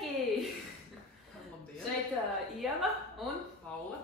Sveiki! Labdien! Šeit Ieva un Paula.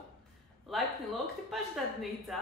laipni lūgti pašdarbnīcā.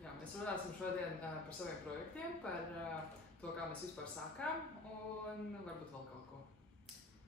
Jā, mēs runāsim šodien par saviem projektiem, par to, kā mēs vispār sākām un varbūt vēl kaut ko.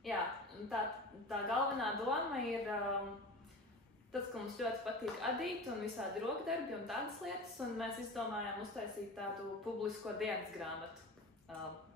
Jā, tā galvenā doma ir tas, ka mums ļoti patīk adīt un visādi rokdarbi un tādas lietas, un mēs izdomājām uztaisīt tādu publisko dienas grāmatu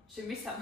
šim visam.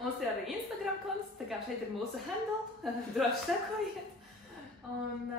Mums ir arī Instagram konts, tā kā šeit ir mūsu handle, droši sekojiet. Un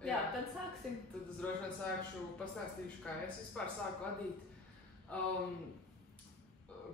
jā, tad sāksim. Tad es droši vien sākšu, pastāstīšu, kā es vispār sāku adīt.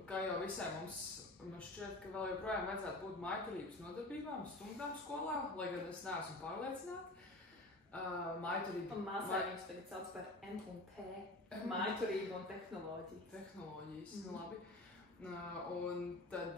Kā jau visiem mums šķiet, ka vēl joprojām vajadzētu būt mājturības nodarbībām, stundām skolā, lai gan es neesmu pārliecināta. Mājturība. Un māsā viņus tagad sauc par M&T, mājturība un tehnoloģijas. Tehnoloģijas, labi. Un tad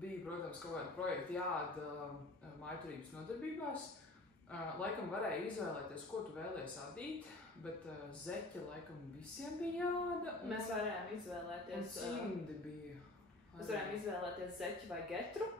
bija, protams, kaut kādi projekti jāada mājturības nodarbībās. Laikam varēja izvēlēties, ko tu vēlies adīt, bet zeķi laikam visiem bija jāada. Mēs varējām izvēlēties. Un cimdi bija. Mēs varējām izvēlēties zeķi vai getru.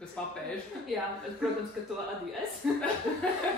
Bez papēža. Jā, protams, ka to adīju es.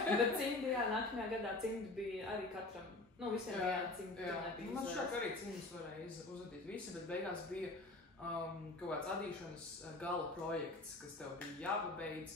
Bet cimdi, jā, nākamajā gadā cimdi bija arī katram, visiem bija cimdi. Man šķiet, arī cimdus varēja uzadīt visi, bet beigās bija kaut kāds adīšanas gala projekts, kas tev bija jāpabeidz.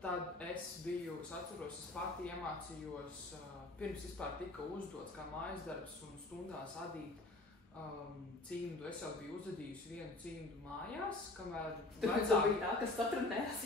Tad es atceros, es pati iemācījos, pirms vispār tika uzdots kā mājas darbs un stundās adīt cimdu. Es jau biju uzadījusi vienu cimdu mājās, kamēr vecāki bija tā, kas satrunējās.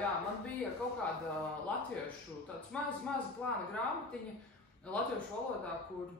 Jā, man bija kaut kāda latviešu, tāds maza plāna grāmatiņa latviešu valodā, kur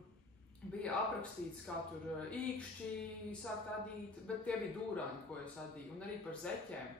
bija aprakstīts, kā tur īkšķi sākt adīt, bet tie bija dūraņi, ko es adīju, un arī par zeķiem.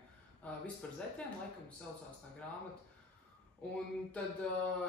Vispār zeķiem, laikam, saucās tā grāmata. Un tad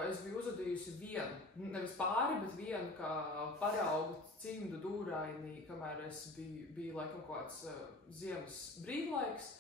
es biju uzadījusi vienu, nevis pāri, bet vienu kā paraugu cimdu dūraini, kamēr es biju laikam kaut kāds ziemas brīvlaiks,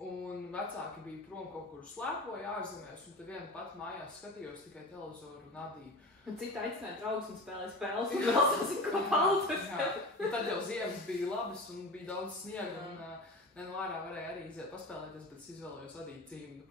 un vecāki bija prom kaut kur slēpoja ārzemēs, un tad vienu pat mājās skatījos tikai televizoru un adīju. Un cita aicināja draugus un spēlēja spēles, un vēl sasīja ko paldies. Un tad jau ziemas bija labas un bija daudz sniega, un ārā varēja arī iziet paspēlēties, bet es izvēlējos adīt cimdu.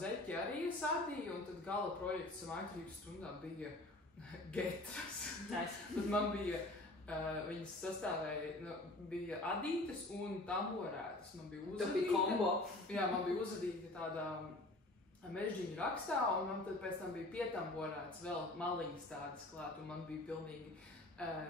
Zeķi arī es adīju, un tad gala projekts mājturības stundā bija getras. Nice. Tad man bija, viņas sastāvēja, bija adītas un tamborētas. Man bija uzadīta. Tā bija kombo. Jā, man bija uzadīta tādā mežģiņa rakstā, un man tad pēc tam bija pietamborētas vēl maliņas tādas klāt, un man bija pilnīgi,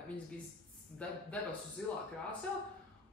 viņas bija debesu zilā krāsā.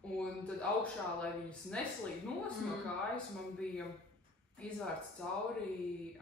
Un tad augšā, lai viņas neslīd no kājas, man bija izvērts cauri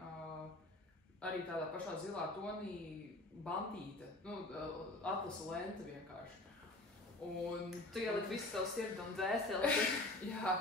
arī tādā pašā zilā tonī bantīte, atlasa lenta vienkārši. Un tu ielikt visu savu sirdi un dvēseli. Jā,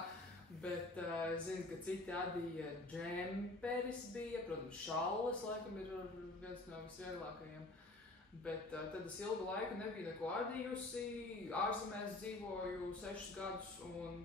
bet es zinu, ka citi adīja džemperis bija, protams, šalles laikam ir viens no visvieglākajiem. Bet tad es ilgu laiku nebiju neko adījusi, ārzemēs dzīvoju 6 gadus, un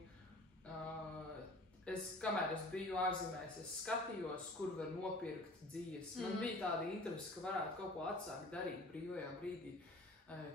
kamēr es biju ārzemēs, es skatījos, kur var nopirkt dzīves. Man bija tāda interese, ka varētu kaut ko atsākt darīt brīvajā brīdī,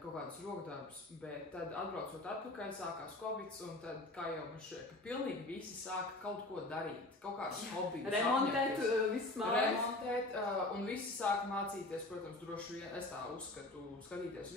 kaut kādus rokdarbus, bet tad atbraucot atpakaļ sākās Covid, un tad, kā jau man šķiet, ka pilnīgi visi sāka kaut ko darīt, kaut kādus hobijus. Remontēt viss mājas. Remontēt, un visi sāka mācīties, protams, droši vien, es tā uzskatu, skatīties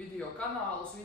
video kanālus,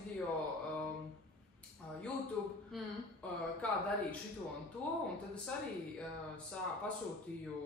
YouTube, kā darīt šito un to, un tad es arī pasūtīju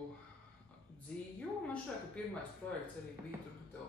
dzīju. Man šķiet, ka pirmais projekts arī bija tur, ka tev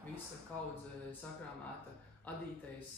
visa kaudze sakrāmēta adītais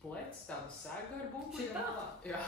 plecs, tāda sēga ar bumbuļiem. Šitā? Jā.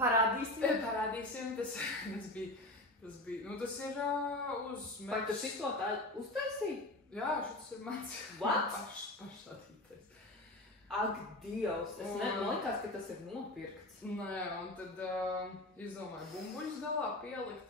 Parādīsim. Tas bija, tas ir uz mežas. Vai tu šito tā uztaisīji? Jā, šis ir mans pašadītais. Ak, Dievs, man likās, ka tas ir nopirkts. Nē, un tad izdomāju bumbuļus galā pielikt.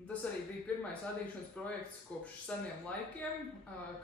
Un tas arī bija pirmais adīšanas projekts kopš seniem laikiem,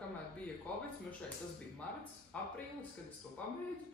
kamēr bija Covid. Man šeit tas bija marts, aprīlis, kad es to pabeidzu.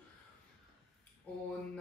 Un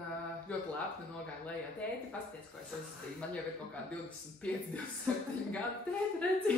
ļoti lepni nogāju lejā. Tēti, pasties, ko es aizstīju. Man jau ir kaut kā 25, 27 gadi. Tēti, redzi.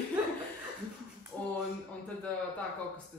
Un tad tā kaut kas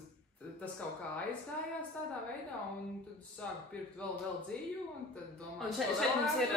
tas kaut kā aizgājās tādā veidā, un tad sāku pirkt vēl dzīvu, un tad domāju, un šeit mums ir...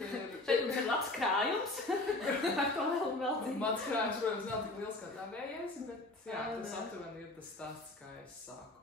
Šeit mums ir labs krājums. Ar to vēl dzīvi. Mans krājums, protams, nav tik liels kā tavējais, bet jā, tas aptuveni ir tas stāsts, kā es sāku.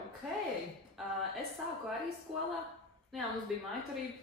Ok. Es sāku arī skolā. Jā, mums bija mājturība.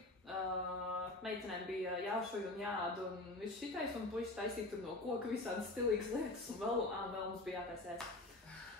Meitenēm bija jāšuj un jāāda un viss šitais, un puiši taisīja tur no koka visādas stilīgas lietas, un vēl mums bija jātaisēs.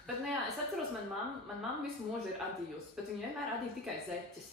Bet, nu jā, es atceros, man mamma visu mūžu ir adījusi, bet viņa vienmēr adīja tikai zeķes.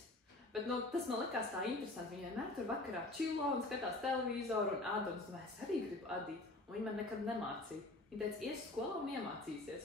Bet, nu, tas man likās tā interesanti. Viņa vienmēr tur vakarā čilo un skatās televizoru un āda, un es domāju, es arī gribu adīt. Un viņa man nekad nemācīja. Viņa teica, ies skolā un iemācīsies.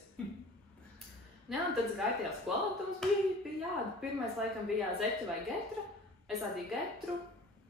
Jā, un tad gāju tajā skolā, un mums bija jāda. Pirmais laikam bija zeķa vai getra. Es adīju getru.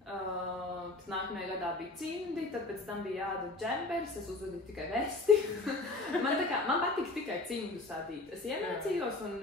Tad nākamajā gadā bija cimdi, tad pēc tam bija jāda džemberis, es uzvadīju tikai vesti. man patika tikai cimdus adīt. Es iemācījos un...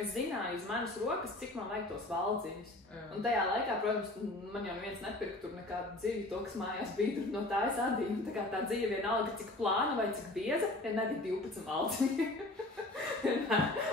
Es zināju uz manas rokas, cik man vajag tos valdziņus. Un tajā laikā, protams, man jau neviens nepirka tur nekādu dzīvi, to, kas mājās bija, no tā es adīju. Tā kā tā dzīve vienalga, cik plāna vai cik bieza, vienmēr ir 12 valdziņi.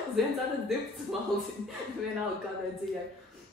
Uz viens adat 12 valdziņi, vienalga kādai dzīvei.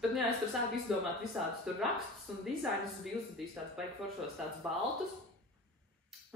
Bet jā, es tur sāku izdomāt visādus tur rakstus un dizainus, es biju uzvedījis tādus baigi foršos tādus baltus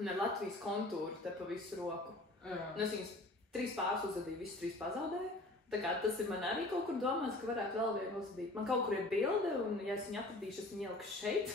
un ar Latvijas kontūru te pa visu roku. Un es viņus 3 pārus uzvedīju, visus 3 pazaudēju. Tā kā tas ir man arī kaut kur domāts, ka varētu vēl vienu uzvedīt. Man kaut kur ir bilde, un ja es viņu atradīšu, es viņu ielikšu šeit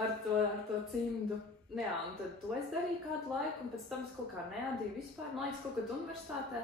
ar to cimdu. Jā, un tad to es darīju kādu laiku, un pēc tam es kaut kā neadīju vispār. Man liekas, kaut kad universitātē.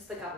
Es tā kā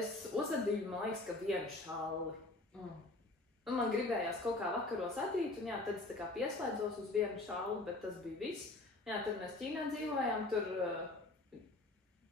Es uzadīju, man liekas, ka vienu šalli. Un man gribējās kaut kā vakaros adīt, un jā, tad es tā kā pieslēdzos uz vienu šalli, bet tas bija viss. Jā, tad mēs Ķīnā dzīvojām, tur...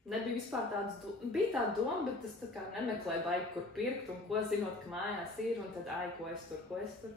Nebija vispār tādas bija tā doma, bet es tā kā nemeklēju baigi, kur pirkt un ko zinot, ka mājās ir, un tad, ko es tur.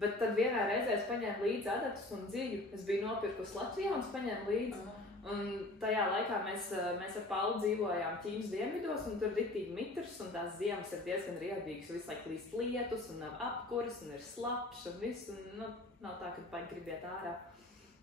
Bet tad vienā reizē es paņēmu līdzi adatus un dzīvi. Es biju nopirkusi Latvijā un es paņēmu līdzi. Un tajā laikā mēs ar Paulu dzīvojām Ķīnas dienvidos, un tur riktīgi mitrs, un tās ziemas ir diezgan riebīgas, visu laiku līst lietus, un nav apkuras, un ir slapš, un viss, un nav tā, ka baigi gribiet ārā.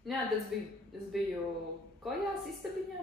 Jā, tad es biju Kojās istabiņā.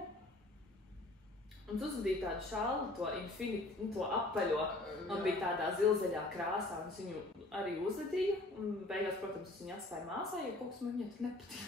Un tu uzvedīju tādu šalli, to Infinity, to apaļo, un bija tādā zilzaļā krāsā, un es viņu arī uzvedīju, un beigās, protams, es viņu atstāju māsā, jo kaut kas man viņai tur nepatīk.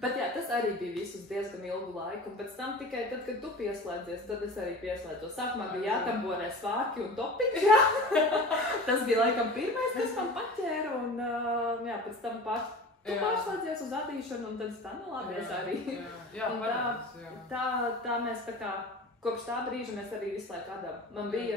Bet jā, tas arī bija visus diezgan ilgu laiku, un pēc tam tikai tad, kad tu pieslēdzies, tad es arī pieslēdzos. Sākumā bija jātamborē svārki un topiņi, jā. Tas bija laikam pirmais, kas man paķēra, un jā, pēc tam Tu pārslēdzies uz adīšanu, un tad es tā nelābies arī. Tā mēs tā kā, kopš tā brīža mēs arī visu laiku adām. Man bija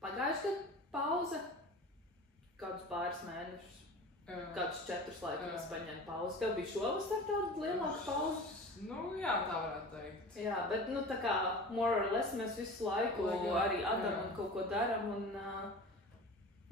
pagājuši gadu pauze, kādus pāris mēnešus, kādus 4 laikus mēs paņēmu pauzi. Tev bija šovasar tāda lielāka pauze? Nu, jā, tā varētu teikt. Jā, bet, nu, tā kā, more or less, mēs visu laiku arī adam un kaut ko daram, un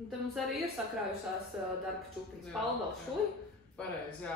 te mums arī ir sakrājušās darba čupiņas. Paula vēl šuj? Pareizi, jā.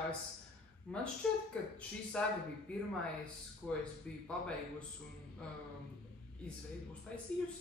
Man šķiet, ka šī saga bija pirmais, ko es biju pabeigusi un uztaisījusi,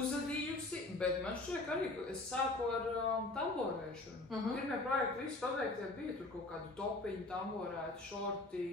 uzadījusi, bet man šķiet, ka arī es sāku ar tamborēšanu. Pirmie projekti visi pabeigtie bija tur kaut kādu topiņu, tamborēti, šorti.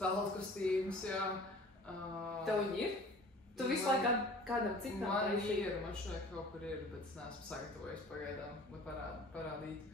Peldkostīmus, jā. Tev viņi ir? Tu visu laiku kādam citam taisīji? Man šķiet, kaut kur ir, bet es neesmu sagatavojis pagaidām, lai parādītu.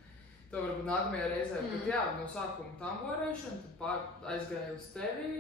To varbūt nākamajā reizē, bet jā, no sākuma tamborēšana, tad aizgāju uz tevi,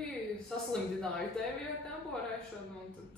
saslimdināju tevi ar tamborēšanu, un tad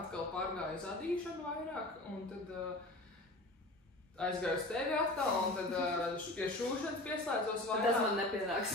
atkal pārgāju uz adīšanu vairāk, un tad aizgāju uz tevi atkal, un tad pie šūšanas pieslēdzos vairāk. Tas man nepienāks.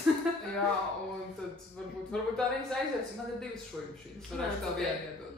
Jā, un tad varbūt tā viņas aizies, man ir 2 šūjmašīnas, varētu tā vienu iedot.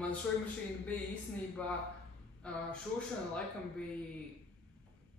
Man šūjmašīna bija īstenībā, šūšana laikam bija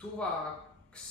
tuvāks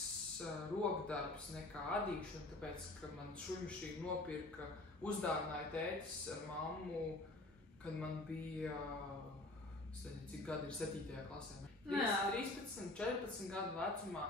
rokdarbs nekā adīšana, tāpēc, ka man šūjmašīnu nopirka, uzdāvināja tētis ar mammu, kad man bija, es nezinu, cik gadi ir 7. klasē, 13, 14 gadu vecumā,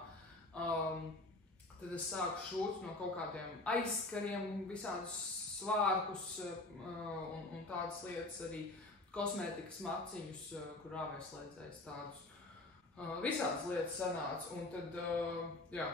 tad es sāku šūt no kaut kādiem aizskariem, visādus svārkus un tādas lietas, arī kosmētikas maciņus, kur rāvēslēdzējs tādus. Visādas lietas sanāca, un tad, jā,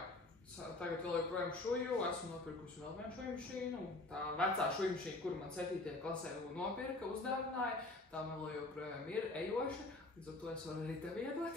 tagad vēl joprojām šuju, esmu nopirkusi vēl vienu šuju mašīnu. Tā vecā šuju mašīna, kuru man 7. klasē nopirka, uzdāvināja, tā vēl joprojām ir ejoša. Līdz ar to es varu arī tev iedot.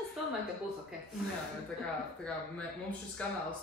Es domāju, ka būs ok. Jā, tā kā mums šis kanāls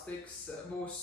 būs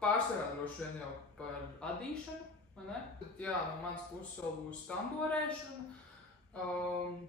pārsvarā droši vien jau par adīšanu, vai ne? Tad jā, no manas puses vēl būs tamborēšana,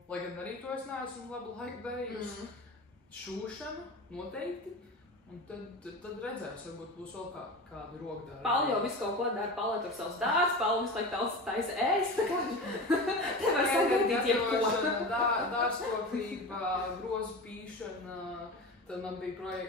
lai gan arī to es neesmu labu laiku darījusi. Šūšana noteikti, un tad redzēs, varbūt būs vēl kādi rokdarbi. Pauli jau visu kaut ko dara, Pauli tur savus dārsts, Pauli visu laiku taisa ēst, tā kā te var sagaidīt jebko. Dārzkopība, grozu pīšana, tad man bija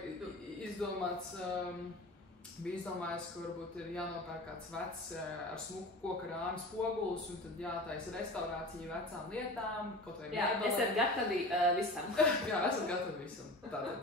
izdomājies, ka varbūt ir jānopērk kāds vecs ar smuku koka rāmi spogulis, un tad jātaisa restaurācija vecām lietām, kaut vai mēbelēm. Jā, esat gatavi visam. Jā, esat gatavi visam, tātad.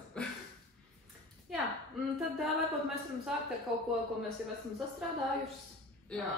Jā, tad varbūt mēs varam sākt ar kaut ko, ko mēs jau esam sastrādājušas. Jā.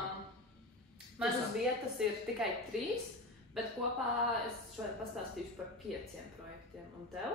Manas vietas ir tikai 3, bet kopā es šodien pastāstīšu par 5 projektiem. Un tev?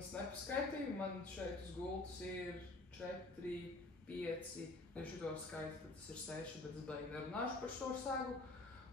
Es nepaskaitīju, man šeit uz gultas ir 4, 5, ja šito skaitu, tad tas ir 6, bet es baigi nerunāšu par šo sēgu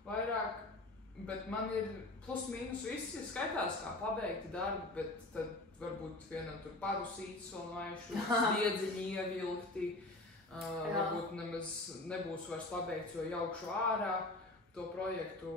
vairāk. Bet man ir plus mīnus visi skaitās kā pabeigti darbi, bet tad varbūt vienam tur parusītas vēl noišu, sliedziņi ievilkti, varbūt nemaz nebūs vairs pabeigts, jo jaukšu ārā to projektu.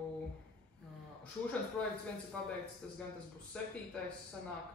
Šūšanas projekts viens ir pabeigts, tas būs 7. sanāk.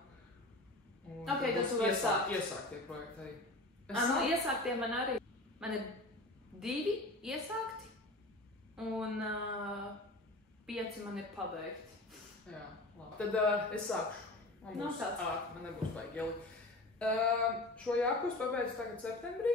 Ok, tas tu vari sākt. Iesāktie projekti arī. Iesāktie man arī. Man ir 2 iesākti un 5 man ir pabeigti. Jā, labi. Tad es sākšu. Man nebūs baigi ielikt. Šo jaku es pabeidzu tagad septembrī.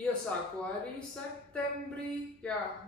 Iesāku arī septembrī. Jā,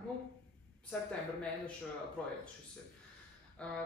septembra mēneša projekts šis ir.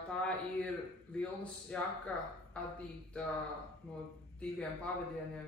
Tā ir vilnas jaka adīta no 2 pavadieniem.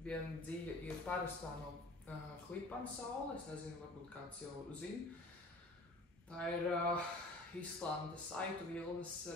Viena dziļa ir parastā no Klipana saule. Es nezinu, varbūt kāds jau zina. Tā ir Islandes aitu vilnas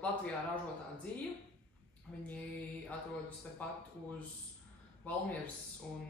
Latvijā ražotā dzīve. Viņi atrodas tepat uz Valmieras un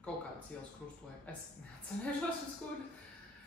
kaut kādas ielas krustojuma. Es neatcerēšos uz kuru.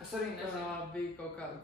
Es arī nezinu. Bija kaut kāda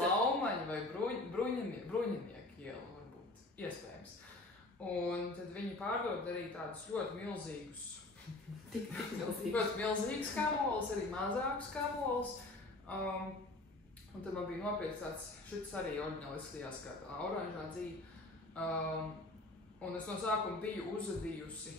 Laumaņa vai Bruņinieka iela varbūt, iespējams. Un tad viņi pārdod arī tādus ļoti milzīgus, ļoti milzīgus kamolus, arī mazākus kamolus. Un tad man bija nopirkts šis arī oriģināliskajās kā oranžā dzīve. Un es no sākuma biju uzadījusi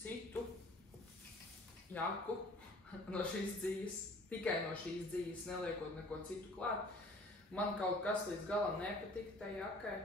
citu jaku no šīs dzīves, tikai no šīs dzīves, neliekot neko citu klāt. Man kaut kas līdz galam nepatika tai jakai.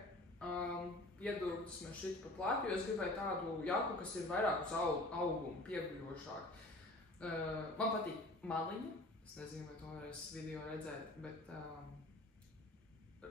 Piedurgtas man šit pa platu, jo es gribēju tādu jaku, kas ir vairāk uz augumu, pieguļošāk. Man patīk maliņa. Es nezinu, vai to varēs video redzēt, bet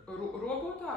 robotā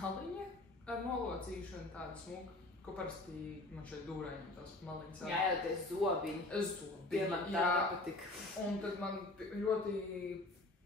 maliņa ar nolocīšanu tādu smuku, ko parasti man šeit dūrēņi tās maliņas. Jā, tie zobiņi. Tie man tā nepatika. Un tad man ļoti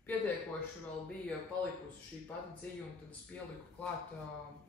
pietiekoši vēl bija palikusi šī pati dzīve, un tad es pieliku klāt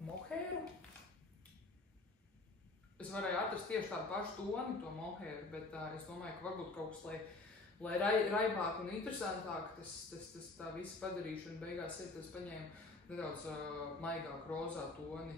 mohēru. Es varēju atrast tieši tādu pašu toni, to mohēru, bet es domāju, ka varbūt kaut kas, lai raibāk un interesantāk, tā visa padarīšana beigās ir, tas paņēma nedaudz maigāk rozā toni,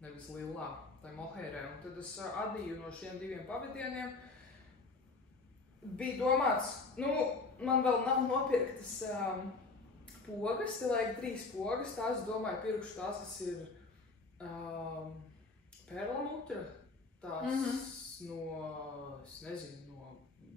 nevis lilā, tai mohērē. Un tad es adīju no šiem 2 pavadieniem. Bija domāts, man vēl nav nopirktas pogas, te vajag 3 pogas, tās, domāju, pirkšu tās, kas ir perlamutra, tās no, es nezinu, no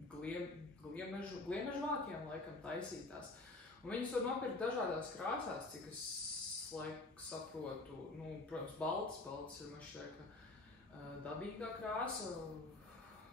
gliemežvākiem laikam taisītās. Un viņas var nopirkt dažādās krāsās, cik es saprotu, protams, balts ir mašķēka dabīgā krāsa,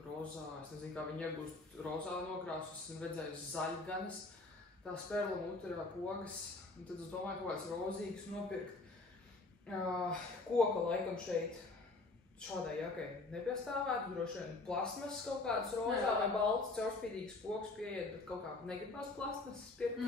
rozā, es nezinu, kā viņi iegūst rozā nokrāsus, esmu redzējusi zaļganas, tās perlamutra pogas, un tad es domāju, kaut kāds rozīgs nopirkt. Koka laikam šeit šādai jakai nepiestāvētu, droši vien plasmas kaut kādas rozā vai balts, caurspīdīgs koks pieiet, bet kaut kā negribās plasmas pirkt.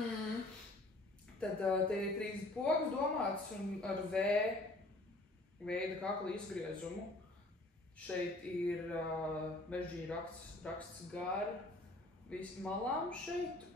Tad te ir 3 pogas domātas un ar V veida kakla izgriezumu. Šeit ir mežģīna raksts gar visu malām šeit,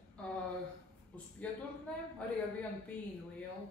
uz piedurknēm, arī ar vienu pīnu lielu.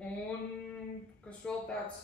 Un kas vēl tāds,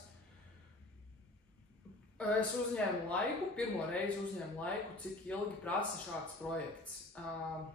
es uzņēmu laiku, pirmo reizi uzņēmu laiku, cik ilgi prasa šāds projekts.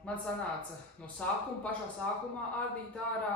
Man sanāca no sākuma, pašā sākumā ārdīt ārā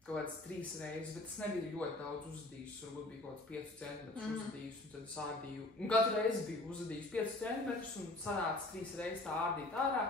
kaut kāds 3 reizes, bet es nebiju ļoti daudz uzadījis, varbūt bija kaut kāds 5 centimetrus uzadījis, un tad es ārdīju. Un katru reizi biju uzadījis 5 centimetrus un sanāca 3 reizes tā ārdīt ārā,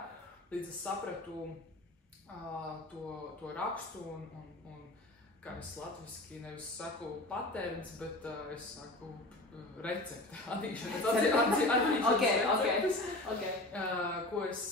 līdz es sapratu to rakstu un kā es latviski nevis saku patērns, bet es saku recepte, adīšanas receptes, ko es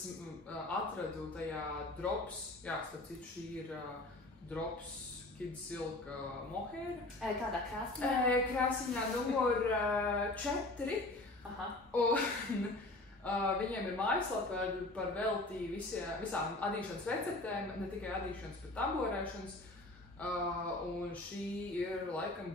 atradu tajā drops, jā, starp citu šī ir drops Kid Silk mohair. Kādā krāsiņā? Krāsiņā numur 4. Aha. Un viņiem ir mājaslapa par velti visām adīšanas receptēm, ne tikai adīšanas, bet tamborēšanas. Un šī ir laikam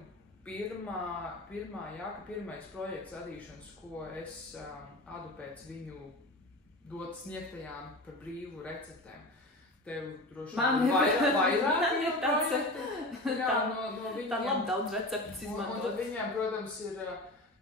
pirmais projekts adīšanas, ko es adu pēc viņu dot sniegtajām par brīvu receptēm. Tev droši vien vairāk projektu. Jā, no viņiem. Tā labi daudz receptes izmantot. Un tad viņiem, protams, ir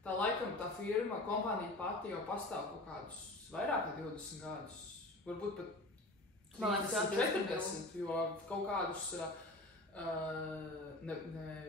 tā laikam tā firma, kompānija pati jau pastāv kaut kādus vairāk kā 20 gadus. Varbūt pat 30-40, jo kaut kādus ne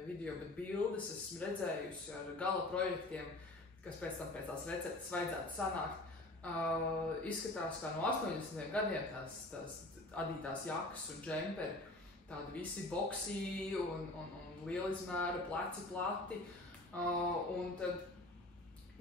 video, bet bildes esmu redzējusi ar gala projektiem, kas pēc tam pēc tās receptes vajadzētu sanākt. Izskatās kā no 80. gadiem tās adītās jakas un džemperi, tādi visi boksī un lielizmēra, pleci plati. Un tad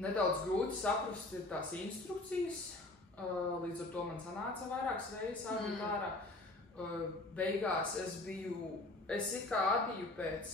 nedaudz grūti saprast ir tās instrukcijas, līdz ar to man sanāca vairākas reizes adīt ārā. Beigās es it kā adīju pēc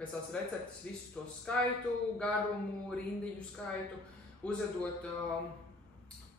tās receptes visu to skaitu, garumu, rindiņu skaitu, uzvedot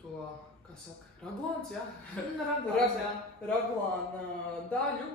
to, kā saka, raglāns, jā? Raglāna daļu,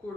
kur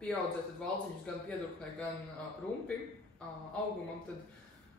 pieaudzē tad valdziņus gan piedurknē, gan rumpim, augumam, tad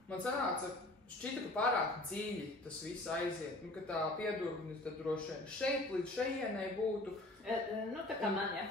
man sanāca, šķita, ka pārāk dziļi tas viss aiziet. Ka tā piedurkne tad droši vien šeit līdz šejienei būtu. Tā kā man, jā.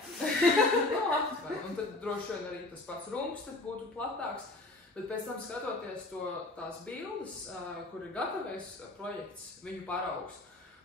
Un tad droši vien arī tas pats rumps tad būtu platāks. Bet pēc tam skatoties tās bildes, kur ir gatavais projekts, viņu paraugs,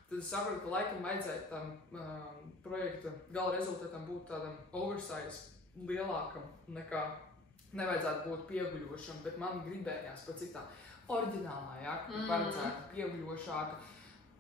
tad es saprotu, ka laikam vajadzētu tam projekta gala rezultātam būt tādam oversize lielākam nekā nevajadzētu būt pieguļošam, bet man gribējās pat cik tā oriģinālā, jā, paredzēta pieguļošāka,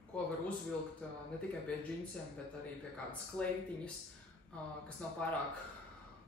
ko var uzvilkt ne tikai pie džinsiem, bet arī pie kādas kleitiņas, kas nav pārāk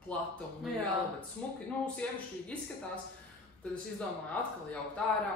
plata un liela, bet smuki, sievišķīgi izskatās. Tad es izdomāju atkal jaukt ārā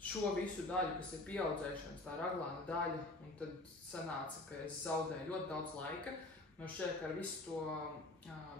šo visu daļu, kas ir pieaudzēšanas, tā raglāna daļa, un tad sanāca, ka es zaudēju ļoti daudz laika. No šeit, ka ar visu to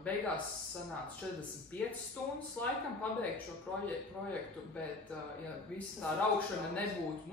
beigās sanāca 45 stundas laikam pabeigt šo projektu, bet ja visa tā raukšana nebūtu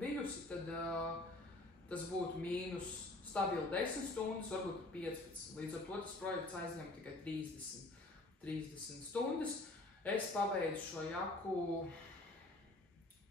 bijusi, tad tas būtu mīnus stabili 10 stundas, varbūt 15. Līdz ar to tas projekts aizņem tikai 30 stundas. Es pabeidzu šo jaku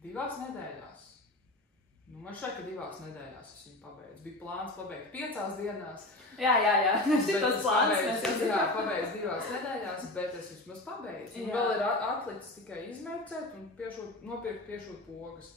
2 nedēļās. Man šeit, ka 2 nedēļās es viņu pabeidzu. Bija plāns pabeigt 5 dienās. Jā. Šitos plāns. Jā, pabeidzu 2 nedēļās, bet es vismaz pabeidzu. Un vēl ir atlicis tikai izmērcēt un nopirkt piešūt pogas.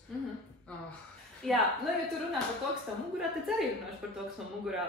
Jā, ja tu runā par to, kas tev mugurā, tad arī runāšu par to, kas tev mugurā.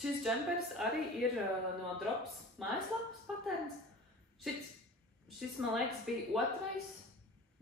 Šis džempers arī ir no Drops mājaslapas patērns. Šis, man liekas, bija 2.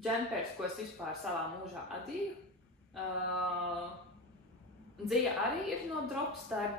džempers, ko es vispār savā mūžā adīju. Dzija arī ir no Drops, tā ir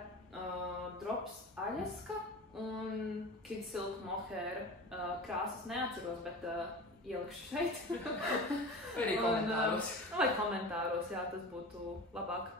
Drops Aļaska un Kid Silk mohair. Krāsas neatceros, bet ielikšu šeit. Arī komentāros. Vai komentāros, jā, tas būtu labāk.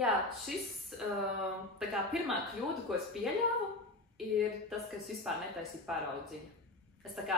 Jā, šis, tā kā pirmā kļūda, ko es pieļāvu, ir tas, ka es vispār netaisīju pāraudziņu. Es tā kā,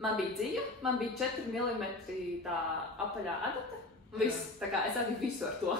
man bija dzija, man bija 4 mm tā apaļā adata, Viss, tā kā es atzīstu visu ar to.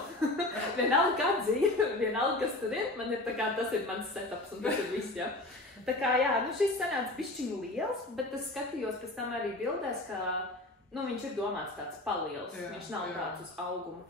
Vienalga kā dzīve, vienalga kas tur ir, man ir tā kā tas ir mans setups un tas ir viss, jā. Tā kā, jā, nu šis sanāca bišķiņu liels, bet es skatījos pēc tam arī bildēs, ka, nu, viņš ir domāts tāds paliels, viņš nav tāds uz augumu.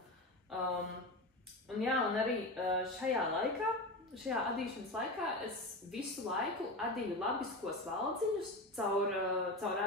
Un jā, un arī šajā laikā, šajā adīšanas laikā, es visu laiku adīju labiskos valdziņus caur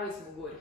aizmuguri.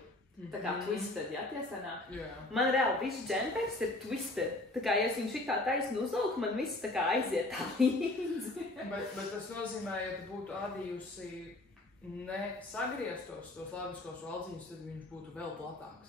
Tā kā twisted, jā, tie sanāk. Man reāli viss džempers ir twisted. Tā kā, ja es viņu šitā taisnu uzvelku, man viss tā kā aiziet tā līdzi. bet tas nozīmē, ja tu būtu adījusi nesagrieztos tos labiskos valdziņus, tad viņš būtu vēl platāks.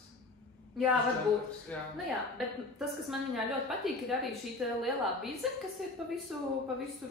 Jā, varbūt. Nu jā, bet tas, kas man viņā ļoti patīk, ir arī šī lielā bize, kas ir pa visu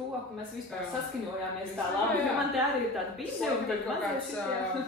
roku. Mēs vispār saskaņojāmies tā labi, jo man te arī ir tāda bize, un tad man ir šitie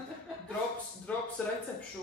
drops recepšu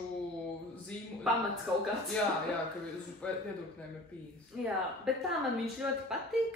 zīmu. Pamats kaut kāds. Jā, ka uz piedurknēm ir 50. Jā, bet tā man viņš ļoti patīk.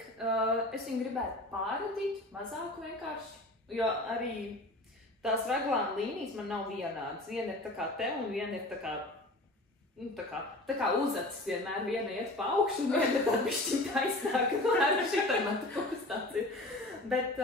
Es viņu gribētu pāradīt, mazāku vienkārši, jo arī tās raglāna līnijas man nav vienādas. Viena ir tā kā te un viena ir tā kā, nu, tā kā uzacis vienmēr, viena iet pa augšu un viena tā bišķiņ taisnāka. Arī šitai man tāds ir. Bet,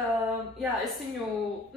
jā, es viņu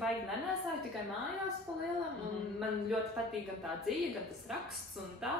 baigi nenēsāju tikai mājās pa lielam, un man ļoti patīk gan tā dzīve, gan tas raksts un tā.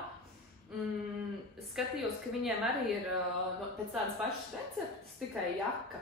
Skatījos, ka viņiem arī ir pēc tādas pašas receptes, tikai jaka.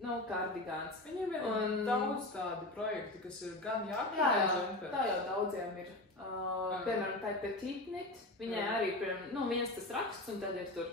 Nav kardigāns. Viņiem ir daudz tādi projekti, kas ir gan jaka, gan džemperi. Tā jau daudziem ir. Piemēram, tā ir Petite Knit. Viņai arī, nu, viens tas raksts, un tad ir tur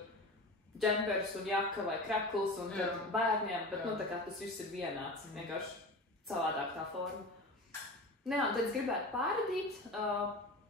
džempers un jaka vai krekls, un tad bērniem, bet, nu, tā kā tas viss ir vienāds, vienkārši savādāk tā forma. Jā, un tad es gribētu pāradīt,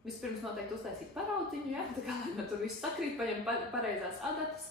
vispirms noteikti uztaisīt paraudziņu, jā, tā kā, lai man tur viss sakrīt, paņem pareizās adatas,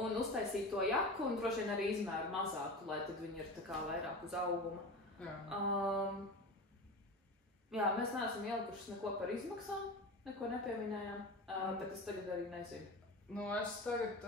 un uztaisīt to jaku, un droši vien arī izmēru mazāku, lai tad viņi ir tā kā vairāk uz auguma. Jā, mēs neesam ielikušas neko par izmaksām, neko nepieminējām, bet es tagad arī nezinu. Nu, es tagad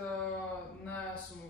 neesmu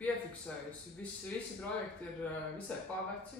piefiksējusi. Visi projekti ir visai paveci,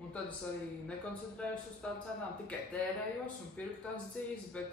un tad es arī nekoncentrējos uz tādām cenām, tikai tērējos un pirku tās dzīves, bet,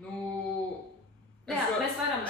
nu... Jā, mēs varam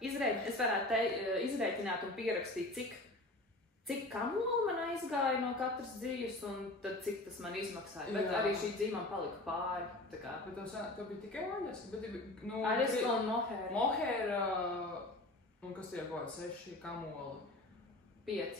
izrēķināt un pierakstīt, cik kamoli man aizgāja no katras dzīves, un tad cik tas man izmaksāja. Bet arī šī dzīve man palika pāri. Tā kā. Bet tev bija tikai aļaska? Aļaska un mohēra. Mohēra, un kas tie ir kaut 6 kamoli? 5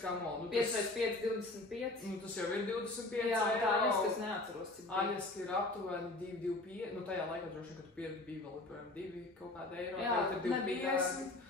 kamoli. 5 vai 5, 25. Nu, tas jau ir 25 eiro. Jā, tā aļaska es neatceros, cik bija. Aļaska ir aptuveni 2,25. Nu, tajā laikā droši, kad tu pierdi bija vēl apmēram 2 kaut kāda eiro. Jā, nebija 2,50.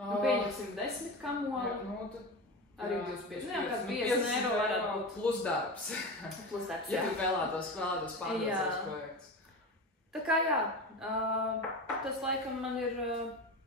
Nu, pieņemsim 10 kamoli. Nu, tad arī 25. Nu, jā, kāds 50 eiro varētu būt. Plusdarbs. Plusdarbs, jā. Ja tu vēlētos pārdot projektus. Tā kā jā, tas laikam man ir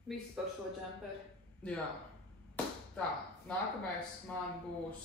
viss par šo džemperi. Jā. Tā, nākamais man būs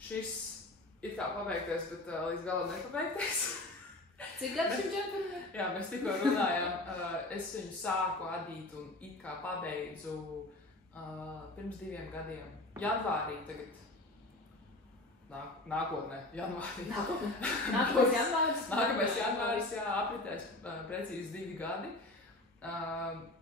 šis it kā pabeigties, bet līdz galam nepabeigties. Cik gads šim džemperim ir? Jā, mēs tikko runājām. Es viņu sāku adīt un it kā pabeidzu pirms 2 gadiem. Janvārī tagad. Nākotnē, janvārī. Nākamais janvāris? Nākamais janvāris, jā, apritēs precīzi 2 gadi.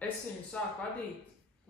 Es viņu sāku adīt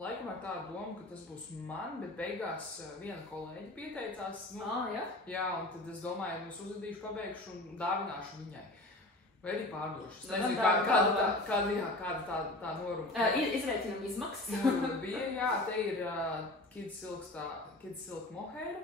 laikam ar tādu domu, ka tas būs man, bet beigās viena kolēģi pieteicās. Nu, jā? Jā, un tad es domāju, es uzadīšu, pabeigšu un dāvināšu viņai. Vai arī pārdošu. Es nezinu, kāda tā noruma. Izrēķinam izmaksas. Noruma bija, jā, te ir Kids Silk mohaira,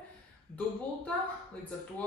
dubultā, līdz ar to,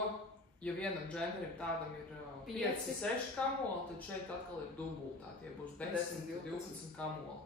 ja vienam džemperim tādam ir 5-6 kamoli, tad šeit atkal ir dubultā, tie būs 10-12 kamoli.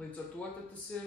Līdz ar to tad tas ir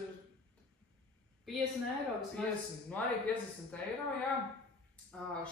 50 eiro vismaz. Nu arī 50 eiro, jā.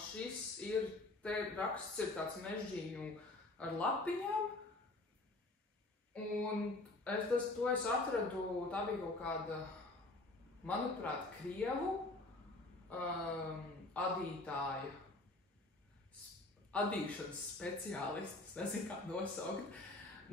Šis ir, te raksts ir tāds mežģīņu ar lapiņām, un to es atradu, tā bija kaut kāda, manuprāt, krievu adīšanas speciālists, nezinu kā nosaukt,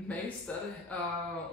meistari,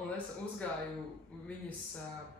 un es uzgāju viņas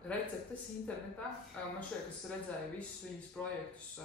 receptes internetā. Man šeit, es redzēju visus viņas projektus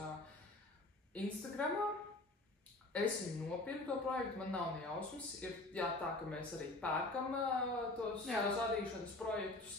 Instagramā. Es viņu nopirku to projektu, man nav ne jausmas. Ir tā, ka mēs arī pērkam tos adīšanas projektus.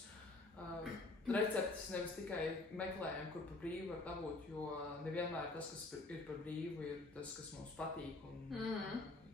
Receptes nevis tikai meklējam, kur par brīvu var dabūt, jo nevienmēr tas, kas ir par brīvu, ir tas, kas mums patīk un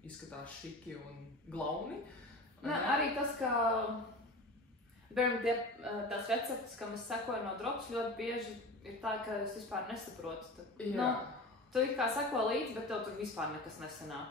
izskatās šiki un glauni. Arī tas, ka tās receptes, kam es sekoju no drops, ļoti bieži ir tā, ka es vispār nesaprotu. Tu it kā seko līdzi, bet tev tur vispār nekas nesanāk.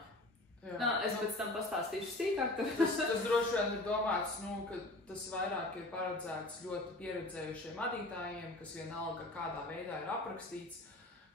Es pēc tam pastāstīšu sīkāk. Tas droši vien ir domāts, ka tas vairāk ir paredzēts ļoti pieredzējušiem adītājiem, kas vienalga kādā veidā ir aprakstīts,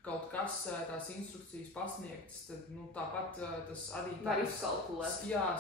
kaut kas tās instrukcijas pasniegtas, tad tāpat tas adītājs var izkalkulēt.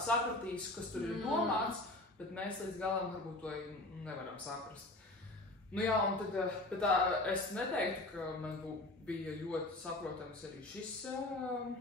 Sapratīs, kas tur ir domāts, bet mēs līdz galam varbūt to nevaram saprast. Un tad, bet es neteiktu, ka man bija ļoti saprotams arī šī recepte.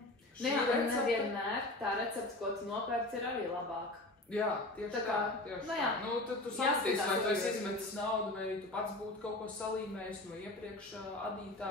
Nevienmēr tā recepte, ko tu nopērci, ir arī labāka. Jā, tieši tā. Tad tu sapratīsi, vai tu esi izmetis naudu, vai tu pats būtu kaut ko salīmējis no iepriekš adītā,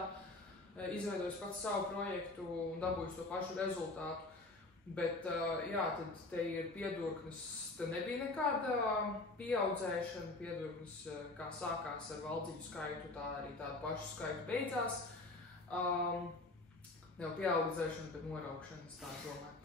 izveidojis pats savu projektu un dabūjis to pašu rezultātu. Bet, tad te ir piedurknes, te nebija nekāda pieaudzēšana, piedurknes, kā sākās ar valdzību skaitu, tā arī tādu pašu skaitu beidzās. Nav pieaudzēšana, bet noraukšana, es tā domāju.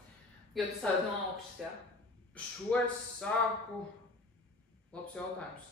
Jo tu sāki no augšas, jā? Šo es sāku, labs jautājums,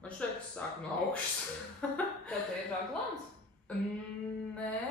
man šķiet, ka es sāku no augšas. Tev te ir raglāns? Nē,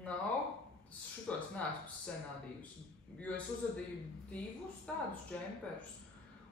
nav. Šito es neesmu sen adījusi, jo es uzadīju 2 tādus džemperus.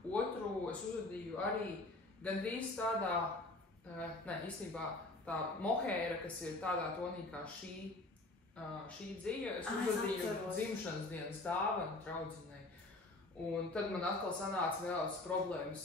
Otru es uzadīju arī gandrīz tādā, īstenībā tā moheira, kas ir tādā tonī kā šī dzīve, es uzadīju dzimšanas dienas dāvanu draudzinei. Un tad man atkal sanāca vēlas problēmas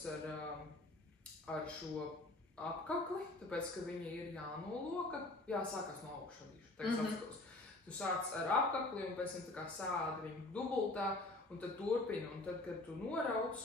ar šo apkakli, tāpēc, ka viņa ir jānoloka, sākās no augšadīšu, Tu sāc ar apkakli un pēc tam tā kā sādi viņu dubultā un tad turpini. Un tad, kad tu norauc,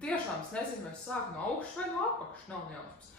tiešām es nezinu, vai es sāku no augšas vai no apakšas, nav nejausmas.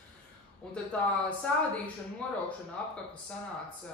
Un tad tā sādīšana, noraukšana apkakli sanāca,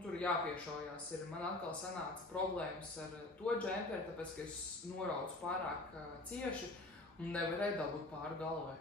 tur jāpiešaujās ir. Man atkal sanāca problēmas ar to džemperi, tāpēc, ka es noraucu pārāk cieši un nevarēju dabūt pāri galvai.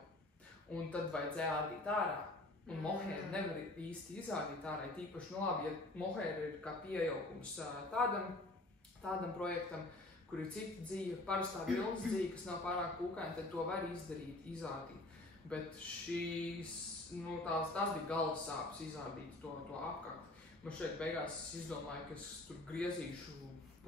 Un tad vajadzēja ādīt ārā. Un moheira nevar īsti izādīt ārā, tīpaši labi, ja moheira ir kā pieaugums tādam projektam, kur ir cita dzīve, parastā vilnas dzīve, kas nav pārāk pūkaina, tad to var izdarīt, izādīt. Bet tās bija galvas sāpes izādīt to apkakli. Man šeit beigās izdomāju, ka es tur griezīšu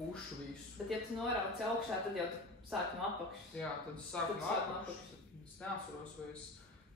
pušu visu. Bet ja tu norauci augšā, tad jau tu sāki no apakšas. Jā, tad es sāku no apakšas. Es neatceros, vai es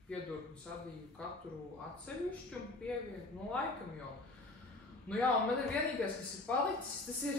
piedurknes adīju katru atsevišķi un pievienu, laikam jau. Un man ir vienīgais, kas ir palicis, tas ir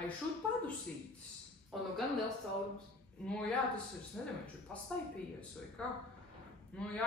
aizšūt padusītis. Un gan liels caurums. Tas ir, es nezinu, viņš ir pastaipījies vai kā.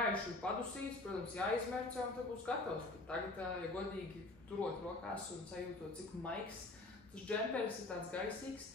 Aizšūt padusītis, protams, jāizmērcē un tad būs gatavs. Bet tagad, ja godīgi turot rokās un sajūtot, cik maigs tas džemperis ir tāds gaisīgs,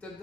tad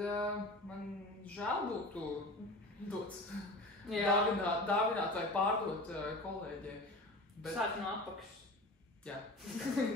man žēl būtu dots. Dāvināt vai pārdot kolēģiem. Sāk no apakšas. Jā.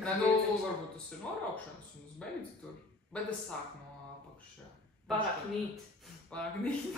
Varbūt tas ir noraukšanas un es beidzu tur. Bet es sāku no apakšas, jā. Pārāk nīt. Pārāk nīt.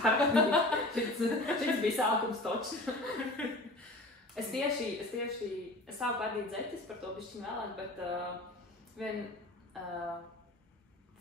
Šis bija sākums toči. Es sāku adīt zeķis, par to bišķiņ vēlāk, bet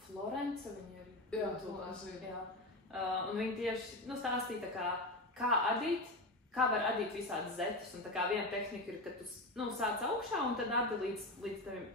Florence viņa ir. Jā, Florence ir. Un viņa tieši stāstīja kā adīt, kā var adīt visādas zeķus. Un tā kā viena tehnika ir, ka tu sāc augšā un tad adi līdz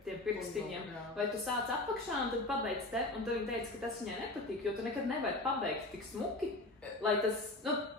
tiem pirkstiņiem. Vai tu sāc apakšā un tad pabeidz te. Un tad viņa teica, ka tas viņai nepatīk, jo tu nekad nevari pabeigt tik smuki, lai tas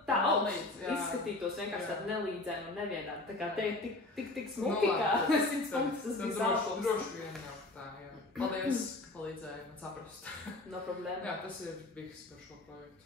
tā izskatītos vienkārši tāda nelīdzēna un nevienāda. Tā kā te ir tik smuki, kā 100 punktus tas bija sākums. Droši vien jau tā, jā. Paldies, ka palīdzēji man saprast. No problēma. Jā, tas ir bigs par šo projektu.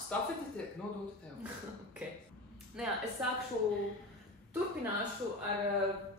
Stafeti tiek nodota tev. Okay. Es turpināšu ar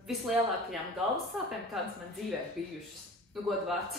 vislielākajām galvas sāpēm, kādas man dzīvē ir bijušas. Godvārds.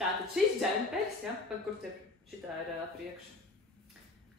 Tātad šis džemperis, par kur te šitā ir priekš.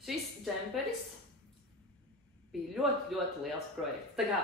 Šis džemperis bija ļoti, ļoti liels projekts. Tā kā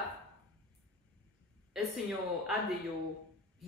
es viņu adīju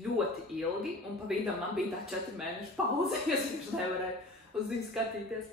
ļoti ilgi, un pa vidam man bija tā 4 mēnešu pauze, es vienkārši nevarēju uz viņu skatīties.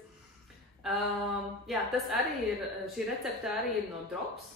Jā, tas arī ir, šī recepte arī ir no Drops.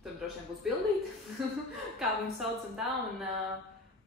Tur droši vien būs bildīti, kā viņu sauc un tā. Un,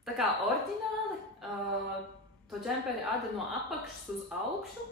tā kā oriģināli to džemperi ada no apakšas uz augšu,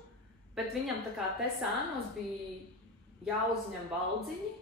bet viņam tā kā te sānos bija jāuzņem valdziņi,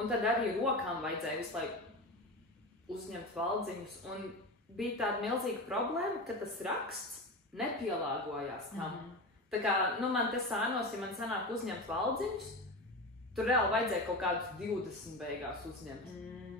un tad arī rokām vajadzēja visu laiku uzņemt valdziņus. Un bija tāda milzīga problēma, ka tas raksts nepielāgojās tam. Tā kā, man te sānos, ja man sanāk uzņemt valdziņus, tur reāli vajadzēja kaut kādus 20 beigās uzņemt.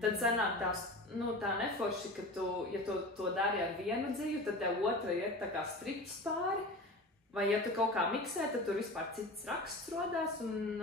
Tad sanāk tā neforši, ka tu, ja tu to dari ar vienu dzīvu, tad tev otra iet tā kā striķis pāri, vai ja tu kaut kā miksē, tad tur vispār cits raksts rodās, un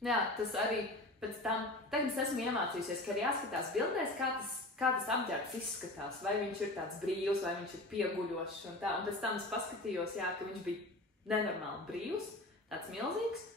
jā, tas arī pēc tam, tagad es esmu iemācījusies, ka ir jāskatās bildēs, kā tas apģērbs izskatās, vai viņš ir tāds brīvs, vai viņš ir pieguļošs un tā, un pēc tam es paskatījos, jā, ka viņš bija nenormāli brīvs, tāds milzīgs.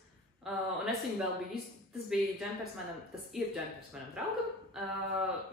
Un es viņu vēl biju, tas ir džempers manam draugam,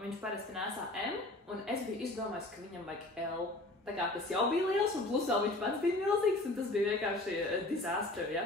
viņš parasti nesā M, un es biju izdomājis, ka viņam vajag L. Tā kā tas jau bija liels, un plus vēl viņš pats bija milzīgs, un tas bija vienkārši disaster, ja.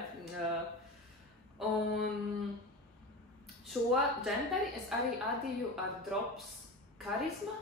Un šo džemperi es arī adīju ar Drops Karisma,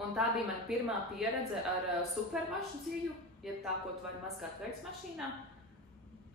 un tā bija mana pirmā pieredze ar supermašu dzīju, ja tā, ko tu vari mazgāt veiksmašīnā.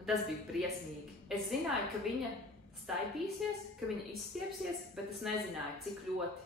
Tas bija briesmīgi. Es zināju, ka viņa staipīsies, ka viņa izstiepsies, bet es nezināju, cik ļoti.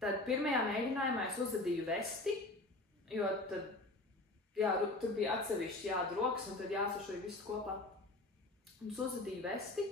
Tad pirmajā mēģinājumā es uzadīju vesti, jo tad, jā, tur bija atsevišķi jādroks, un tad jāsašoja visu kopā. Un es uzadīju vesti,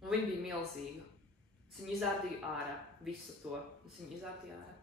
un viņa bija milzīga. Es viņu izārdīju ārā, visu to. Es viņu izārdīju ārā.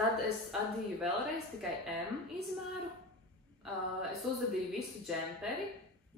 Tad es adīju vēlreiz tikai M izmēru. Es uzadīju visu džemperi,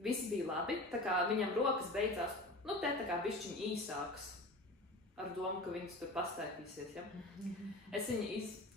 viss bija labi, tā kā viņam rokas beidzās, te tā kā bišķiņ īsāks, ar domu, ka viņas tur pastaipīsies, ja. Es viņu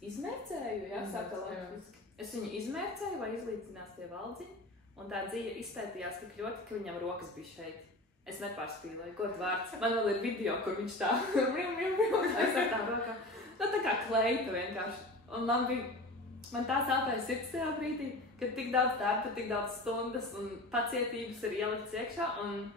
izmērcēju, ja, saka latviski. Es viņu izmērcēju, lai izlīdzinās tie valdziņi, un tā dzīve izstaipījās tik ļoti, ka viņam rokas bija šeit. Es nepārspīlēju, god vārds. Man vēl ir video, kur viņš tā es ar tā rokā. Tā kā kleita vienkārši. Un man tā sāpēja sirds tajā brīdī, ka tik daudz darba, tik daudz stundas un pacietības ir ielikts iekšā, un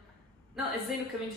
es zinu, ka viņš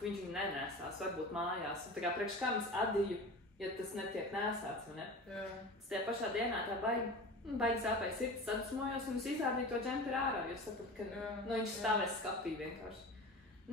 viņu nenēsās, varbūt mājās. Tā kā priekš kā es adīju, ja tas netiek nēsāts, vai ne? Jā. Es tajā pašā dienā tā baigi sāpēja sirds, sadusmojos, un es izrādīju to džemperi ārā, jo sapratu, ka viņš stāvēs skapī vienkārši.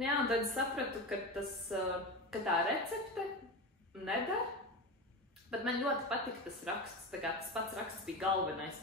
Jā, un tad es sapratu, ka tā recepte nedara. Bet man ļoti patika tas raksts, tā kā tas pats raksts bija galvenais,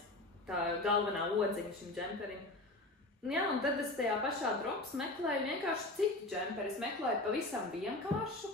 tā galvenā odziņa šim džemperim. Jā, un tad es tajā pašā Drops meklēju vienkārši citu džemperi. Es meklēju pavisam vienkāršu,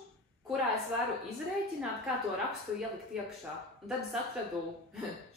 kurā es varu izrēķināt, kā to rakstu ielikt iekšā. Un tad es atradu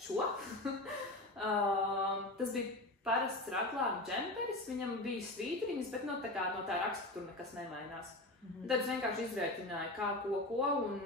šo. Tas bija parasts raglāna džemperis, viņam bija svītriņas, bet no tā raksta tur nekas nemainās. Tad es vienkārši izrēķināju, kā ko, un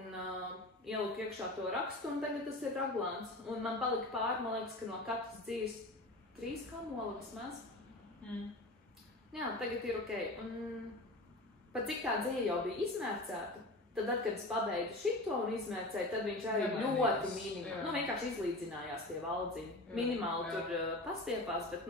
ieliku iekšā to rakstu, un tagad tas ir raglāns. Un man palika pāri, man liekas, ka no katras dzīves 3 kamoli vismaz. Jā, tagad ir ok. Un pat cik tā dzīve jau bija izmērcēta, tad, kad es pabeidzu šito un izmērcēju, tad viņš arī ļoti minimāli, vienkārši izlīdzinājās tie valdziņi. Minimāli tur pastiepās, bet,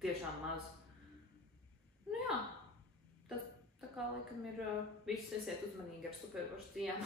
tiešām maz. Jā. Tā kā laikam ir viss, esiet uzmanīgi ar supervašu dzīvām.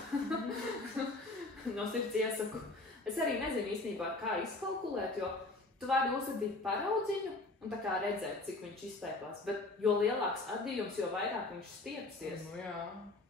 No sirds iesaku. Es arī nezinu īstenībā, kā izkalkulēt, jo tu vari uzadīt paraudziņu un tā kā redzēt, cik viņš izstaipās. Bet jo lielāks adījums, jo vairāk viņš stiepsies.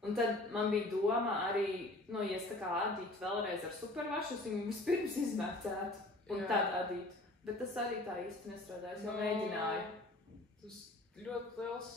Un tad man bija doma arī, ja es tā kā adītu vēlreiz ar supervašu, es viņu vispirms izmērcētu un tad adītu. Bet tas arī tā īsti nestrādāja, es jau mēģināju. Tas ļoti liels,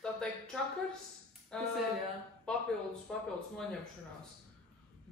tā teikt, čakars, tas ir, jā. papildus noņemšanās,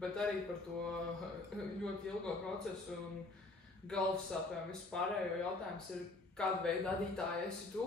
bet arī par to ļoti ilgo procesu un galvassāpēm vispārējo jautājums ir, kāda veida adītāja esi tu?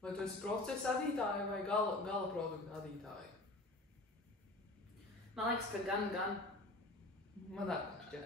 Vai tu esi procesa adītāja vai gala produkta adītāja? Man liekas, ka gan. Man šķiet,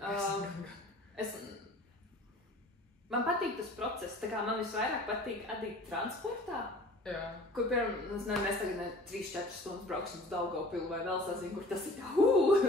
Man patīk tas process, tā kā man visvairāk patīk adīt transportā, Kur, piemēram, mēs tagad 3-4 stundas brauksim uz Daugavpilu vai vēl sazinu, kur tas ir tā,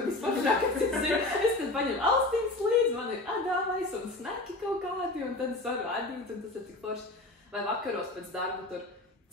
vispašākais, es tad paņemu austiņas līdzi, man ir adāvais un sneki kaut kādi, un tad es varu adīt, un tas ir tik forši. Vai vakaros pēc darba tur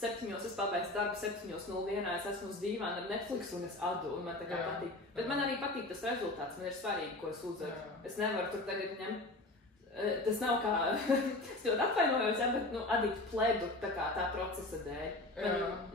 7, es pabeidzu darbu 7:01, es esmu uz dīvāna ar Netflix un es adu, un man tā kā patīk. Bet man arī patīk tas rezultāts, man ir svarīgi, ko es uzveru. Es nevaru tur tagad ņemt. Tas nav kā, es ļoti atvainojos, bet adīt pledu tā procesa dēļ.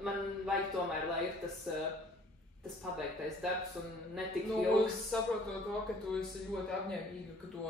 Man vajag tomēr, lai ir tas pabeigtais darbs un netik ilgs. Es saprotu to, ka tu esi ļoti apņēmīga, ka to,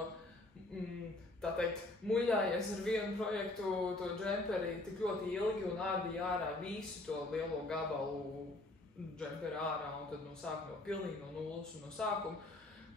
tā teikt, muļājies ar vienu projektu, to džemperi tik ļoti ilgi un ārdīji ārā visu to lielo gabalu džemperi ārā un tad sāk pilnīgi no nulles un no sākuma.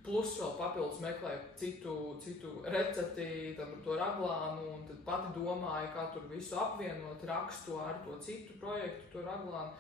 Plus vēl papildus meklēju citu recepti, tad to raglānu, un tad pati domāju, kā tur visu apvienot, rakstu ar to citu projektu, to raglānu.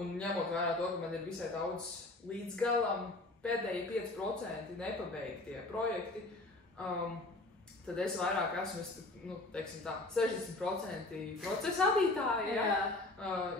Un ņemot vērā to, ka man ir visai daudz līdz galam pēdēji 5% nepabeigtie projekti, tad es vairāk esmu, teiksim tā, 60% procesa vadītāja,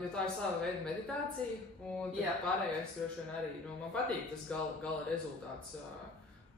jo tā ir sava veida meditācija, un tad pārējais droši vien arī, man patīk tas gala rezultāts,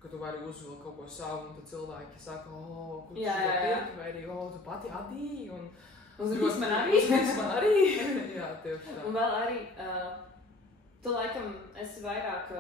ka tu vari uzvilkt kaut ko savu, un tad cilvēki saka, kur tu to pirki, vai arī, tu pati adīji, un uzrūs man arī. Jā, tieši tā. Un vēl arī, tu laikam esi vairāk,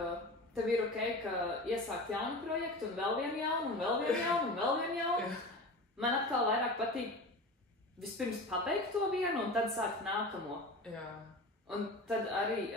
tev ir ka iesākt jaunu projektu, un vēl vienu jaunu, un vēl vienu jaunu, un vēl vienu jaunu. Man atkal vairāk patīk vispirms pabeigt to vienu, un tad sākt nākamo. Jā. Un tad arī...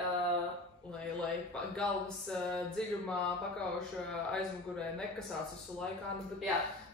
Lai galvas dziļumā pakauša aizmugurē nekasās visu laikā, bet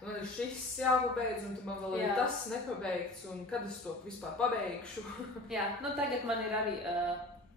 man ir šis jāpabeidz, un man vēl ir tas nepabeigts, un kad es to vispār pabeigšu. Jā, tagad man ir arī...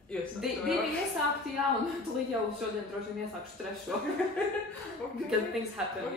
Divi iesākti, un tu līdz jau šodien droši vien iesākšu trešo. Because things happen,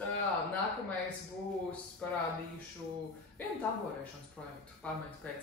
Tā, nākamais būs parādīšu vienu tamborēšanas projektu, pārmaiņas pēc.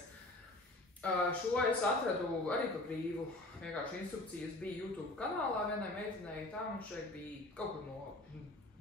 Šo es atradu arī pa brīvu, vienkārši instrukcijas bija YouTube kanālā vienai meitenei, tā un šeit bija kaut kur no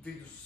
vidus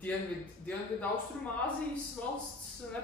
Dienvidu Austrumāzijas valsts, vai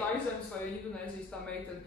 Taizemes vai Indonēzijas tā meitene.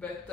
Bet,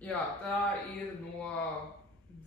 tā ir no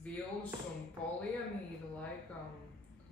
vilnas un poliemīda laikam,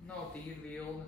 nav tīra vilna,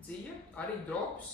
dzija, arī drops.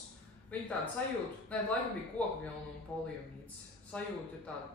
Viņa tāda sajūta, laikam bija koku vilna un poliemīds. Sajūta ir tāda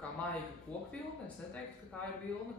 kā maiga koku vilna, es neteiktu, ka tā ir vilna.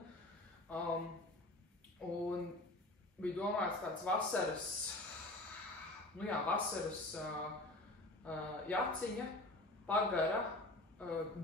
Un bija domāts tāds vasaras jaciņa, pagara,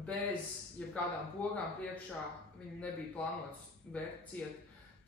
bez jebkādām pogām priekšā, viņi nebija plānots vērt ciet.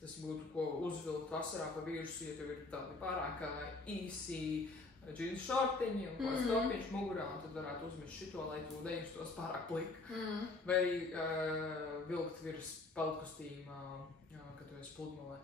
Tas būtu, ko uzvilkt vasarā pa virsu, ja tev ir tādi pārāk īsi džins šortiņi un kāds topiņš mugurā, un tad varētu uzmest šito, lai tu nejustos pārāk pliki. Vai vilkt virs peltkostīma, kad tu esi pludmalē.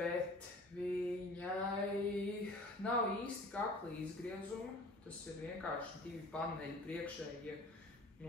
Bet viņai nav īsti kaklī izgriezuma, tas ir vienkārši 2 paneļi priekšējie.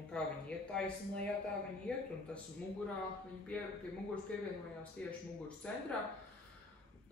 Kā viņi iet taisni, lai tā viņi iet, un tas mugurā, viņi pie muguras pievienojās tieši muguras centrā.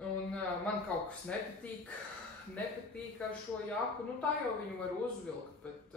Un man kaut kas nepatīk ar šo jaku, tā jau viņu var uzvilkt, bet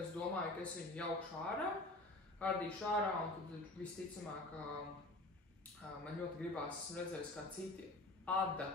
es domāju, ka es viņu jaukšu ārdīšu ārā, un tad visticamāk, man ļoti gribās, esmu redzējis, kā citi ada,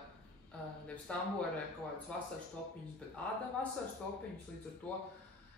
nevis tamborē kaut kādus vasaras topiņus, bet ada vasaras topiņus, līdz ar to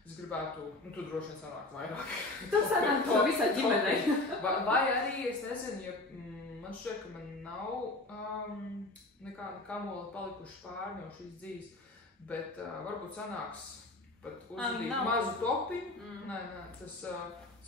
es gribētu, tu droši vien sanāk vairāk. Tu sanāk to visā ģimenei. Vai arī, es nezinu, ja man šķiet, ka man nav nekāda kamola palikuši pāri no šīs dzīves, bet varbūt sanāks pat uzvadīt mazu topiņu. Nē, tas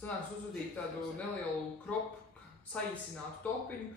sanāks uzvadīt tādu nelielu kropu, saīsinātu topiņu,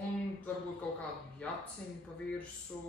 un varbūt kaut kādu jaciņu pa virsu,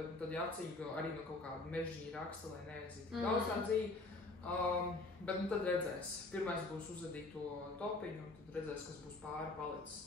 bet tad jaciņu arī no kaut kāda mežģīņa raksta, lai neaiziet tik daudz tā dzīve. Bet tad redzēs. Pirmais būs uzvadīt to topiņu, un tad redzēs, kas būs pāri palicis.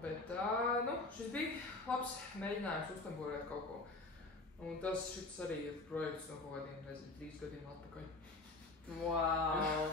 Bet, šis bija labs mēģinājums uztamborēt kaut ko. Un šis arī ir projekts no kaut kādiem, 3 gadiem atpakaļ. Wow!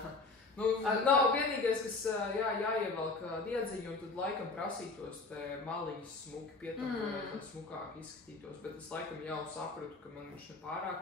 Nav vienīgais, kas jāievelk diedziņu, un tad laikam prasītos te maliņas smuki pietamborēt, lai smukāk izskatītos. Bet es laikam jau sapratu, ka man viņš nepārāk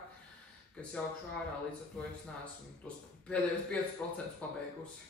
ka es jaukšu ārā, līdz ar to es neesmu tos pēdējos 5% pabeigusi.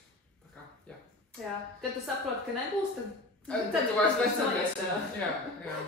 Tā kā, jā. Jā, kad tu saproti, ka nebūs, tad tu vairs nesamies. Jā.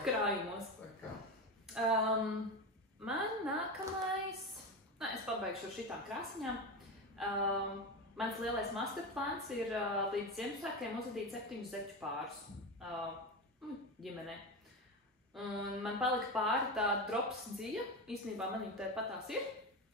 Krājumos. Tā kā. Man nākamais, es pabeigšu ar šitām krāsiņām. Mans lielais masterplāns ir līdz Ziemassvētkiem uzvadīt 7 zeķu pārus ģimenē. Un man palika pāri tā drops dzija, īstenībā man viņa tāpat tās ir,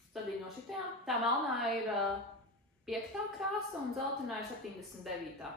stadīja no šitajām. Tā melnā ir 5. krāsa un zeltainā ir 79.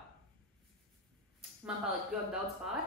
Man palika ļoti daudz pāri.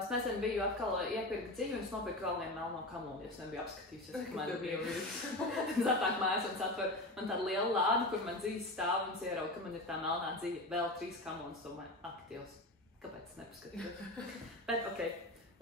Es nesen biju atkal iepirkt dziju un es nopirku vēl vienu melno kamoli, es nebiju apskatījusies, ka man bija zatāk mājās un es atveru man tādu lielu lādu, kur man dzijas stāv un es ieraugu, ka man ir tā melnā dzija, vēl 3 kamoli, es domāju, aktīvs, kāpēc es nepaskatījos? Bet, okei.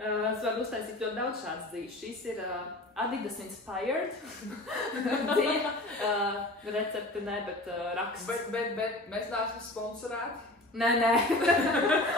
Es varu uztaisīt ļoti daudz šādas dzīves. Šis ir Adidas Inspired dzīve. Recepte ne, bet raksts. Bet mēs neesam sponsorēti. Nē.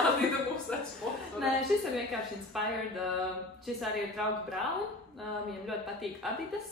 Adidas mūs nesponsorē. Nē, šis ir vienkārši Inspired. Šis arī ir draugu brāli. Viņam ļoti patīk Adidas.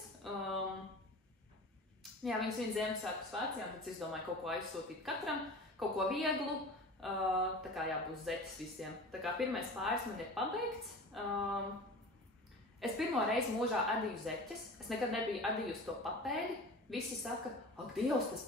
Jā, viņas viņa Ziemassvētku svētījām, tad es domāju kaut ko aizsūtīt katram, kaut ko vieglu. Tā kā jābūs zeķis visiem. Tā kā pirmais pāris man ir pabeigts. Es pirmo reizi mūžā adīju zeķes. Es nekad nebiju adījusi to papēdi. Visi saka, ak, Dievs, tas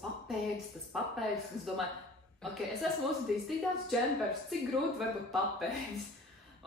papēdis. Es domāju, ok, es esmu uzadījis tik daudz džemperus, cik grūti var būt papēdis.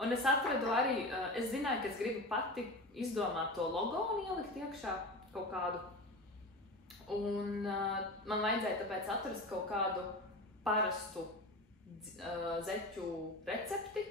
Un es atradu arī, es zināju, ka es gribu pati izdomāt to logo un ielikt iekšā kaut kādu. Un man vajadzēja tāpēc atrast kaut kādu parastu zeķu recepti,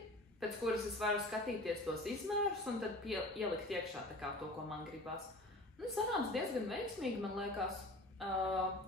pēc kuras es varu skatīties tos izmērus un tad ielikt iekšā tā kā to, ko man gribās. Nu, sanāca diezgan veiksmīgi, man liekas.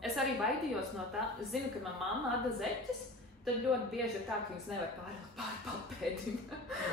Es arī baidījos no tā. Es zinu, ka man mamma ada zeķes, tad ļoti bieži ir tā, ka viņas nevar pāri papēdim.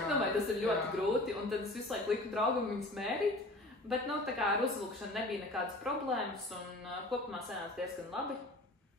Domāju, tas ir ļoti grūti, un tad es visu laiku liku draugam viņas mērīt. Bet, nu, tā kā ar uzvilkšanu nebija nekādas problēmas, un kopumā sanāca diezgan labi.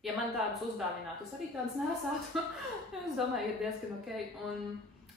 Ja man tādus uzdāvinātu, es arī tādus nesātu. Es domāju, ir diezgan ok. Un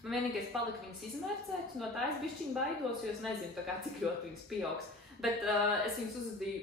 man vienīgais palika viņas izmērcēt, no tā es bišķiņ baidos, jo es nezinu, tā kā, cik ļoti viņas pieaugs. Bet es viņas uzadīju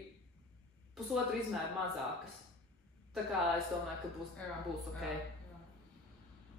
pusotru izmēru mazākas. Tā kā es domāju, ka būs ok. Jā.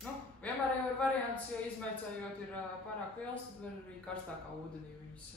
Nu, vienmēr jau ir variants, ja izmērcējot ir pārāk liels, tad var arī karstākā ūdenī viņas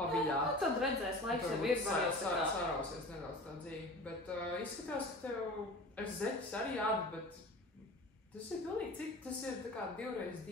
paviļāt. Tad redzēs, laiks jau ir variants. Sarausies nedaudz tā dzīve. Bet izskatās, ka tev es zeķis arī ādu, bet tas ir pilnīgi cik, tas ir tā kā 2x2?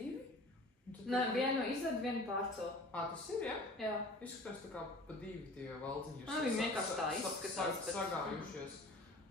Nē, vienu izved, vienu pārcel. Tas ir, jā? Jā. Izskatās tā kā pa 2 tie valdziņi. Viņi vienkārši tā izskatās. Sagājušies.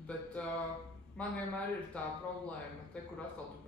Bet man vienmēr ir tā problēma, te, kur atkal tu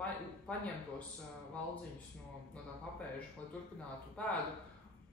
paņem tos valdziņus no tā papēža, lai turpinātu pēdu.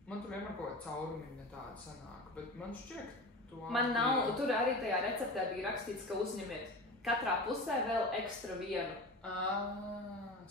Man tur vienmēr kaut kā caurumiņa tāda sanāk, bet man šķiet to... Man nav, tur arī tajā receptē bija rakstīts, ka uzņemiet katrā pusē vēl ekstra vienu.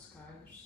Skaidrs.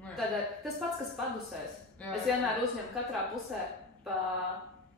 Nu, tad tas pats, kas padusēs. Jā, es vienmēr uzņemu katrā pusē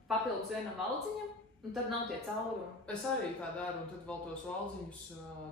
papildus vienam valdziņam, un tad nav tie caurumi. Es arī tā daru, un tad vēl tos valdziņus,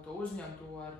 to uzņemto ar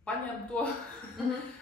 paņem to,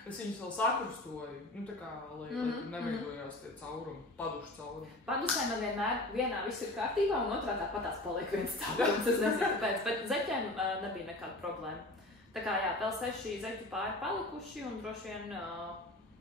es viņus vēl sakrustoju, nu tā kā, lai neveidojās tie caurumi, paduši caurumi. Padusē man vienā viss ir kārtībā, un otrā tāpatās paliek viens caurums, es nezinu kāpēc, bet zeķiem nebija nekāda problēma. Tā kā jā, vēl 6 zeķu pāri palikuši, un droši vien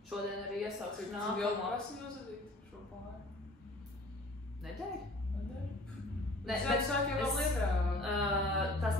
šodien arī iesaukšu nākamo. Tu vēl varēsim uzadīt šo pāri? Nedēļu? Tās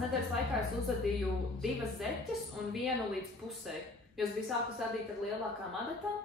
nedēļas laikā es uzadīju 2 zeķes un 1 līdz pusē. Jo es biju sākus adīt ar lielākām adatām,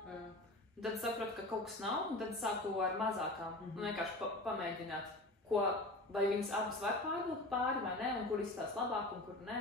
tad sapratu, ka kaut kas nav, un tad sāku ar mazākām. Un vienkārši pamēģināt, vai viņas abas var pārvilkt pāri vai ne, un kur izstās labāk un kur ne.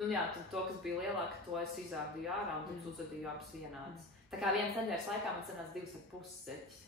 Un jā, tad to, kas bija lielāka, to es izārdīju ārā un tad uzadīju abas vienādas. Tā kā vienas nedēļas laikā man sanāca 2,5 zeķes.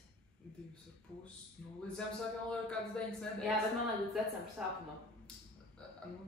2,5. Nu, līdz Ziemassvētkiem vēl ir kādas 9 nedēļas. Jā, bet man liekas līdz decembra sākumā.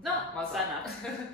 Nu, sanāk.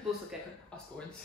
Būs ok. 8.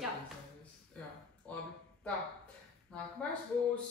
7 nedēļas. Jā, labi. Tā. Nākamais būs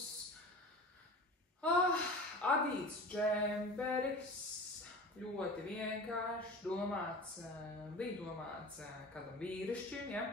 adīts džemperis. Ļoti vienkārši domāts, bija domāts kādam vīrišķim, ja?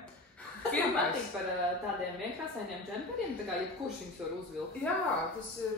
Man patīk par tādiem vienkāršainiem džemperiem, tā kā jebkurš viņus var uzvilkt. Jā, tas ir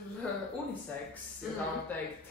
unisex, ja tā var teikt.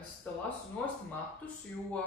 Es te lasu nost matus, jo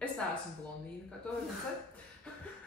es neesmu blondīna, kā to var redzēt.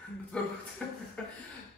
Bet varbūt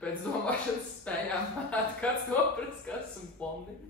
pēc domāšanas spējām varētu kāds noprast, ka esmu blondīna.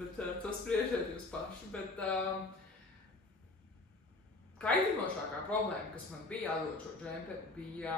Bet to spriežiet jūs paši. Bet kaitinošākā problēma, kas man bija jādod šo džemperi, bija,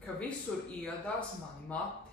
ka visur iedās mani mati.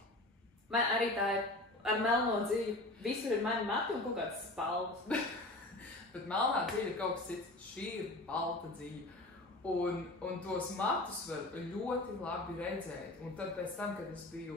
Man arī tā ir ar melno dziļu. Visur ir mani mati un kaut kāds spalvas. Bet melnā dziļa ir kaut kas cits. Šī ir balta dziļa. Un tos matus var ļoti labi redzēt. Un tad pēc tam, kad es biju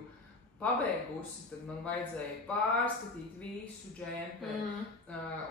pabeigusi, tad man vajadzēja pārskatīt visu džemperi.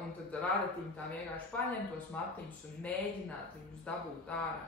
Un tad rādatiņi tā vienkārši paņem tos matiņus un mēģināt viņus dabūt ārā.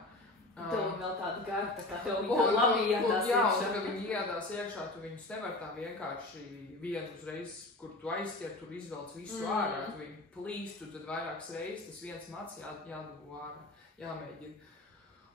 Tev vēl tāda gara, tā kā tev viņi labi iedās iekšā. Jā, un kad viņi iedās iekšā, tu viņus nevar tā vienkārši vienu uzreiz, kur tu aizķer, tur izvelc visu ārā, tu viņu plīst, tad vairākas reizes tas viens mats jādabū ārā, jāmēģina.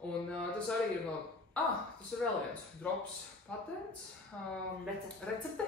Un tas arī ir tas ir vēl viens drops patents, recepte.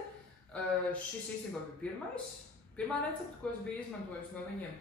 Šis īstenībā bija pirmā recepte, ko es biju izmantojusi no viņiem.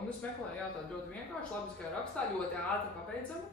Un es meklēju tādu ļoti vienkārši, labiskajā rakstā, ļoti ātri pabeidzamu.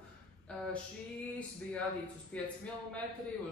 Šīs bija radīts uz 5 mm,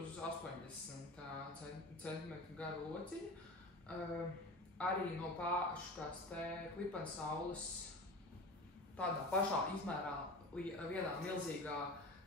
uz 80 cm garu lociņu. Arī no tās te klipansaules tādā pašā izmērā vienā milzīgā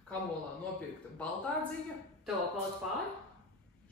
kamolā nopirkta baltā dziļa. Tev vēl paliek pāri?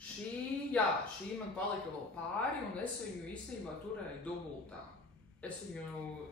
Šī man palika vēl pāri, un es viņu īstenībā turēju dubultā.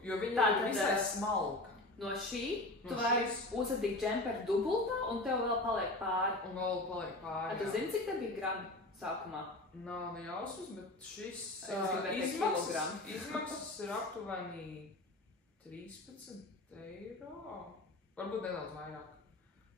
Jo viņa ir visai smalka. No šī tu vari uzadīt džemperi dubultā, un tev vēl paliek pāri. Un vēl paliek pāri, Tu zini, cik te bija grami sākumā? Nav nejausmas, bet šis izmaksas ir aptuveni 13 eiro. Varbūt nedaudz vairāk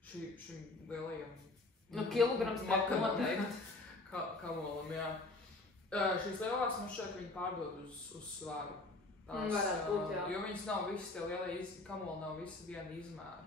šim lielajam. Kilograms noteikti. Kamolam, jā. Šīs lielās man šeit viņi pārdod uz svaru. Varētu būt, jā. Jo viņas nav visi, tie lielie kamoli nav visi viena izmēra.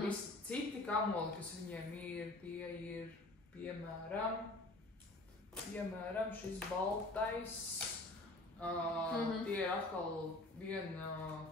Visi citi kamoli, kas viņiem ir, tie ir, piemēram, šis baltais. Tie ir atkal viena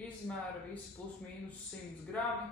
izmēra, visi plus mīnus 100 grami.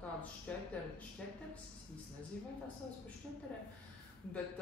Tādas šķeteres, es īsti nezinu, vai tās sauc par šķeterēm, bet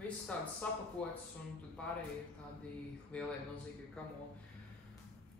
viss tādas sapakotas, un tad pārējie ir tādi lielie milzīgi kamoli.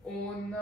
Un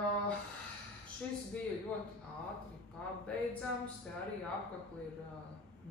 šis bija ļoti ātri pabeidzams, te arī apkakli ir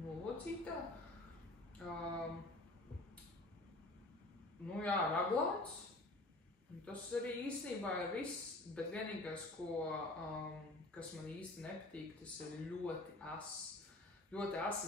nolocītā. Raglāns. Tas arī īstenībā ir viss, bet vienīgais, kas man īsti nepatīk, tas ir ļoti asa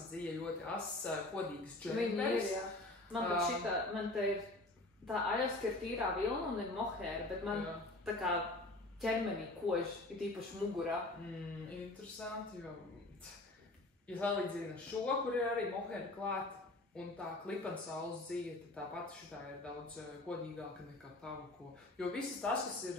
dziļa, ļoti asa kodīgas džemperis. Man te ir tā aļaska ir tīrā vilna un ir mohēra, bet man tā kā ķermenī kož, ir īpaši mugurā. Interesanti, jo ja salīdzina šo, kur ir arī mohēra klāt, un tā klipansaules dzīve, tad tāpat šitā ir daudz kodīgāka nekā tava, jo visas tas, kas ir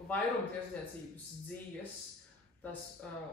vairumtirdzniecības dzīves,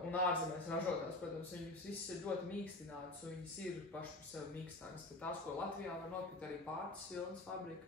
un ārzemēs ražotās, protams, viņas visas ir ļoti mīkstinātas, un viņas ir paši par sevi mīkstākas, bet tās, ko Latvijā var nopirkt arī Pārtas vilnas fabrika.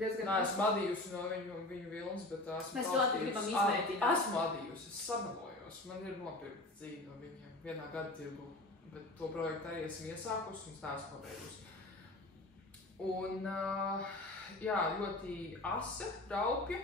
Esmu adījusi no viņu vilnas, bet mēs ļoti gribam izmēģināt. Esmu adījusi, es samelojos, man ir nopirkta dzīve no viņiem vienā gada tirgu, bet to projektu arī esmu iesākusi un neesmu pabeigusi. Un, ļoti asa, raupja.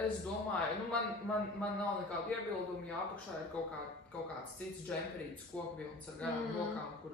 Es domāju, man nav nekāda iebilduma, ja apakšā ir kaut kāds cits džemperītis kokvilns ar garām rokām, kur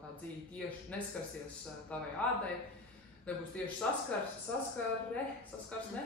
tā dzīve tieši neskarsies tavai ādai, nebūs tieši saskarsne,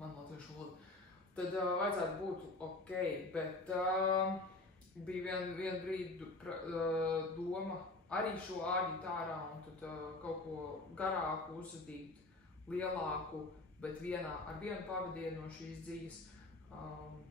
man latviešu valoda, tad vajadzētu būt ok, bet bija vien brīdi doma arī šo ādīt ārā un tad kaut ko garāku uzadīt, lielāku, bet ar vienu pavadienu no šīs dzīves,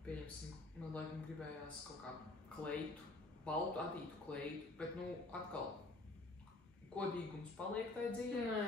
pieņemsim, man laikam gribējās kaut kādu kleitu, baltu adītu kleitu, bet, atkal kodīgums paliek tai dzīvē.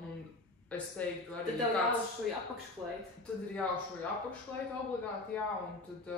Un es teiktu arī, tad tev jāuzšuja apakškleita. Tad ir jāuzšuja apakškleita obligāti, jā, un tad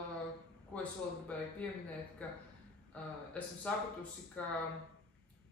ko es vēl gribēju pieminēt, ka esmu sapratusi, ka,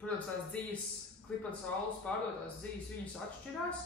protams, tās dzīves, Klipa un Saules pārdotās dzīves, viņas atšķirās.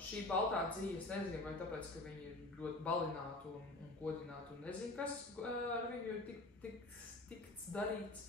Šī baltā dzīve, es nezinu, vai tāpēc, ka viņi ir ļoti balināti un kodināti un nezinu, kas ar viņu ir tiks darīts.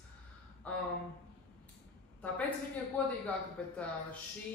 Tāpēc viņa ir kodīgāka, bet šī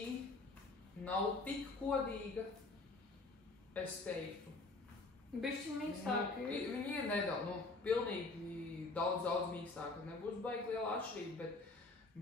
nav tik kodīga, es teiktu. Bišķi mīkstāki. Viņi ir nedaudz, pilnīgi daudz mīkstāka. Nebūs baigi liela atšķirība,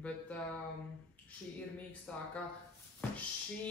bet šī ir mīkstāka. Šī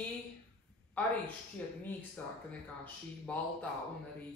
arī šķiet mīkstāka nekā šī baltā, un arī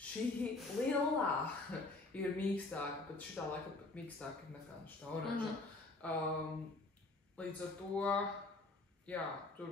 šī lielā ir mīkstāka, bet šitā laika pat mīkstāka nekā šitā oranža. Līdz ar to, jā, tur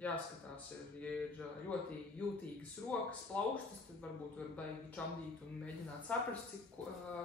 jāskatās, ja ir ļoti jūtīgas rokas, plaustas, tad varbūt var baigi čamdīt un mēģināt saprast, cik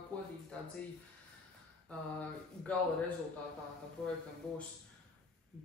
kodīgi tā dzīve gala rezultātā tam projektam būs.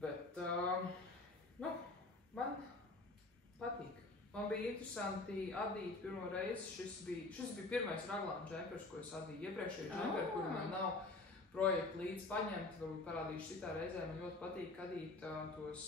Bet, man patīk. Man bija interesanti adīt pirmo reizi. Šis bija pirmais Raglan džempers, ko es adīju. Iepriekšēji džemperi, kuri man nav projektu līdz paņemti, varbūt parādīšu citā reizē. Man ļoti patīk adīt tos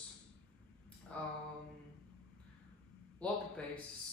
Lopipaces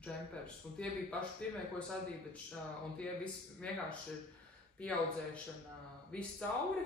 džempers. Un tie bija paši pirmie, ko es adīju, un tie visi vienkārši ir pieaudzēšana viss cauri.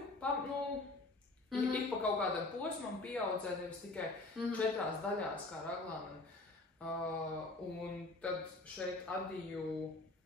Ik pa kaut kādam posmam pieaudzē, nevis tikai 4 daļās kā Raglanam. Un tad šeit adīju,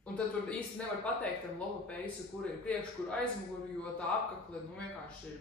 un tad tur īsti nevar pateikt ar Lopipaceu, kur ir priekš, kur aizmuguri, jo tā apkakle vienkārši ir,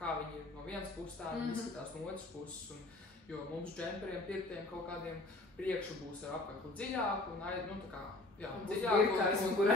kā viņi ir no vienas puses, tā viņi izskatās no otras puses. Jo mums džemperiem pirktiem kaut kādiem priekšu būs ar apkakli dziļāku un dziļāku aizmugurē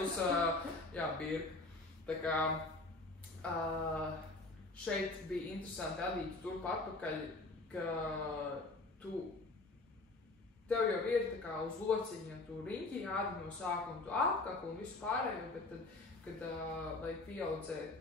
būs birka. Tā kā šeit bija interesanti adīt turp atpakaļ, ka tev jau ir tā kā uz lociņa, tu riņķi jādi no sākuma, tu apkakli un visu pārējo, bet tad, kad vajag pieaudzēt,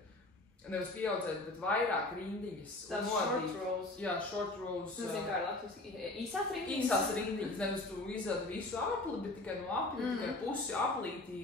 nevis pieaudzēt, bet vairāk rindiņas. Tās short rolls. Jā, short rolls. Nezinu, kā ir Latvijas īsās rindiņas? Īsās rindiņas, nevis tu izvadi visu apli, bet tikai no apli, tikai pusi aplītī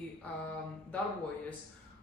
darbojies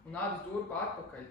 un adi turp atpakaļ.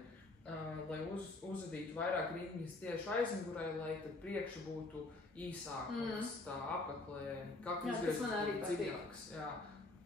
Lai uzadītu vairāk rindiņas tieši aizmugurē, lai tad priekša būtu īsāks, tā apaklē, kaklu izgriezt dziļāks.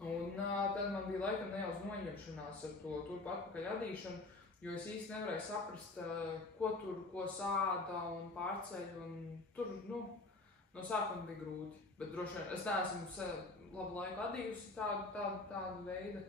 Un tad man bija laikam nedaudz noņemšanās ar to turp atpakaļ adīšanu, jo es īsti nevarēju saprast, ko sāda un pārceļ, un tur, no sākuma bija grūti. Bet droši vien es neesmu labu laiku adījusi tādu veidu.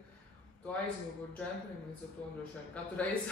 To aizmuguru džemperim, līdz ar to droši vien katru reizi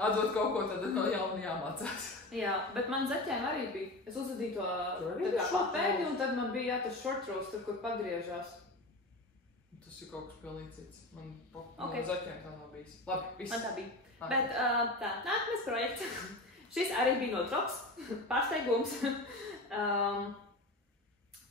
atdot kaut ko, tad no jauna jāmācās. Jā, bet man zeķēm arī bija. Es uzadīju to papēdi, un tad man bija tas short rolls, tur, kur pagriežās. Tas ir kaut kas pilnīgi cits. Man zeķēm tā nav bijis. Labi, viss. Man tā bija. Bet nākamais projekts. Šis arī bija no Drops. Pārsteigums.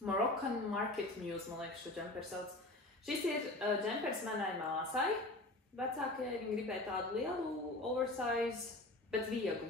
Moroccan Market Muse, man liekas, šo džemperu sauc. Šis ir džempers manai māsai. Vecākajai viņa gribēja tādu lielu oversize, bet vieglu.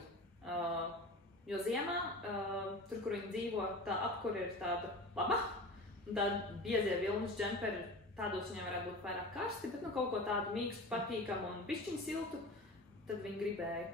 Jo ziemā, tur, kur viņa dzīvo, tā apkura ir tāda laba. Un tāda biezie vilnas džemperi, tādos viņam varētu būt vairāk karsti, bet kaut ko tādu mīkstu, patīkamu un bišķiņu siltu, tad viņa gribēja.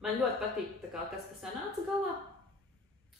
Man ļoti patīk, kas tas sanāca galā.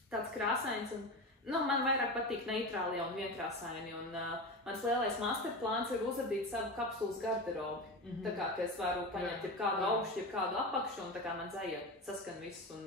Tāds krāsains un man vairāk patīk neitrālie un vienkrāsaini, un mans lielais masterplāns ir uzadīt savu kapsulas garderobi. Tā kā, ka es varu paņemt jebkādu augšu, jebkādu apakšu, un tā kā man dzeja saskan viss, un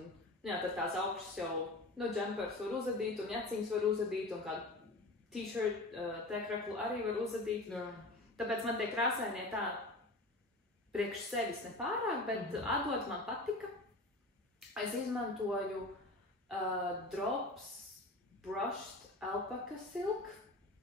tad tās augšas jau, džempers var uzadīt, un jaciņas var uzadīt, un kādu t-shirt, tēkraklu arī var uzadīt. Tāpēc man tie krāsainie tā priekš sevis nepārāk, bet atdot man patika. Es izmantoju Drops Brushed Alpaca Silk.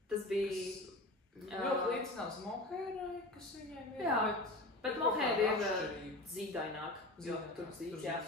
Tas bija... ļoti līdzinās mohērai, kas viņiem ir. Jā, bet mohēra ir zīdaināk. Jo tur zīd, jā.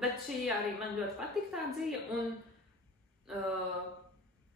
Bet šī arī man ļoti patīk tā dzīja, un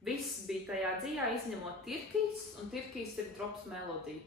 viss bija tajā dzījā, izņemot Tirkijs, un Tirkijs ir Drops Melody.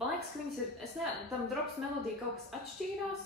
Man liekas, ka viņas ir, tam Drops Melody kaut kas atšķīrās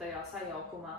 tajā sajaukumā.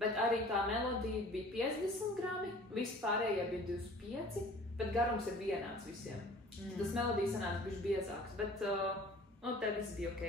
Bet arī tā melodija bija 50 grami, viss pārējie bija 25, bet garums ir vienāds visiem. Tas melodijas sanāca bišķi biezāks, bet nu, te viss bija ok.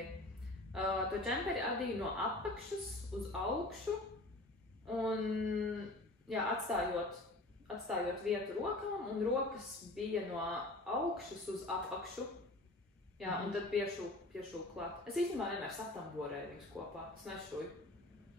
To džemperi adīju no apakšas uz augšu un, jā, atstājot vietu rokām, un rokas bija no augšas uz apakšu. Jā, un tad piešūku klāt. Es īstenībā vienmēr satamborēju viņus kopā, es nešūju.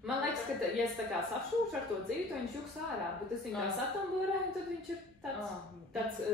Man liekas, ka, ja es tā kā sašūšu ar to dzīvi, to viņš juks ārā, bet es viņu tā satamborēju, un tad viņš ir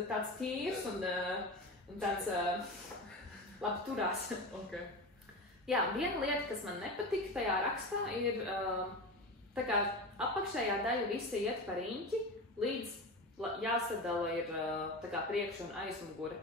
tāds tīrs un tāds labi turās. Okay. Jā, viena lieta, kas man nepatika tajā rakstā, ir tā kā apakšējā daļa visa iet par riņķi, līdz jāsadala ir tā kā priekš un aizmugure.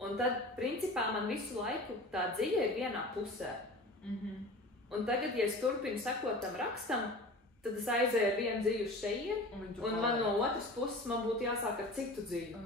Un tad, principā, man visu laiku tā dziļa ir vienā pusē. Un tagad, ja es turpinu sekot tam rakstam, tad es aizēju ar vienu dziļu uz šeien, un man no otras puses man būtu jāsāk ar citu dziļu.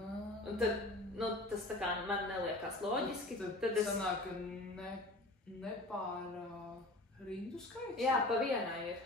Un tad, nu, tas tā kā man neliekās loģiski. Tad es sanāk, ka nepār rindu skaits? Jā, pa vienai ir.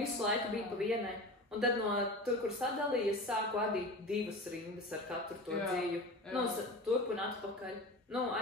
Visu laiku bija pa vienai. Un tad no tur, kur sadalīja, es sāku adīt 2 rindas ar katru to dzīju. Nu, turp un atpakaļ. Nu,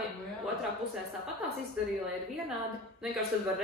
otrā pusē es tāpatās izdarīju, lai ir vienādi. Vienkārši tad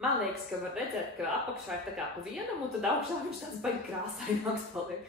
man liekas, ka var redzēt, ka apakšā ir tā kā pa vienam, un tad augšā viņš tāds baigi krāsaināks paliek.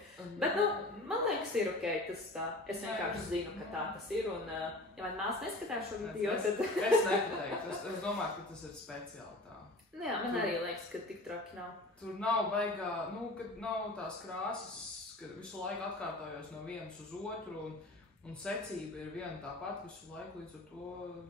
Bet, nu, man liekas, ir ok, tas tā. Es vienkārši zinu, ka tā tas ir, un, ja man māsa neskatās šo video, tad... Es nepateiktu, es domāju, ka tas ir speciāli tā. Nu jā, man arī liekas, ka tik traki nav. Tur nav baigā, nu, kad nav tās krāsas, kad visu laiku atkārtojos no vienas uz otru, un secība ir viena tāpat visu laiku, līdz ar to...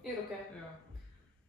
Ir ok. Jā.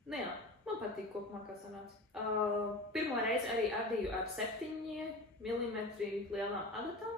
Nu jā, man patīk kopumā, kā sanāca. Pirmo reizi arī adīju ar 7 mm lielām adatām.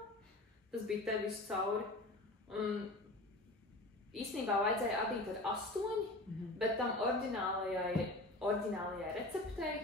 Tas bija te visu cauri. Un īstenībā vajadzēja adīt ar 8, bet tam oriģinālajai receptei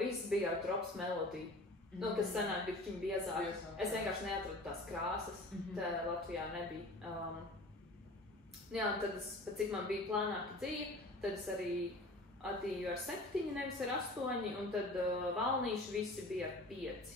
viss bija ar drops melodiju, nu, kas sanāk bišķiņ biezāk. Es vienkārši neatradu tās krāsas, te Latvijā nebija. Jā, un tad cik man bija plānāka dzīve, tad es arī adīju ar 7, nevis ar 8, un tad valnīši visi bija ar 5.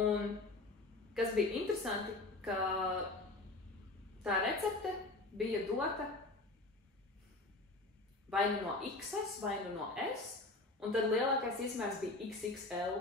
Un kas bija interesanti, ka tā recepte bija dota vai nu no XS, vai nu no S, un tad lielākais izmērs bija XXL,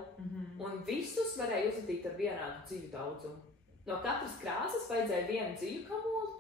un visus varēja uzadīt ar vienādu dzīvu daudzumu. No katras krāsas vajadzēja vienu dzīvu kamoli,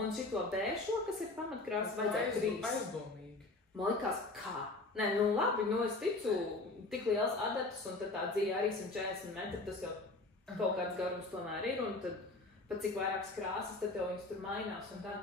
un šito bēšo, kas ir pamatkrāsas, vajadzēja 3. Aizdomīgi. Man likās, kā? Nē, nu labi, nu es ticu, tik liels adatas, un tad tā dzīve arī 140 metri, tas jau kaut kāds garums tomēr ir, un tad pat cik vairākas krāsas, tad tev viņas tur mainās, un tā.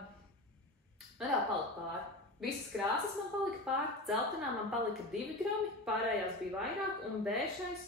Man jau palika pāri. Visas krāsas man palika pāri, dzeltenā man palika 2 grami, pārējās bija vairāk, un bēšais,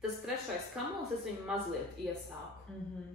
tas 3. kamols, es viņu mazliet iesāku.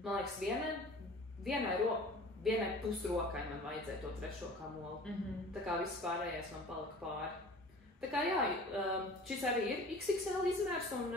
Man liekas, vienai pusrokai man vajadzēja to 3. kamolu. Tā kā viss pārējais man palika pāri. Tā kā jā, šis arī ir XXL izmērs, un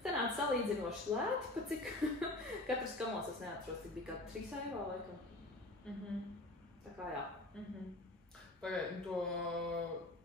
sanāca salīdzinoši lēti, pa cik katrs kamols, es neatceros, cik bija kā 3 eiro laikam. Tā kā jā. Pagaid,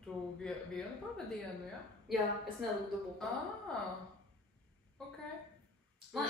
tu vienu pavadienu, jā? Jā, es neliku dubultā. Ok. Un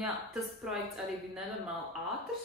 jā, tas projekts arī bija nenormāli ātrs.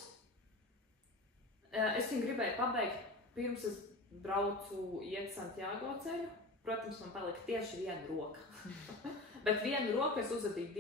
Es viņu gribēju pabeigt pirms es braucu iet Santiago ceļu. Protams, man palika tieši viena roka. Bet vienu roku es uzadīju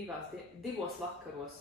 2 vakaros.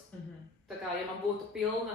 Tā kā, ja man būtu pilna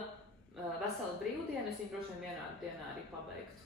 vesela brīvdiena, es viņu droši vien vienā dienā arī pabeigtu.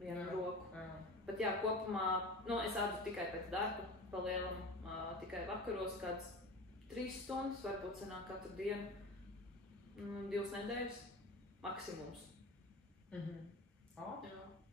Vienu roku. Bet jā, kopumā, nu, es ādu tikai pēc darba, pa lielam, tikai vakaros kāds 3 stundas, varbūt sanāk katru dienu, 2 nedēļas, maksimums. Jā,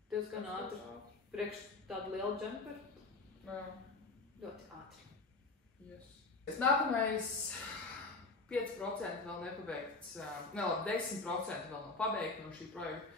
diezgan ātri. Priekš tādu lielu džemperu. Ļoti ātri. Nākamais 5% vēl nepabeigts, ne labi, 10% vēl nav pabeigta no šī projekta.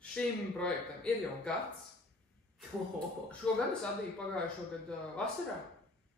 Šim projektam ir jau gads. Šogad es adīju pagājušo gadu vasarā.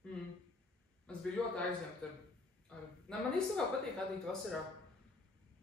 Es biju ļoti aizņemta ar... Man īstenībā patīk adīt vasarā.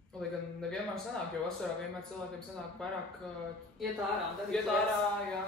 Lai gan nevienmēr sanāk, jo vasarā vienmēr cilvēkiem sanāk vairāk... Iet ārā un darīt lietas. Iet ārā, jā.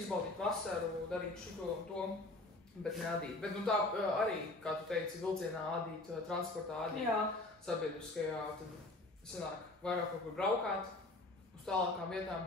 Izbaudīt vasaru, darīt šito un to. Bet neadīt. Bet nu tā arī, kā tu teici, vilcienā adīt, transportā adīt, sabiedriskajā, tad sanāk vairāk kaut kur braukāt uz tālākām vietām.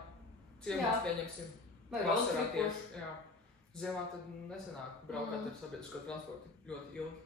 Ciemos pieņemsim. Vai vasarā tieši, jā. Ziemā tad nesanāk braukāt ar sabiedrisko transportu ļoti ilgi.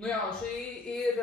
Nu jā, šī ir,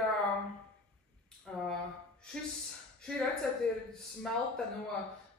šī recepte ir smelta no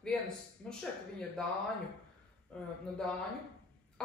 vienas, nu šeit viņa ir dāņu, no dāņu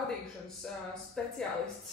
adīšanas speciālists.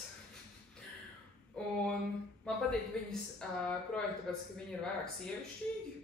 Un man patīk viņas projekti, tāpēc, ka viņi ir vairāk sievišķīgi.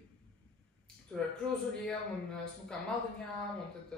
Tur ar kruzuļiem un smukām maldiņām un tad,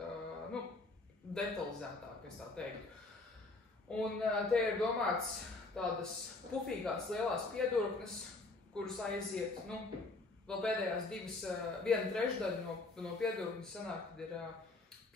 nu, detalizētāk, es tā teiktu. Un te ir domāts tādas pufīgās lielās piedurknes, kuras aiziet, nu, vēl pēdējās divas, 1/3 no piedurknes sanāk, tad ir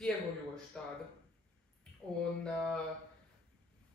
pieguļoša tāda. Un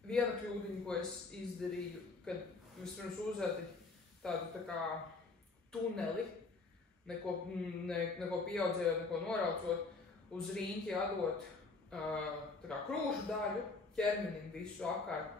viena kļūdiņa, ko es izdarīju, kad vispirms uzvedi tādu tā kā tuneli, neko pieaudzējot, neko noraucot, uz rīņķi atdot tā kā krūžu daļu, ķermenim visu apkārt.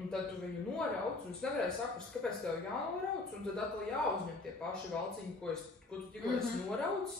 Un tad tu viņu norauc, un es nevarēju saprast, kāpēc tev jānorauc, un tad atkal jāuzņem tie paši valciņi, ko tu tikko esi norauc.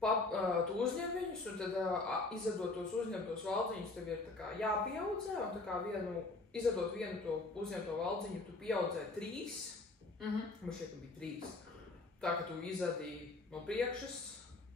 Tu uzņem viņus, un tad izadot tos uzņemtos valciņus, tev ir tā kā jāpieaudzē, un tā kā izadot vienu to uzņemto valciņu, tu pieaudzē 3. Man šeit bija 3. Tā, ka tu izadīji no priekšas,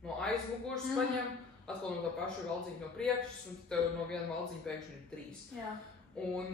no aizmugurs paņem, atkal no tā paša valdziņa no priekšas, un tev no viena valdziņa pēkšņi ir 3. Jā. Un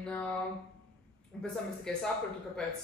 pēc tam es tikai sapratu, kāpēc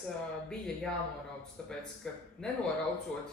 bija jānorauc, tāpēc, ka nenoraucot,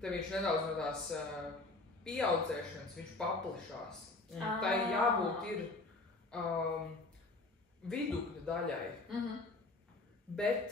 te viņš nedaudz no tās pieaudzēšanas, viņš paplišās. Un tai jābūt ir vidukļa daļai. Bet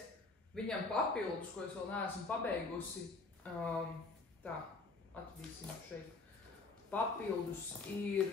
viņam papildus, ko es vēl neesmu pabeigusi, tā, atradīsim šeit, papildus ir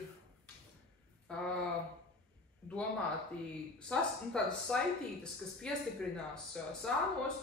domāti tādas saitītas, kas piestiprinās sānos,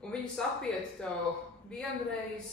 un viņas apiet tev vienreiz,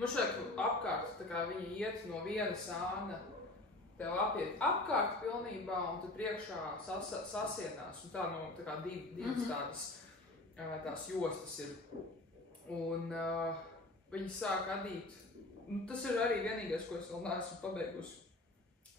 nu šeit apkārt, tā kā viņi iet no viena sāna, tev apiet apkārt pilnībā, un tad priekšā sasienās, un tā no tā kā divas tādas tās jostas ir. Un viņi sāk adīt, tas ir arī vienīgais, ko es vēl neesmu pabeigusi,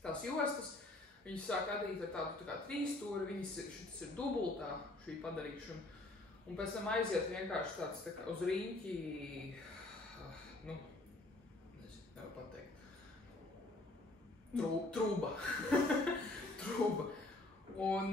tās jostas, viņi sāk adīt ar tādu tā kā 3 stūri, šis ir dubultā šī padarīšana, un pēc tam aiziet vienkārši tāds tā kā uz riņķi, nu, nezinu, nevar pateikt. Trūba. Trūba. Un,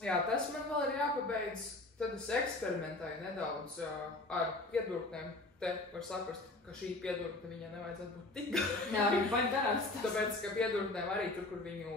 jā, tas man vēl ir jāpabeidz, tad es eksperimentēju nedaudz ar piedurknēm. Te var saprast, ka šī piedurkne viņai nevajadzētu būt tik gara. Jā, viņa baigi garās. Tāpēc, ka piedurknēm arī tur, kur viņu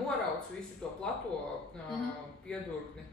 norauc visu to plato piedurkni,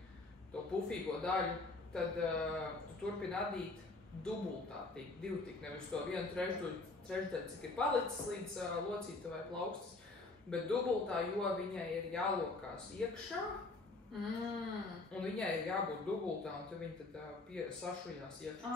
to pufīgo daļu, tad tu turpini adīt dubultā, divu tik, nevis to 1/3, cik ir palicis līdz locīta vai plaukstas, bet dubultā, jo viņai ir jālokās iekšā, un viņai ir jābūt dubultā, un tad viņa tad sašujās iekšā.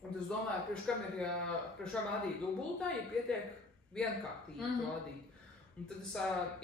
Un es domāju, priekš kam adīt dubultā, ja pietiek vienkārtīgi to adīt. Un tad es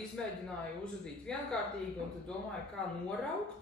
izmēģināju uzadīt vienkārtīgi, un tad domāju, kā noraukt,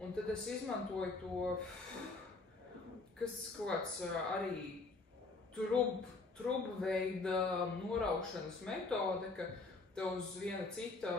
un tad es izmantoju to, kas kāds arī trubveida noraukšanas metode, ka tev uz viena cita,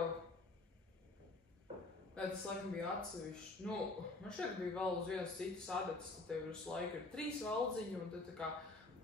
tas laikam bija atsevišķi, nu, man šeit bija vēl uz vienas citas adatas, tad tev uz laiku ir 3 valdziņi, un tad tu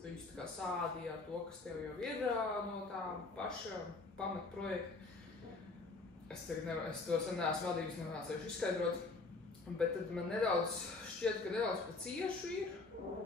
viņus tā kā sādīja ar to, kas tev jau ir no tā paša pamatprojekta. Es to sen neesmu vadījis, neesmu izskaidrot, bet tad man nedaudz šķiet, ka nedaudz pa ciešu ir,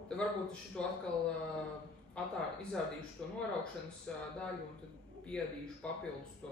tad varbūt es šito atkal izrādīšu to noraukšanas daļu un tad piedīšu papildus to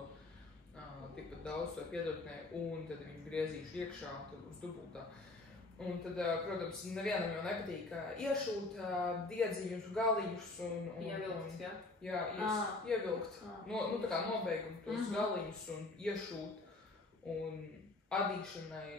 tikpat daudz to piedurknē un tad viņu griezīšu iekšā uz dubultā. Un tad, protams, nevienam jau nepatīk iešūt diedziņus, galiņus un ievilkt, jā? Jā, ievilkt. Nu tā kā nobeigumu tos galiņus un iešūt un adīšanai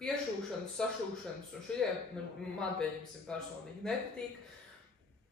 piešūšanas, sašūšanas un šitie man pieņemsim personīgi nepatīk.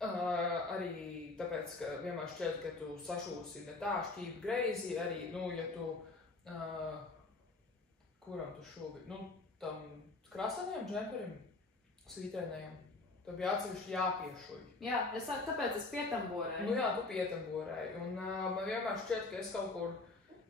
Arī tāpēc, ka vienmēr šķiet, ka tu sašūsi ne tā šķīvi greizi, arī, nu, ja tu, kuram tu šūvi, nu, tam krāsainajam džemperim, svītrēnējam. Tad bija atsevišķi jāpiešuj. Jā, tāpēc es pietamborēju. Nu jā, tu pietamborēji. Un man vienmēr šķiet, ka es kaut kur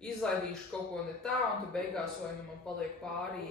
izlaidīšu kaut ko ne tā, un tad beigās vai nu man paliek pārī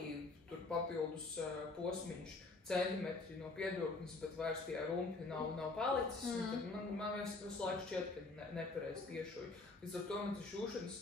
tur papildus posmiņš, centimetri no piedurknes, bet vairs tie rumpi nav palicis. Un tad man visu laiku šķiet, ka nepareizi piešuj. Līdz ar to man tas šūšanas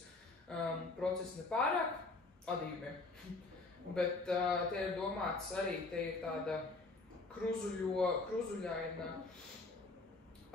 process nepārāk adījumiem. Bet tie ir domāts arī, te ir tāda kruzuļaina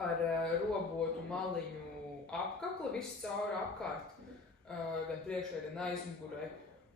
ar robotu maliņu apkakla, viss cauri apkārt, gan priekšē, gan aizmugurē.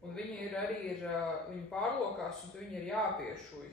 Un viņi viņi pārlokās, un viņi ir jāpiešuj.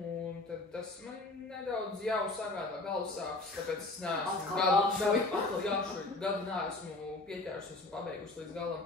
Un tad tas man nedaudz jau sagādā galvasāpes, tāpēc es neesmu gadu neesmu pieķērusies un pabeigusi līdz galam.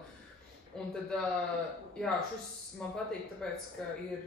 Un tad, jā, šis man patīk, tāpēc, ka ir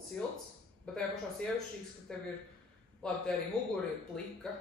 silts, bet tajā pašā sievišķīgs, ka tev ir, labi, te arī muguri ir plika,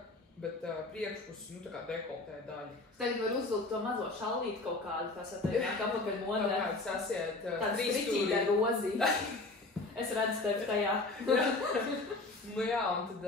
bet priekšpus, tā kā dekoltē daļa. Tagad var uzvilkt to mazo šallīti kaut kādu, tas atveidāk apakaļ modē. Kāds sasiet tāds striķītē rozī. Es redzu tevi tajā. Nu jā, un tad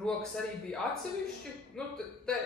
rokas arī bija atsevišķi. Te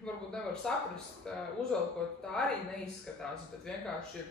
varbūt nevar saprast, uzvelkot tā arī neizskatās, bet vienkārši ir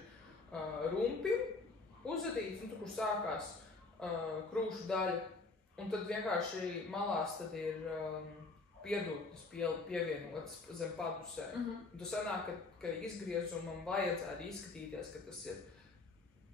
rumpi uzadīts, tur, kur sākās krūšu daļa, un tad vienkārši malās tad ir piedurknes pievienotas zem padusē. Tu sanāk, ka izgriezumam vajadzētu izskatīties, ka tas ir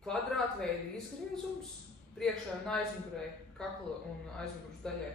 kvadrātveida izgriezums priekšā un aizmugurē, kakla un aizmuguras daļai.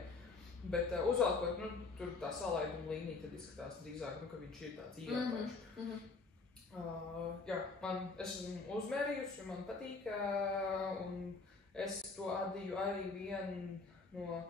Bet uzvalkot, tur tā salaiduma līnija tad izskatās drīzāk, ka viņš ir tāds iepaši. Jā, es esmu uzmērījusi, man patīk, un es to adīju arī vienu no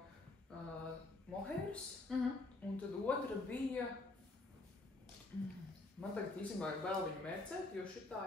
mohēras, un tad otra bija, man tagad īstenībā ir vēl viņu mērcēt, jo šitā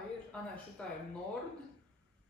ir Nord,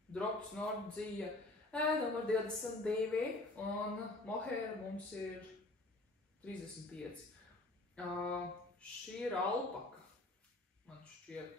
Drops Nord dzija, numur 22, un mohēra mums ir 35. Šī ir alpaka, man šķiet.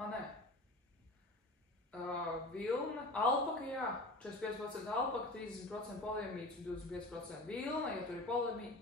Nē. Vilna, alpaka, jā, 45% alpaka, 30% poliamīds un 25% vilna. Ja tur ir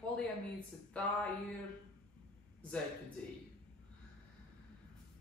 poliamīds, tā ir zeķu dzīve.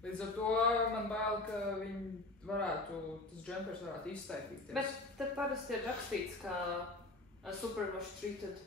Līdz ar to man bail, ka tas džempers varētu izstaipīties. Bet tad parasti ir rakstīts, ka superwash treated.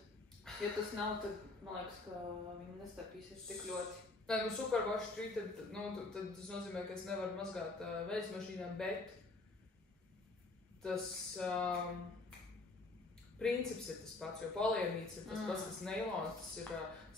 Ja tas nav, tad man liekas, ka viņi nestaipīsies tik ļoti. Nē, superwash treated, tad tas nozīmē, ka es nevaru mazgāt veļas mašīnā, bet tas princips ir tas pats, jo poliamīds ir tas pats, kas neilons, tas ir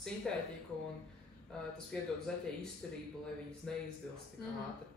sintētika un tas piedod zeķei izturību, lai viņas neizdilst tik ātri.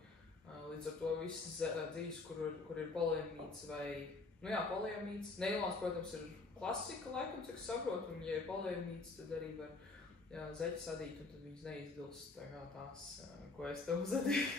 Līdz ar to visas dzīves, kur ir poliamīds vai, poliamīds. Neilons, protams, ir klasika, laikam, cik saprotu, un ja ir poliamīds, tad arī var zeķes adīt, un tad viņas neizdilst tās, ko es tev uzadīju.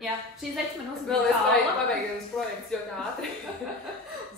Jā, šī zeķes man uzadīja vēl es pabeigties projekts ļoti ātri.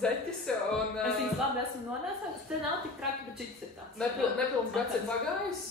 Zeķes, un... Es viņas labi esmu nonāsāts, te nav tik traki, bet šits ir tāds. Nepilns gads ir pagājis.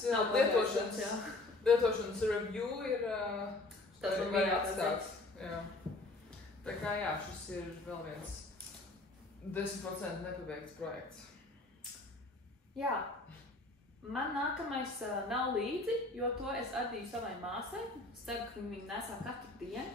Lietošanas review ir... Tas man bija atstāts. Jā. Tā kā jā, šis ir vēl viens 10% nepabeigts projekts. Jā. Man nākamais nav līdzi, jo to es adīju savai māsai. Es ceru, ka viņi nesā katru dienu.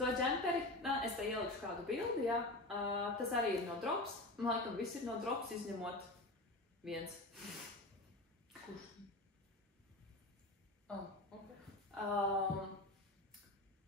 To džemperi, es te ielikšu kādu bildi, jā. Tas arī ir no Drops. Man laikam viss ir no Drops, izņemot viens. Kurš? Okay.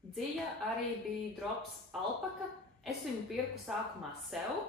Dzija arī bija Drops alpaka. Es viņu pirku sākumā sev.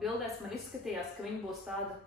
Bildēs man izskatījās, ka viņa būs tāda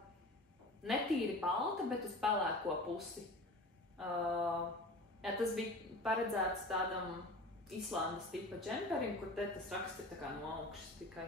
netīri balta, bet uz pelēko pusi. Tas bija paredzēts tādam Islandes tipa džemperim, kur te tas raksts ir tā kā no augšas tikai.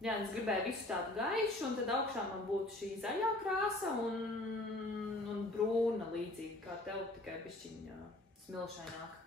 Jā, es gribēju visu tādu gaišu, un tad augšā man būtu šī zaļā krāsa un brūna līdzīgi, kā tev, tikai bišķiņa smilšaināk.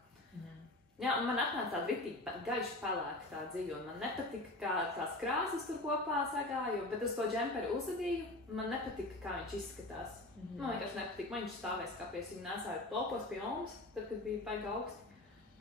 Jā, un man atnāca tāda ritīgi gaiši pelēka tā dzija, un man nepatika, kā tās krāsas tur kopā sagāju, bet es to džemperi uzadīju, man nepatika, kā viņš izskatās. Man vienkārši nepatika, man viņš stāvēs kā pie viņa nesāja topos pie omas, tad, kad bija paigi augsti.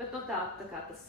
Bet tā kā tas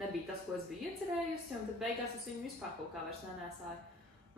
nebija tas, ko es biju iecerējusi, un tad beigās es viņu vispār kaut kā vairs nenēsāju.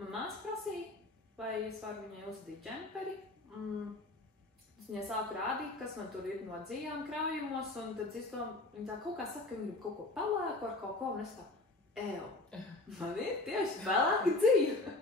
Man māsa prasīja, vai es varu viņai uzadīt džemperi. Es viņai sāku rādīt, kas man tur ir no dzījām krājumos, un tad es domāju, viņa tā kaut kā saka, ka viņa grib kaut ko pelēku ar kaut ko, un es tā, man ir tieši pelēka dzīve.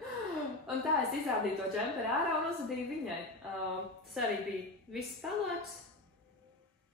Un tā es izrādīju to džemperi ārā un uzadīju viņai. Tas arī bija viss pelēks.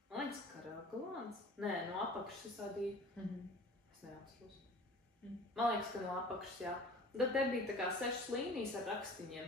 Man liekas, karaglāns. Nē, no apakšas uzadīju. Es neatceros. Man liekas, ka no apakšas, jā. Tad te bija tā kā 6 līnijas ar rakstiņiem.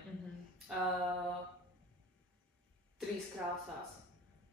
3 krāsās.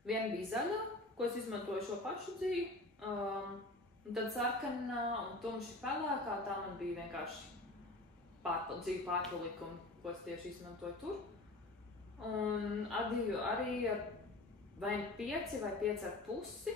Viena bija zaļā, ko es izmantoju šo pašu dzīvi. Un tad sarkanā un tumši pelēkā, tā man bija vienkārši dzīvi pārpalikumi, ko es tieši izmantoju tur. Un adīju arī ar vai 5 vai 5,5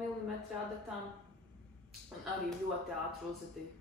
milimetru adatām. Un arī ļoti ātri uzadīju.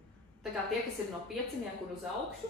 Tā kā tie, kas ir no 5 un uz augšu,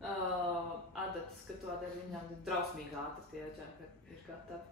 adatas, ka to dara viņam drausmīgi ātri tie džemperi ir gatavi.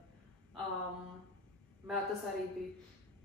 Vēl tas arī bija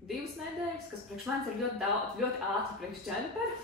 2 nedēļas, kas priekš manis ir ļoti ātri priekš džemperu,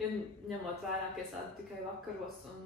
jo ņemot vērā, ka es ādu tikai vakaros. Un,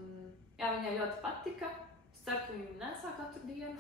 jā, viņai ļoti patika. Es ceru, ka viņa nesā katru dienu.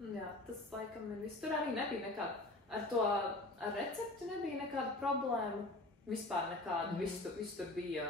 Un, jā, tas laikam ir viss. Tur arī nebija nekāda, ar recepti nebija nekāda problēma. Vispār nekāda. Viss tur bija,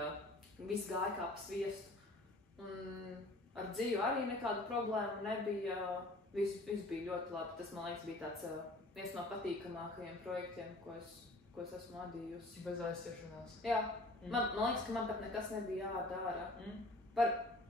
viss gāja kā pa sviestu. Un ar dzīvi arī nekāda problēma nebija. Viss bija ļoti labi. Tas, man liekas, bija tāds viens no patīkamākajiem projektiem, ko es esmu adījusi. Bez aizķeršanās. Jā. Man liekas, ka man pat nekas nebija jādara.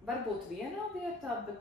Varbūt vienā vietā, bet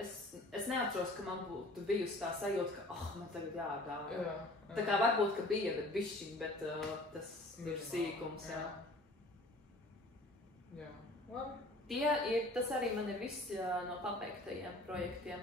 es neatceros, ka man būtu bijusi tā sajūta, ka man tagad jādara. Tā kā varbūt, ka bija, bet bišķiņ, bet tas ir sīkums, jā. Jā. Labi. Tas arī man ir viss no pabeigtajiem projektiem.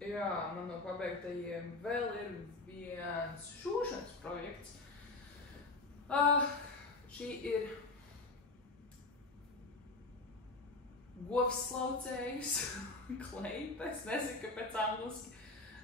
Jā, man no pabeigtajiem vēl ir viens šūšanas projekts. Šī ir govslaucējus kleipa. Es nezinu, kāpēc angliski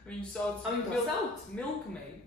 viņu sauc Milkmaid.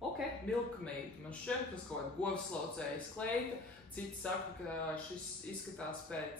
Okay. Milkmaid. Man šķiet, tas kaut kāda govslaucējas kleita. Citi saka, ka šis izskatās pēc,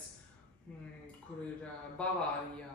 kur ir Bavārijā,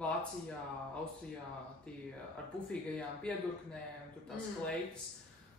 Vācijā, Austrijā, tie ar pufīgajām piedurknēm, tur tās kleitas.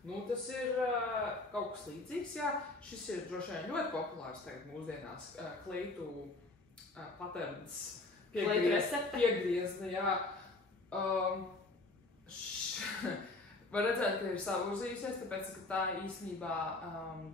Tas ir kaut kas līdzīgs, jā. Šis ir droši vien ļoti populārs tagad mūsdienās kleitu patērns piegriezna, jā. Var redzēt, ka ir saburzījusies, tāpēc, ka tā īstenībā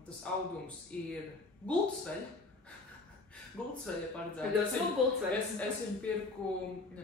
tas audums ir gultsveļa. Gultsveļa paredzēts. Es viņu pirku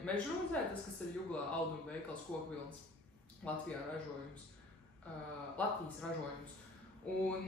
Mežrūzē, tas, kas ir Juglā auduma veikals Kokvilns, Latvijas ražojums. Un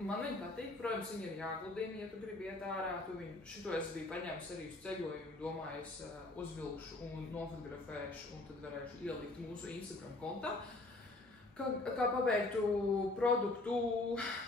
man viņa patīk, protams, viņa ir jāgludina, ja tu gribi iet ārā. Šito es biju paņēmis arī uz ceļojumu, domāju, es uzvilkšu un nofotografēšu, un tad varēšu ielikt mūsu Instagram kontā, kā pabeigtu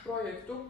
projektu.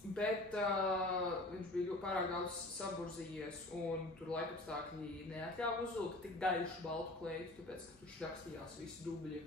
Bet viņš bija pārāk daudz saburzījies, un tur laikapstākļi neatļāva uzvilkt tik gaišu baltu kleitu, tāpēc, ka tur šļakstījās visi dubļi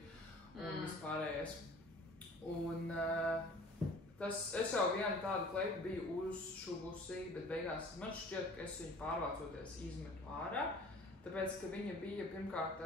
un vispārējais. Un es jau vienu tādu kleitu biju uzšuvusi, bet beigās man šķiet, ka es viņu pārvācoties izmetu ārā, tāpēc, ka viņa bija pirmkārt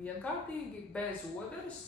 vienkārtīgi, bez oderes.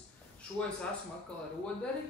Šo es esmu atkal ar oderi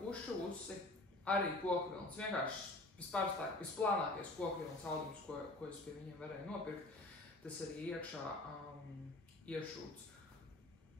uzšuvusi. Arī kokvilns, vienkārši visplānākais kokvilns audums, ko es pie viņiem varēju nopirkt, tas arī iekšā iešūts.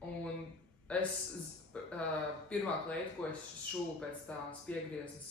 Un pirmā kleita, ko es šuvu pēc tās piegrieznes,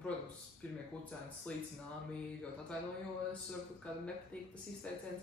protams, pirmie kucēni slīcināmi, ļoti atvainojos, varbūt kādam nepatīk tas izteiciens,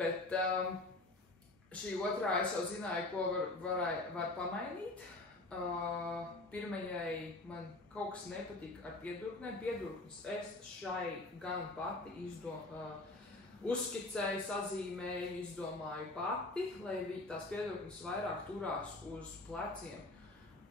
bet šī otrā es jau zināju, ko var pamainīt. Pirmajai man kaut kas nepatika ar piedurknēm. Piedurknes es šai gan pati uzskicēju, sazīmēju, izdomāju pati, lai tās piedurknes vairāk turās uz pleciem,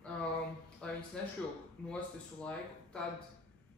lai viņas nešļūk nost visu laiku. Tad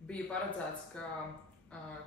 bija paredzēts, ka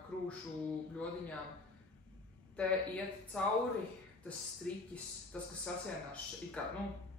krūšu bļodiņām te iet cauri tas striķis, tas, kas sasienās,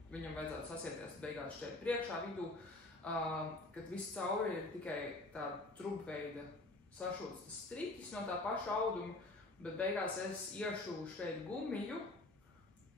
viņam vajadzētu sasieties beigās šeit priekšā vidū, kad viss cauri ir tikai tāda trubveida sašūts tas striķis no tā paša auduma, bet beigās es iešu šeit gumiju,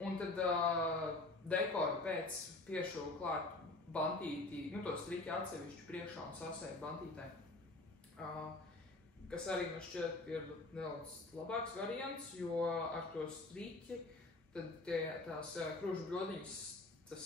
un tad dekoru pēc piešu klāt bantīti, to striķi atsevišķi priekšā un sasēju bantītē. Kas arī man šķiet ir nedaudz labāks variants, jo ar to striķi tad tās krūžu bļodiņas, tas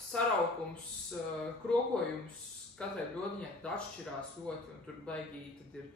saraukums, krokojums katrai bļodiņai tad atšķirās ļoti, un tur baigīgi tad ir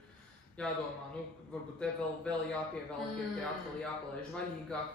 jādomā, varbūt te vēl jāpievelk, ir te atkal jāpalaiž vaļīgāk.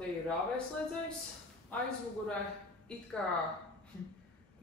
Te ir rāvējslēdzējs aizmugurē, it kā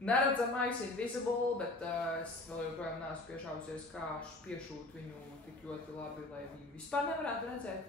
neredzamais, invisible, bet es vēl joprojām neesmu piešāvusies, kā piešūt viņu tik ļoti labi, lai viņi vispār nevarētu redzēt.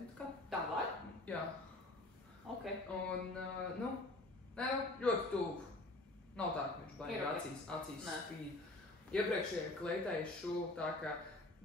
Tā var? Jā. Ok. Un, ļoti tuvu. Nav tā, ka viņš baigi acīs spīd. Iepriekšējie kleitēji šuvu tā, ka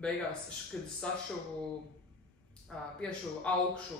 beigās, kad es sašuvu, piešuvu augšu,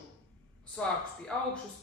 svārkus pie augšus,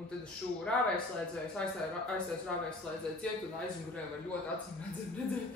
un tad es šuvu rāvējslēdzējus, aiztais rāvējslēdzēju ciet, un aizmugurē var ļoti acīm redzēt,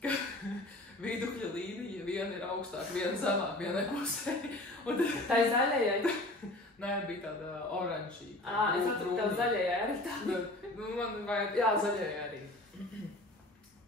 ka vidukļa līnija viena ir augstāk, viena zemāk, vienai pusē. Tā ir zaļajai? Nē, bija tāda oranžī. Es atceru, tev zaļajai arī tā. Man vajag, jā, zaļajai arī.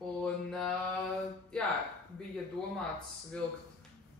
Un, bija domāts vilkt.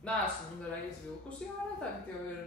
Neesmu reiz vilkusi ārā, tagad jau ir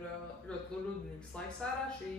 ļoti rudenīgs laiks ārā. Šī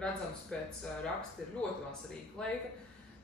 redzams pēc raksta ir ļoti vasarīga laika.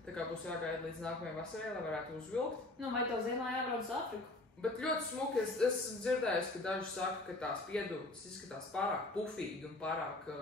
Tā kā būs jāgaida līdz nākamajai vasarai, lai varētu uzvilkt. Vai tev ziemā jābrauc uz Āfriku? Bet ļoti smuki, es dzirdēju, ka daži saka, ka tās piedūtas izskatās pārāk pufīgi un pārāk, ka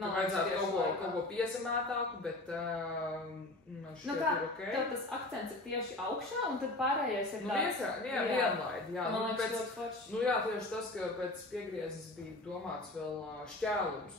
vajadzētu kaut ko piezemētāku, bet man šķiet ir ok. Tev tas akcents ir tieši augšā, un tad pārējais ir tāds... Vienlaidi, jā. Man liekas ļoti forši. Tieši tas, ka pēc piegriezes bija domāts vēl šķēlums.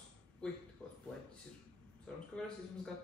Tikos pleķis ir. Cerams, ka varēs izmazgāt.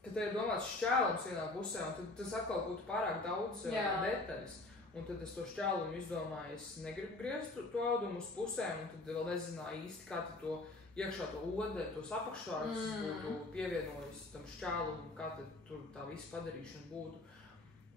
Kad te ir domāts šķēlums vienā pusē, un tad tas atkal būtu pārāk daudz detaļas. Un tad es to šķēlumu izdomāju, es negribu griezt to audumu uz pusēm, un tad vēl nezināju īsti, kā tad to iekšā to odē, tos apakšvārds būtu pievienojis tam šķēlumu, kā tad tur tā visa padarīšana būtu.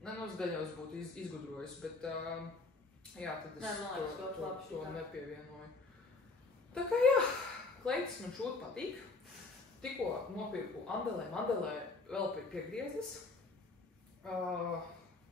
Es daļos būtu izgudrojis, bet tad es to nepievienoju. Tā kā kleitis man šūt patīk. Tikko nopirku Andelē vēl pie grieznes,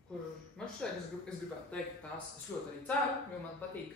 kur man šķiet, es gribētu teikt, ka tās es ļoti arī ceru, jo man patīk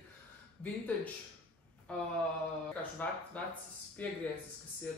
vintage, vecas piegriezes, kas ir,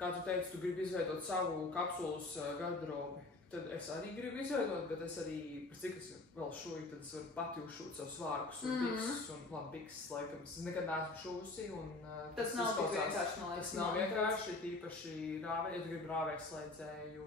kā tu teici, tu gribi izveidot savu kapsulas garderobi. Tad es arī gribu izveidot, bet es arī, cik es vēl šūju, tad es varu pati uzšūt savus svārkus un bikses, un labi, bikses laikam, es nekad neesmu šūsi, un tas nav tik vienkārši, man liekas. Tas nav vienkārši, tīpaši ja tu gribi rāvējslēdzēju,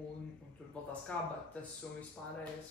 un tur vēl tās kabatas un vispārējais.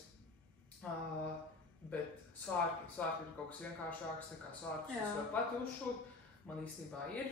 Bet svārki ir kaut kas vienkāršāks, nekā svārkus es varu pati uzšūt. Man īstenībā ir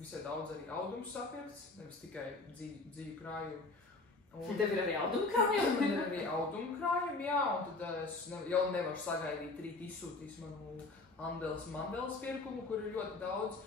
visai daudz arī audums sapirkts, nevis tikai dzīvu krājumu. Tev ir arī audumkrājumi? Man ir arī audumkrājumi, jā, un tad es jau nevaru sagaidīt, rīt izsūtīs manu Mandeles pirkumu, kur ir ļoti daudz.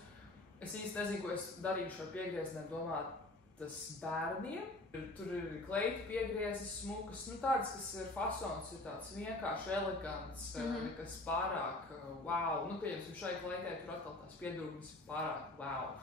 Es īsti nezinu, ko es darīšu ar piegriezēm, domāt, tas bērniem. Tur ir kleiti piegriezes, smukas, tādas, kas ir fasons, ir tāds vienkārši elegants, nekas pārāk wow. Pieņemsim, šai kleitē tur atkal tās piedurgas ir pārāk wow.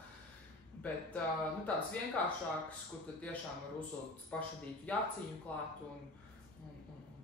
Bet tādas vienkāršākas, kur tad tiešām var uzvilkt pašadītu jaciņu klāt un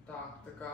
tā kā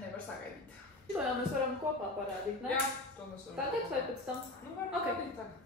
nevar sagaidīt. Šo jau mēs varam kopā parādīt, ne? Jā, to mēs varam tagad vai pēc tam? Varam parādīt tagad.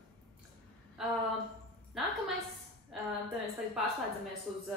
Nākamais, tad mēs tagad pārslēdzamies uz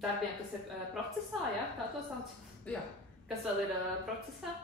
darbiem, kas ir procesā, ja? Kā to sauc? Jā. Kas vēl ir procesā.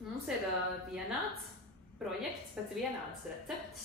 Mums ir vienāds projekts pēc vienādas receptes.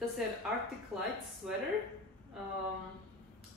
Tas ir Arctic Light Sweater,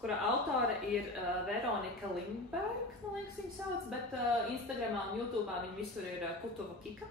kura autore ir Veronika Lindberg, man liekas viņu sauc, bet Instagramā un YouTube'ā viņa visur ir Kutuva Kika.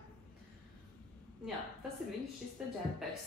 Jā, tas ir viņš šis te džempers.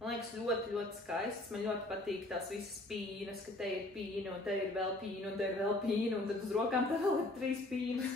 Man liekas, ļoti, ļoti skaists. Man ļoti patīk tās visas pīnas, ka te ir pīna, un te ir vēl pīna, un te ir vēl pīna, un tad uz rokām te vēl ir 3 pīnas.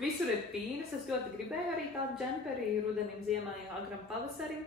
Visur ir pīnas. Es ļoti gribēju arī tādu džemperi rudenim, ziemai, agram pavasarim.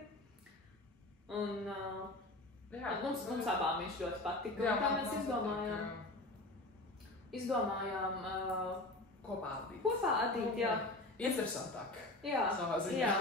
Un mums abām viņš ļoti patika. Jā, un tā mēs izdomājām kopā adīt, jā. Interesantāk. Jā, savā ziņā. jā.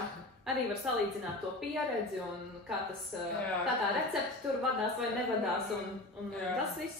Arī var salīdzināt to pieredzi un kā tā recepte tur vadās vai nevadās un tas viss.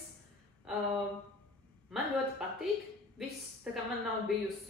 Man ļoti patīk. Viss, tā kā man nav bijušas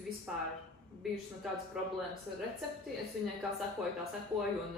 nekādas problēmas ar recepti. Es viņai kā sekoju, tā sekoju un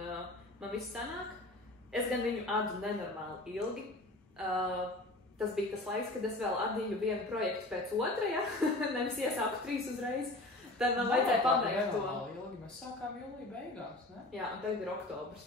man viss sanāk. Es gan viņu adu nenormāli ilgi. Tas bija tas laiks, kad es vēl adīju vienu projektu pēc otra, ja? Nevis iesāku 3 uzreiz. Tad man vajadzēja pabeigt to. Mēs sākām jūlija beigās, ne? Jā, un tagad ir oktobrs.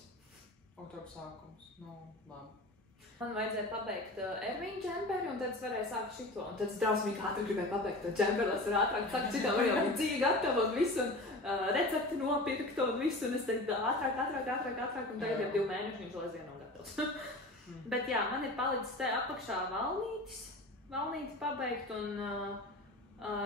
Oktobrs sākums. Nu, labi. Man vajadzēja pabeigt Ervīņu džemperi, un tad es varēju sākt šito. Un tad es drausmīgi ātri gribēju pabeigt to džemperi, lai es varu ātrāk sākt šito. Man jau bija dzīve gatava un visu, un recepti nopirkt un visu. Un es teicu ātrāk, un tagad jau 2 mēneši viņš vēl aizvien nav gatavs. Bet jā, man ir palicis te apakšā valnītis pabeigt, un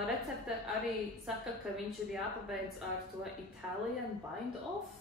recepte arī saka, ka viņš ir jāpabeidz ar to Italian bind-off.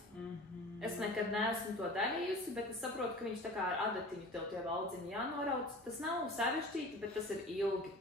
Es nekad neesmu to darījusi, bet es saprotu, ka viņš tā kā ar adatiņu tev tie valdziņi jānorauc. Tas nav sarežģīti, bet tas ir ilgi.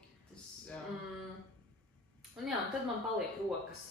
Un tad man paliek rokas.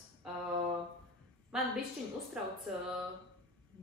Man bišķiņ uztrauc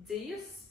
dzijas.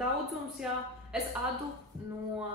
Daudzums, jā. Es adu no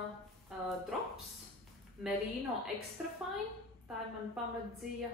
Drops Merino Extra Fine. Tā ir mana pamatdzija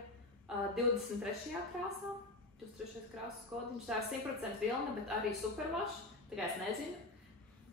23. krāsā. 23. krāsas kodiņš. Tā ir 100% vilna, bet arī superwash. Tā kā es nezinu,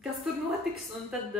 kas tur notiks. Un tad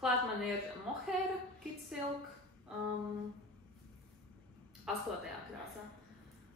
klāt man ir Mohair Kids Silk 8. krāsā.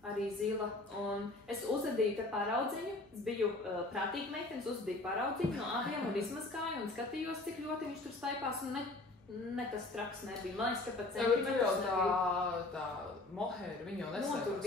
Arī zila. Un es uzadīju te paraudziņu. Es biju prātīga meitenes, uzadīju paraudziņu no abiem un izmazgāju un skatījos, cik ļoti viņš tur staipās. Un nekas traks nebija. Man liekas, ka pat centimetrus nebija. Tā mohair, viņa jau nesaistās. Notur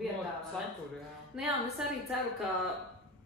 vietā, satur, jā. Nu jā, un es arī ceru, ka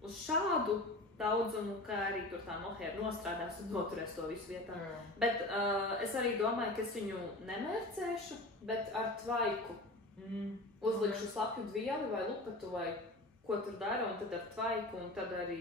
uz šādu daudzumu, ka arī tur tā mohair nostrādās un noturēs to visu vietā. Jā. Bet es arī domāju, ka es viņu nemērcēšu, bet ar tvaiku. Uzlikšu slapju dvieli vai lupatu vai ko tur dara, un tad ar tvaiku, un tad arī,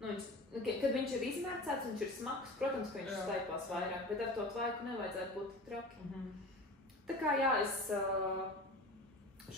kad viņš ir izmērcēts, viņš ir smags, protams, ka viņš staipās vairāk, bet ar to tvaiku nevajadzētu būt traki. Tā kā jā,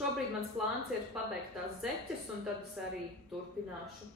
šobrīd mans plāns ir pabeigt tās zeķes, un tad es arī turpināšu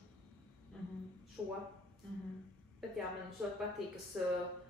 šo. Bet jā, man viņš ļoti patīk,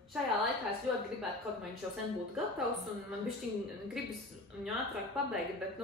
šajā laikā es ļoti gribētu, kaut man viņš jau sen būtu gatavs, un man bišķiņ gribas viņu ātrāk pabeigt, bet,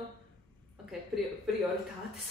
prioritātes.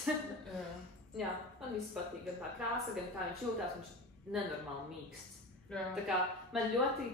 Jā, man viss patīk, gan tā krāsa, gan kā viņš jūtās, viņš nenormāli mīksts. Tā kā man ļoti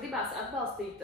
gribās atbalstīt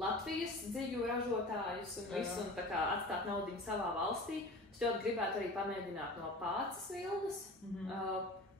Latvijas dziju ražotājus un visu, un tā kā atstāt naudiņu savā valstī. Es ļoti gribētu arī pamēģināt no pāces vilnas.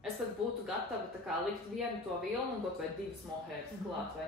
Es pat būtu gatava tā kā likt vienu to vilnu un kaut vai 2 mohairs klāt, vai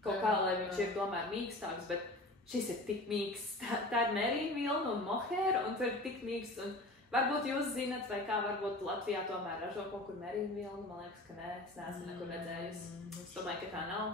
kaut kā, lai viņš ir tomēr mīkstāks, bet šis ir tik mīksts. Tā ir merīna vilna un mohaira, un tur ir tik mīksts. Un varbūt jūs zinat, vai kā varbūt Latvijā tomēr ražo kaut kur merīna vilna. Man liekas, ka nē, es neesmu nekur redzējusi. Es domāju, ka tā nav.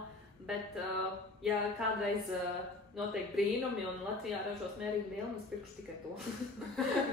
Bet, ja kādreiz notiek brīnumi un Latvijā ražos merīna vilna, es pirkšu tikai to.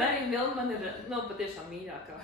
Merīna vilna man ir patiešām mīļākā.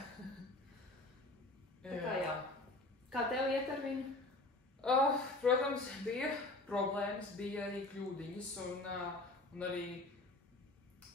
Tā kā jā. Kā tev iet ar viņu? Protams, bija problēmas, bija arī kļūdiņas un arī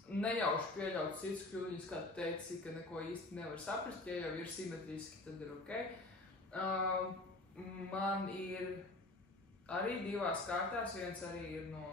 nejauši pieļaut citas kļūdiņas, kā tu teici, ka neko īsti nevar saprast, ja jau ir simetriski, tad ir ok. Man ir arī 2 kārtās, viens arī ir no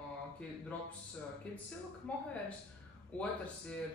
Drops Kids Silk mohairs, otrs ir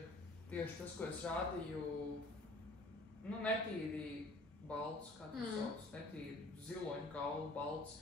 tieši tas, ko es rādīju, netīri balts, kā tas sauc, netīri ziloņu kaulu balts,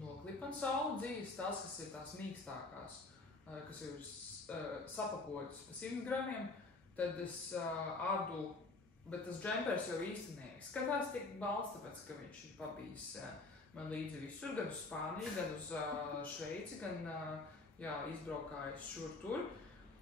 no Clip & Soul dzijas, tās, kas ir tās mīkstākās, kas ir sapakotas pa 100 gramiem, tad es adu, bet tas džempers jau īsti neizskatās tik balts, tāpēc, ka viņš ir pabijis man līdzi visur, gan uz Spāniju, gan uz Šveici, gan izbraukājis šur tur.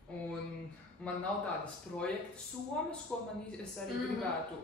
Un man nav tādas projekta somas, ko es arī gribētu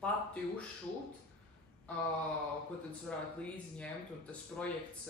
pati uzšūt, ko tad es varētu līdzi ņemt, un tas projekts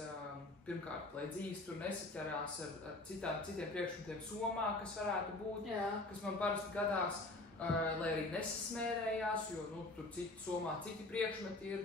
pirmkārt, lai dzīves tur nesaķerās ar citiem priekšmetiem somā, kas varētu būt, kas man parasti gadās, lai arī nesasmērējās, jo tur somā citi priekšmeti ir.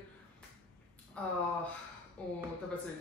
Un tāpēc arī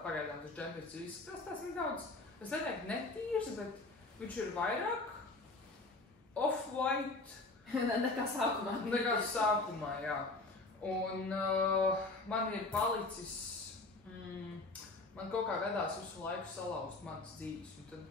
pagaidām tas džempers ir izskatās tās nedaudz, es neteiktu netīrs, bet viņš ir vairāk off-white. Nekā sākumā, jā. Un man ir palicis, man kaut kā gadās visu laiku salauzt manas dzīves, un tad,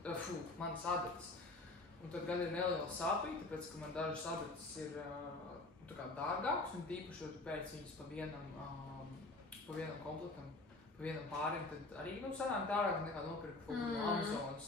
manas adatas. Un tad gan ir neliela sāpīga, tāpēc, ka man dažas adatas ir tā kā dārgākas, un tīpaši, jo tu pēc viņas pa vienam kompletam, pa vienam pārim, tad arī, sanāk dārgāk nekā nopirkt no Amazonas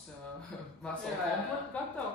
veselu kompletu gatavu.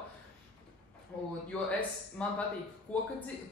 Jo man patīk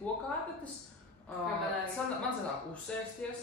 koka adatas, man sanāk uzsēsties,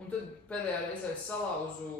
un tad pēdējā reizē es salauzu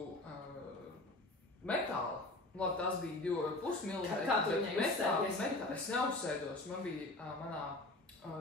metālu. Labi, tas bija 2,5 mm. Kā tu viņai uzsēdies? Metāli, es neuzsēdos, man bija manā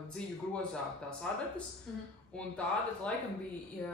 dzīvu grozā tās adatas, un tā adata laikam bija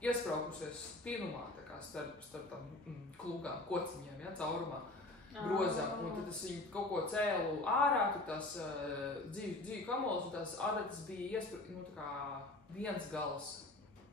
iespraukusies pinumā, tā kā starp tam klūgām, kociņiem, caurumā, grozām. Un tad es viņu kaut ko cēlu ārā, tur tās dzīvu kamolas, un tās adatas bija tā kā viens gals,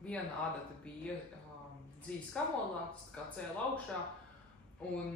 viena adata bija dzīves kamolā, tas tā kā cēla augšā. Un,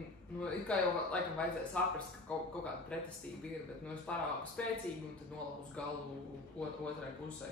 it kā jau laikam vajadzēja saprast, ka kaut kāda pretestība ir, bet, es pārāk spēcīgi un tad nolauzu galu otrai pusē,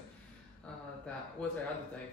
otrai adatai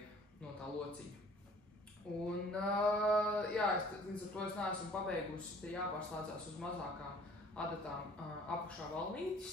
no tā lociņa. Un, līdz ar to es neesmu pabeigusi, te jāpārslēdzās uz mazākām adatām apakšā valnītis.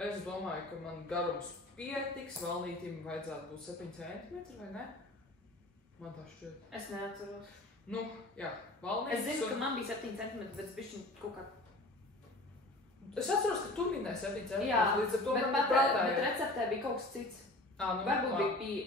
Es domāju, ka man garums pietiks, valnītim vajadzētu būt 7 cm, vai ne? Man tā šķiet. Es neatceros. Valnītis. Es zinu, ka man bija 7 cm, bet es bišķiņ kaut kā... Es atceros, ka tu minēji 7 cm, līdz ar to man prātā bet receptē bija kaut kas cits. Varbūt bija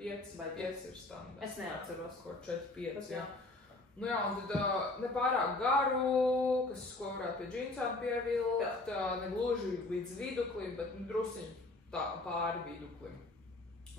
5 vai 5 ir standarts. Es neatceros. Ko 4-5, jā. Un tad nepārāk garu, ko varētu pie džinsām pievilkt, negluži līdz viduklim, bet drusiņ pāri viduklim.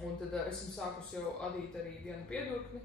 Un tad esmu sākus jau adīt arī vienu piedurkni,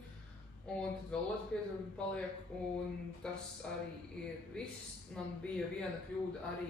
un tad vēl otru piedurkni paliek, un tas arī ir viss. Man bija viena kļūda arī,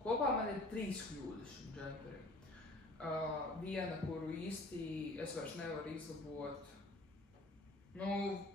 kopā man ir 3 kļūdas šim džemperim. Viena, kuru īsti es vairs nevaru izlabot,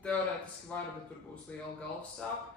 teorētiski var, bet tur būs liela galvas sāpe,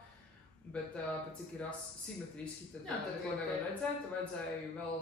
bet pēc cik ir simetriski, tad neko nevar redzēt, vajadzēja vēl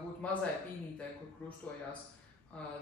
būt mazai pīnītei, kur krustojās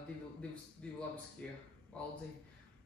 divi labiskie valdziņi.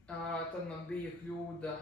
Tad man bija kļūda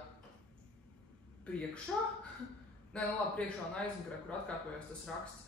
priekšā, priekšā un aizmugurē, kur atkārtojās tas raksts,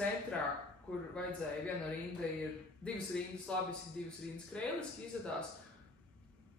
centrā, kur vajadzēja viena rinda ir 2 rindas labiski, 2 rindas kreiliski, izadās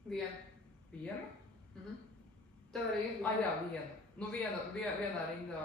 viena. Tev arī ir? Viena. Vienā rindā,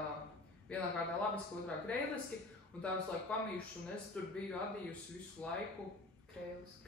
vienā kārtā labiski, otrā kreiliski, un tā visu laiku pamīšus, un es tur biju adījusi visu laiku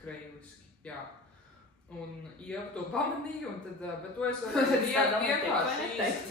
kreiliski, jā. Un Ieva to pamanīja, bet to es varu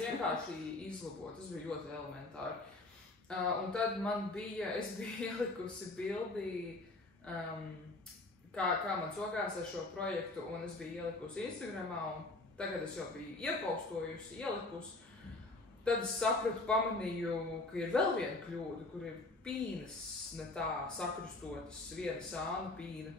vienkārši izlabot, tas bija ļoti elementāri. Un tad es biju ielikusi bildi, kā man sokās ar šo projektu, un es biju ielikusi Instagramā, un tagad es jau biju iepaustojusi, ielikusi. Tad es sapratu, pamanīju, ka ir vēl viena kļūda, kur ir pīnas ne tā sakrustotas, viena sāna pīna.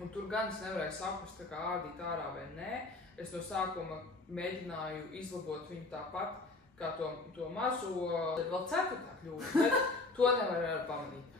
Un tur gan es nevarēju saprast, kā ādīt ārā vai nē. Es no sākuma mēģināju izlabot viņu tāpat, kā to mazo, vēl 4. kļūda, bet to nevar pamanīt.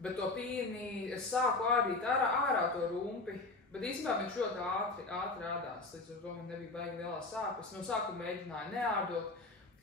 Bet to pīni es sāku ādīt ārā to rumpi, bet īstenībā viņš ļoti ātri ādās, līdz ar to man nebija baigi lielā sāpes. No sākuma mēģināju neārdot,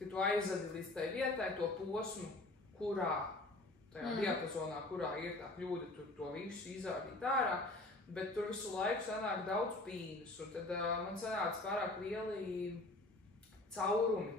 ka tu aizadi līdz tai vietai to posmu, tajā diapazonā, kurā ir tā kļūda, tur to visu izārdīt ārā, bet tur visu laiku sanāk daudz pīnas, un tad man sanāca pārāk lieli caurumi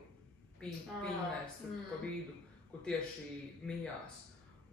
pīnēs pa vidu, kur tieši mijās.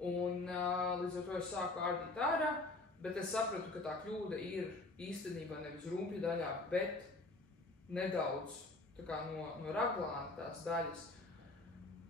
Un līdz ar to es sāku ārdīt ārā, bet es sapratu, ka tā kļūda ir īstenībā nevis rumpju daļā, bet nedaudz tā kā no raglāna tās daļas.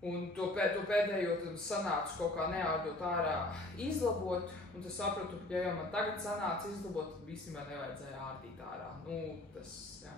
Un to pēdējo tad sanācu kaut kā neārdot ārā izlabot, un tas sapratu, ja jau man tagad sanāca izlabot, tad visiem nevajadzēja ārdīt ārā. Nu, tas, jā.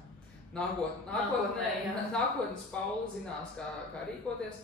Nākotnes Paula zinās, kā rīkoties.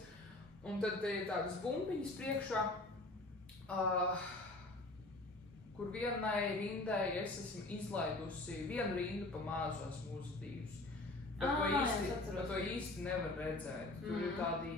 Un tad te ir tādas bumbiņas priekšā, kur vienai rindai es esmu izlaidusi vienu rindu pa mazu esmu uzadījusi. Bet to īsti nevar redzēt. Tur ir tādi...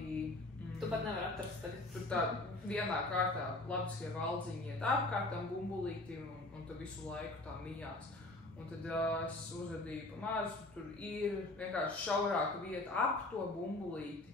Tu pat nevar atrast tagad. Tur tā vienā kārtā labiskie valdziņi iet apkārtam bumbulīti un tad visu laiku tā mijās. Un tad es uzadīju pa mazu, tur ir vienkārši šaurāka vieta ap to bumbulīti,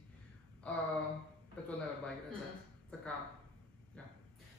bet to nevar baigi redzēt. Tā kā, jā.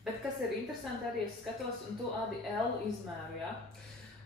Bet kas ir interesanti arī, es skatos, un tu ādi L izmēru, jā?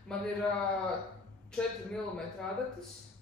Man ir 4 mm adatas,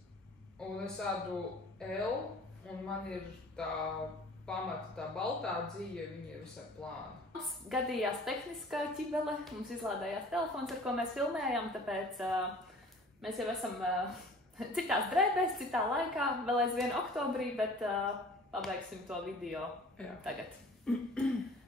un es ādu L, un man ir tā pamata, tā baltā dzīve, viņa ir visai plāna. Gadījās tehniskā ķibele, mums izlādējās telefons, ar ko mēs filmējam, tāpēc mēs jau esam citās drēbēs, citā laikā, vēl aizvien oktobrī, bet pabeigsim to video tagad.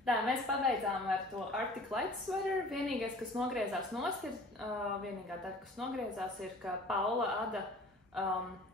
Tā, mēs pabeidzām ar to Arctic Light Sweater. Vienīgais, kas nogriezās nost, vienīgā daļa, kas nogriezās, ir, ka Paula āda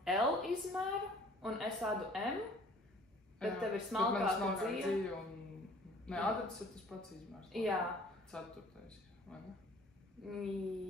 L izmēru, un es ādu M, bet tev ir smalkāka dzīve. Ne, adatas ir tas pats izmērs. Jā. 4. vai ne?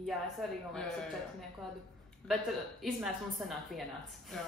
Jā, es arī domāju, ar 4 ādu. Bet izmērs mums sanāk vienāds. Jā,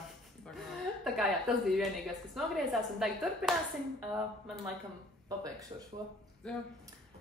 tā kā jā, tas bija vienīgais, kas nogriezās, un tagad turpināsim. Man laikam pabeigšu ar šo. Jā.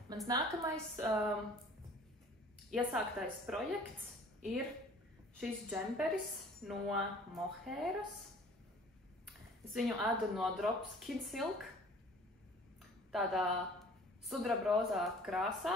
Mans nākamais iesāktais projekts ir šis džemperis no Mohēras. Es viņu ādu no Drops Kid Silk. Tādā sudrabrozā krāsā.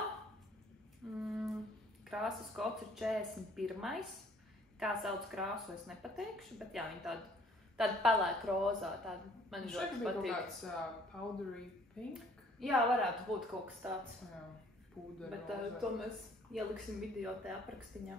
Krāsas kods ir 41. Kā sauc krāsu, es nepateikšu, bet jā, viņa tāda pelēka rozā. Man ļoti patīk. Šeit bija kaut kāds powdery pink? Jā, varētu būt kaut kas tāds. Jā, pūderu bet rozā. to mēs ieliksim video te aprakstiņā.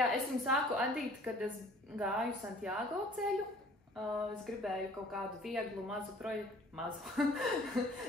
Jā, es viņu sāku adīt, kad es gāju Santiago ceļu. Es gribēju kaut kādu vieglu,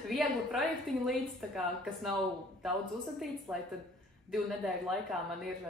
vieglu projektiņu līdz, kas nav daudz uzadīts, lai tad 2 nedēļu laikā man ir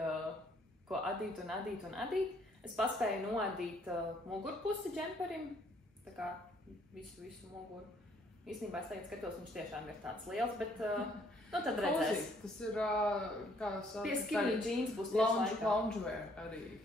ko adīt un adīt un adīt. Es paspēju noadīt mugurpusi džemperim, tā kā visu muguru. Īstenībā es tagad skatos, viņš tiešām ir tāds liels, bet nu tad redzēs. Tas ir, kā saka, pie skinny jeans būs tieši laikā. Loungewear arī.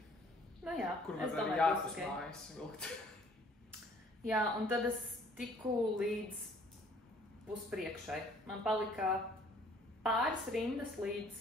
Nu jā, kur es var domāju, arī ārpus mājas vilkt. Jā, un tad es tiku līdz puspriekšai. Man palika pāris rindas līdz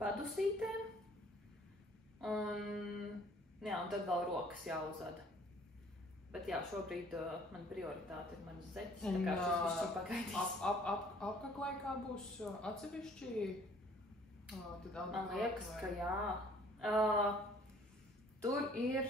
padusītēm. Un tad vēl rokas jāuzada. Bet jā, šobrīd man prioritāte ir manas zeķis, tā kā šis viss ir pagaidīs. Apkaklai kā būs atsevišķi? Man liekas, ka jā. Tur ir...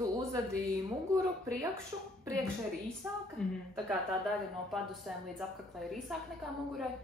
Tu uzadīji muguru, priekša ir īsāka, tā kā tā daļa no padusēm līdz apkaklai ir īsāka nekā mugurai.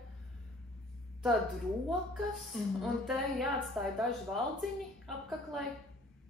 Tad rokas, un te jāatstāja daži valdziņi apkaklai,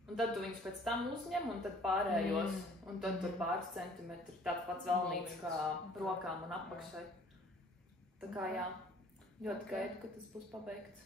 un tad tu viņus pēc tam uzņem, un tad pārējos, un tad tur pāris centimetri, tāds pats valnīts kā rokām un apakšai. Tā kā jā, ļoti gaidu, ka tas būs pabeigts.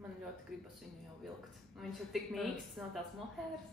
Man ļoti gribas viņu jau vilkt. Viņš ir tik mīksts no tās Mohēras.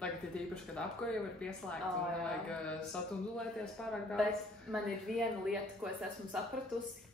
Tagad ir īpaši, kad apko jau ir pieslēgts un nevajag satundulēties pārāk daudz. Bet man ir viena lieta, ko es esmu sapratusi.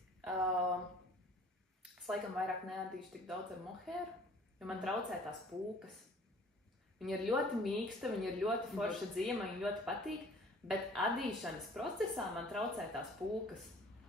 Es laikam vairāk neadīšu tik daudz ar Mohēru, jo man traucē tās pūkas. Viņa ir ļoti mīksta, viņa ir ļoti forša dzīve, man viņa ļoti patīk, bet adīšanas procesā man traucē tās pūkas.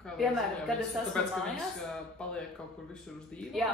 Piemēram, kad es esmu mājās. Tāpēc, ka viņas paliek kaut kur visur uz dīvānu? Jā,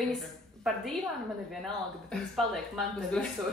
viņas par dīvānu man ir vienalga, bet viņas paliek man te visur.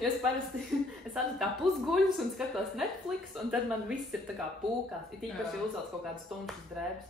Jo es parasti adu tā pusguļus un skatos Netflix, un tad man viss ir tā kā pūkās. Ir īpaši uzvelc kaut kādas tumšas drēbes.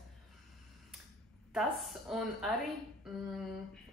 Tas un arī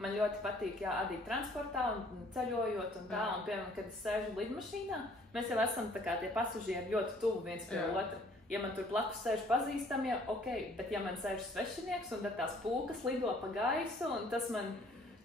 man ļoti patīk adīt transportā un ceļojot un tā. Un, piemēram, kad es sēžu lidmašīnā, mēs jau esam tā kā tie pasažieri ļoti tuvu viens pie otra. Ja man tur blakus sēž pazīstamie, ok, bet ja man sēž svešinieks un tad tās pūkas lido pa gaisu un tas man,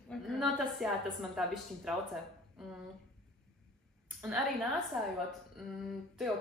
tas man tā bišķiņ traucē. Un arī nāsājot, tu jau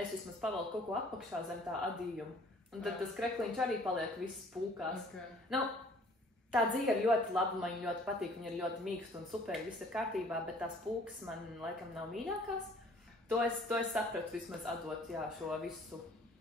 es vismaz pavelku kaut ko apakšā zem tā adījuma. Un tad tas krekliņš arī paliek viss pūkās. Nu, tā dzīve ir ļoti laba, man ļoti patīk, viņa ir ļoti mīksta un super, viss ir kārtībā, bet tās pūkas man laikam nav mīļākās. To es sapratu vismaz atdot, jā, šo visu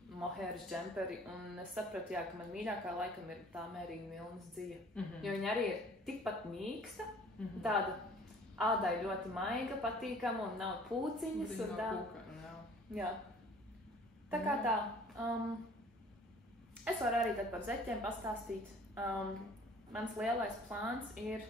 mohēras džemperi, un es sapratu, jā, ka man mīļākā laikam ir tā mērīga vilnas dzīve. Jo viņa arī ir tikpat mīksta, tāda ādai ļoti maiga, patīkama un nav pūciņas. Un tā. Jā. Tā kā tā. Es varu arī tad par zeķiem pastāstīt. Mans lielais plāns ir,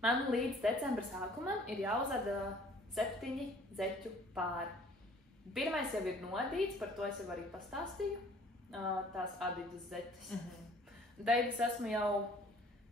man līdz decembra sākumam ir jāuzvada 7 zeķu pāri. Pirmais jau ir nodīts, par to es jau arī pastāstīju, tās Adidas zeķes. Tad es esmu jau,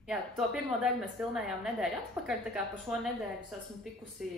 jā, to pirmo daļu mēs filmējām nedēļu atpakaļ, tā kā par šo nedēļu es esmu tikusi,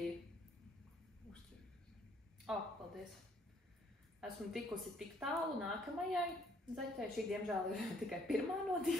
paldies, esmu tikusi tik tālu nākamajai zeķei, šī diemžēl ir tikai pirmā no 2.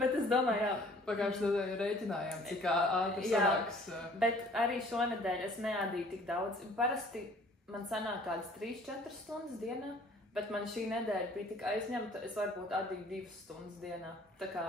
Bet es domāju, jā. Pagājušajā nedēļā rēķinājām, cik ātri sanāks. Bet arī šonedēļ es neādīju tik daudz. Parasti man sanāk kādas 3-4 stundas dienā, bet man šī nedēļa bija tik aizņemta, es varbūt adīju 2 stundas dienā. Tā kā,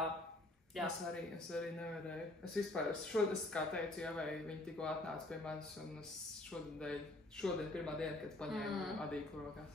jā. Es arī nevarēju. Es vispār, es kā teicu, vai viņi tikko atnāca pie manis, un es šodien pirmā diena, kad paņēmu adīklu rokās.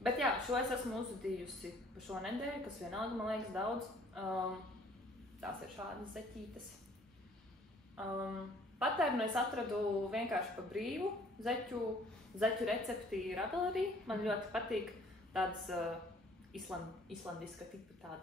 Bet jā, šo es esmu uzvadījusi pa šo nedēļu, kas vienalga, man liekas, daudz. Tās ir šādas zeķītes. Patērnu es atradu vienkārši pa brīvu. Zeķu recepti Ravelry. Man ļoti patīk tādas islandiska tipa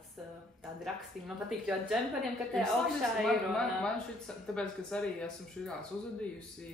tādi rakstīni. Man patīk ļoti džemperiem, ka te augšā ir. Man šits, tāpēc, ka es arī esmu šitās uzvadījusi.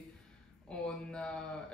Un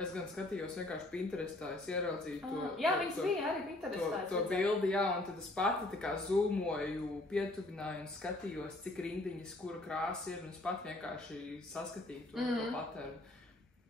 es gan skatījos vienkārši Pinterestā, es ieraudzīju to... Jā, viņas bija arī Pinterestā. To bildi, jā, un tad es pati tā kā zoomoju, pietuvināju un skatījos, cik rindiņas, kura krāsa ir, un es pati vienkārši saskatīju to patēru.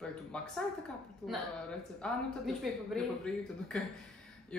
Vai tu maksāji tā kā par to recepti? Nu tad viņš bija pa brīvu. Pa brīvu, tad ok.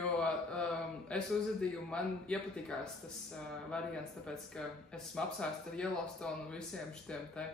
Jo es uzvadīju, man iepatikās tas variants, tāpēc, ka esmu apsēsts ar Yellowstone un visiem šitiem te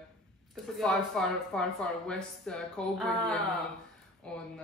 far west cowboyiem un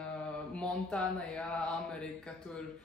Montāna, jā, Amerika, tur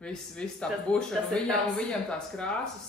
viss tā bušana, un viņiem tās krāsas,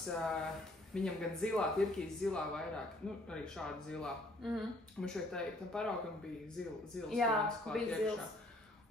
viņam gan zilā, tirkīs zilā vairāk, nu, arī šāda zilā. Man šeit tam paraugam bija zils. Jā, bija zils.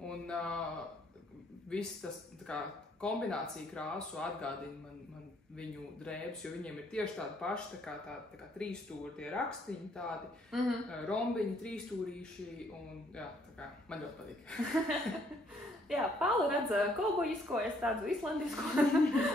Un viss tas, tā kā, kombinācija krāsu atgādina man viņu drēbes, jo viņiem ir tieši tādi paši, tā kā trīsstūri tie rakstiņi tādi, rombiņi, trīsstūrīši, un jā, tā kā man ļoti patīk. Jā, Paula redz kolbojisko, es tādu islandisko,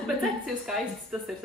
bet zeķis ir skaists, tas ir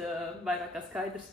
vairāk kā skaidrs.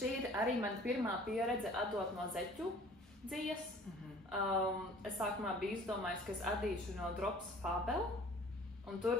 Šī ir arī mana pirmā pieredze atdot no zeķu dzīves. Es sākumā biju izdomājis, ka es adīšu no Drops Fabel, un tur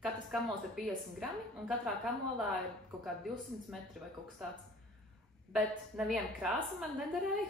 katrs kamols ir 50 grami, un katrā kamolā ir kaut kādi 200 metri vai kaut kas tāds. Bet neviena krāsa man nederēja.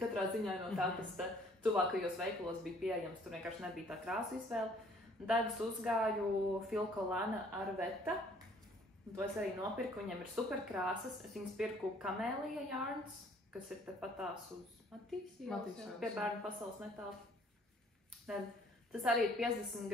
Katrā ziņā no tā, kas tuvākajos veikalos bija pieejams, tur vienkārši nebija tā krāsa izvēle. Tad es uzgāju Filco Lana Arveta. To es arī nopirku, viņam ir super krāsas. Es viņas pirku Camellia Yarns, kas ir tepatās uz Matīs ielas, pie Bērnu pasaules netālu. Tas arī ir 50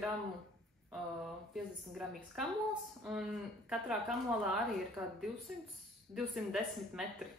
gramīgs kamols, un katrā kamolā arī ir kādi 210 metri.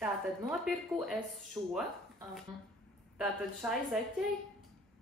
Tātad nopirku es šo. Tātad šai zeķei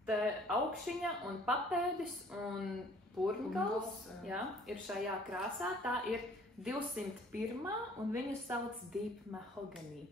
te augšiņa un papēdis un purngals, jā, ir šajā krāsā. Tā ir 201. un viņu sauc Deep Mahogany.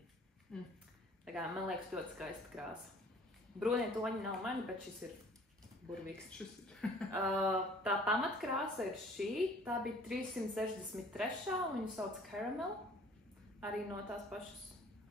Tā kā man liekas ļoti skaista krāsa. Brūnie toņi nav mani, bet šis ir burvīgs. Tā pamatkrāsa ir šī, tā bija 363. un viņu sauc Caramel, arī no tās pašas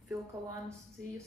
Filco Lanas dzīves.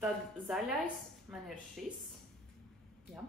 Tad zaļais man ir šis, jā,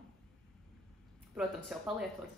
protams jau palietot.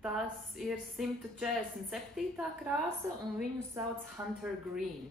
Tas ir 147. krāsa un viņu sauc Hunter Green.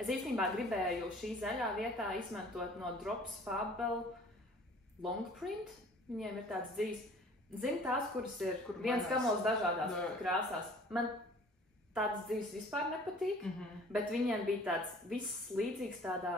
Es īstenībā gribēju šī zaļā vietā izmantot no Drops Fabel long print. Viņiem ir tāds dzīves. Zini tās, kuras ir viens kamols dažādās krāsās. Man tādas dzīves vispār nepatīk, bet viņiem bija tāds viss līdzīgs tādā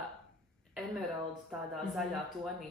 emeraldu, tādā zaļā tonī.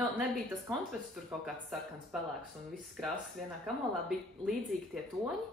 Nu, nebija tas kontrasts, tur kaut kāds sarkans pelēks un visas krāsas vienā kamolā, bija līdzīgi tie toņi,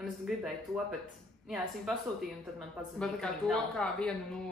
un es gribēju to, bet, jā, es viņu pasūtīju, un tad man paziņoja, bet kā to, kā vienu no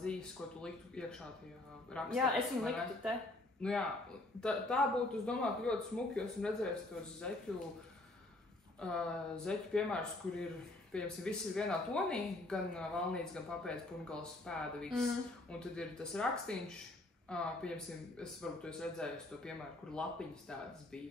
dzīves, ko tu liktu iekšā tajā rakstā. Jā, es viņu liktu te. Nu jā, tā būtu, es domāju, ļoti smuki, jo esmu redzējis tos zeķu piemērus, kur ir, pieņemsim, viss ir vienā tonī, gan valnīts, gan papēdis, purngals, pēda, viss. Un tad ir tas rakstīņš, pieņemsim, es varbūt es redzēju to piemēru, kur lapiņas tādas bija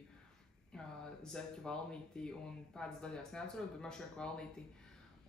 zeķu valnītī un pēdas daļās neatceros, bet mašieku valnītī.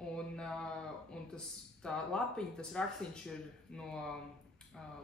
Un tā lapiņa, tas rakstīņš ir no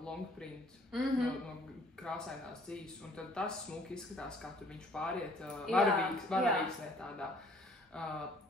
longprint, no krāsainās dzīves, un tad tas smuki izskatās, kā tur viņš pāriet varavīgs, ne tādā.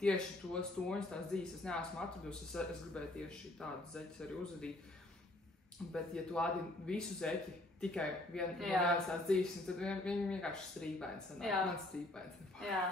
Tieši tos toņus, tās dzīves es neesmu atradusi, es gribēju tieši tādas zeķes arī uzvadīt, bet ja tu ādi visu zeķi, tikai vienas tās dzīves, tad viņi vienkārši strīpaini sanāk, man strīpaini. Jā.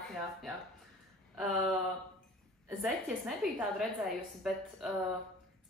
Zeķi es nebiju tādu redzējusi, bet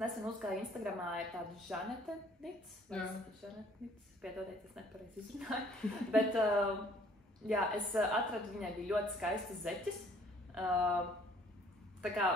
nesen uzgāju Instagramā, ir tāda Žanete Nits. Piedodiet, es nepareizi izrunāju. Bet, jā, es atradu, viņai bija ļoti skaistas zeķes. Tā kā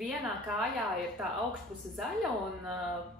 vienā kājā ir tā augšpuse zaļa un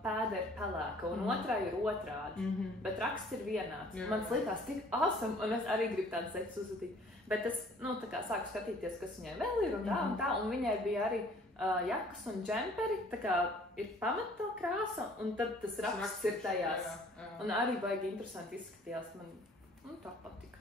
pēda ir pelēka, un otrā ir otrādi. Bet raksts ir vienāds. Man likās tik awesome, un es arī gribu tādas zeķes uzvadīt. Bet es, tā kā sāku skatīties, kas viņai vēl ir, un tā, un viņai bija arī jakas un džemperi, tā kā ir pamata krāsa, un tad tas raksts ir tajās. Jā. Un arī baigi interesanti izskatījās, man tā patika.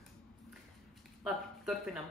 Labi, turpinam.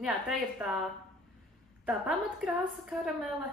Jā, te ir tā pamatkrāsa karamele,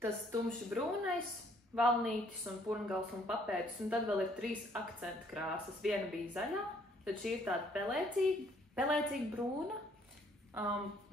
tas tumši brūnais, valnītis un purngals un papēdis, un tad vēl ir 3 akcentu krāsas. Viena bija zaļā, tad šī ir tāda pelēcīga brūna.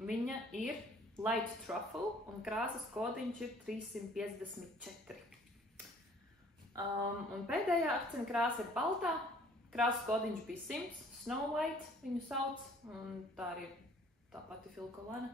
Viņa ir light truffle un krāsas kodiņš ir 354. Un pēdējā akcentu krāsa ir baltā. Krāsas kodiņš bija 100, Snow White viņu sauc, un tā arī tā pati filkolana.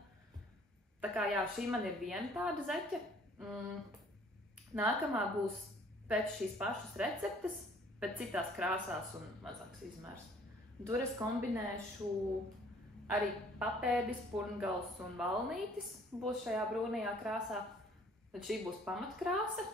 Tā kā jā, šī man ir viena tāda zeķe. Nākamā būs pēc šīs pašas receptes, bet citās krāsās un mazāks izmērs. Tur es kombinēšu arī papēdis, purngals un valnītis būs šajā brūnajā krāsā. Tad šī būs pamatkrāsa,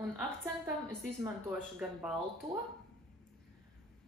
un akcentam es izmantošu gan balto,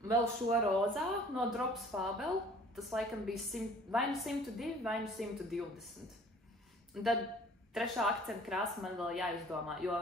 vēl šo rozā no Drops Fabel. Tas laikam bija vai nu 102, vai nu 120. Un tad trešā akcenta krāsa man vēl jāizdomā, jo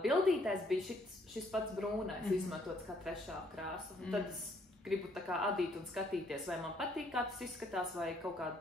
bildītais bija šis pats brūnais izmantots kā trešā krāsa. Un tad es gribu tā kā adīt un skatīties, vai man patīk, kā tas izskatās, vai kaut kādu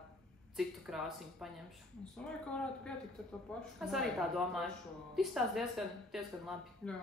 citu krāsiņu paņemšu. Es domāju, ka varētu pietikt ar to pašu. Es arī tā domāju. Izstās diezgan labi. Jā.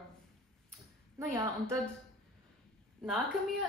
Nu jā, un tad nākamie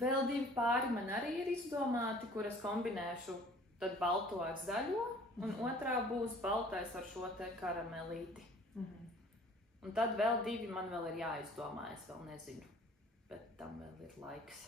vēl 2 pāri man arī ir izdomāti, kur es kombinēšu tad balto ar zaļo, un otrā būs baltais ar šo te karamelīti. Un tad vēl 2 man vēl ir jāizdomā, es vēl nezinu. Bet tam vēl ir laiks.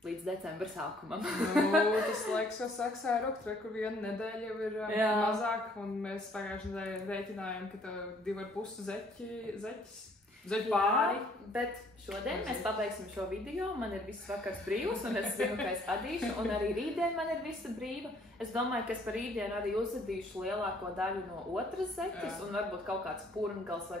Līdz decembra sākumam. Tas laiks jau sāks ērukt, kur viena nedēļa jau ir mazāk, un mēs pagājušajā nedēļā rēķinājām, ka tev 2,5 zeķi pāri. Bet šodien mēs pabeigsim šo video, man ir viss vakars brīvs, un es zinu, ka es adīšu, un arī rītdien man ir visa brīva. Es domāju, ka es par rītdienu arī uzadīšu lielāko daļu no otras zeķes, un varbūt kaut kāds purngals vai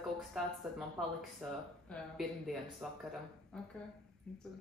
kaut kas tāds, tad man paliks pirmdienas vakaram.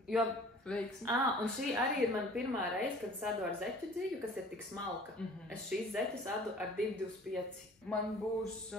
Jo, un šī arī ir man pirmā reize, kad es adu ar zeķu dzīvi, kas ir tik smalka. Es šīs zeķes adu ar 2,25. Man būs,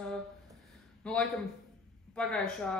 laikam, pagājušā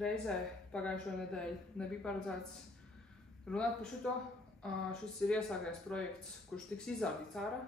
reizē, pagājušo nedēļu nebija paredzēts runāt par šito. Šis ir iesākais projekts, kurš tiks izrādīts ārā.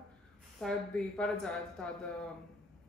Tā bija paredzēta tāda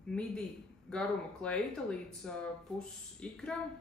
midi garuma kleita līdz pusikram.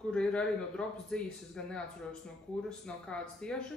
Kur ir arī no Drops dzīves, es gan neatceros no kuras, no kādas tieši.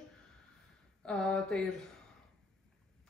Te ir,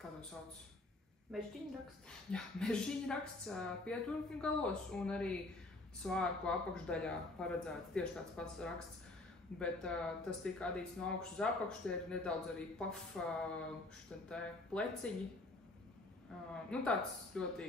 kā to sauc? Mežģiņraksts. Jā, mežģiņraksts pieturkņu galos un arī svārku apakšdaļā paredzēta tieši tāds pats raksts. bet tas tika adīts no augšas uz apakšu, tie ir nedaudz arī pleciņi. Tāds ļoti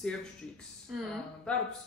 sievišķīgs darbs.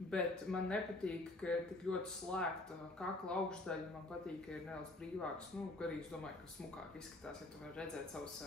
Bet man nepatīk, ka ir tik ļoti slēgta kakla augšdaļa. Man patīk, ka ir nedaudz brīvāks. Arī es domāju, ka smukāk izskatās, ja tu vari redzēt savus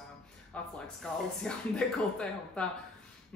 atslēgas kaulus, un dekoltē un tā.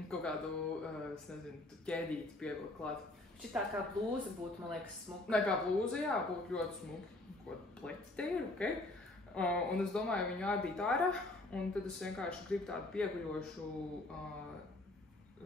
Kaut kādu, es nezinu, ķēdīti pievilkt klāt. Šitā kā blūza būtu, man liekas, smuka. Nē, kā blūza, jā, būtu ļoti smuki. Ko pleķi te ir, ok? Un es domāju, viņu ādīt ārā. Un tad es vienkārši gribu tādu pieguļošu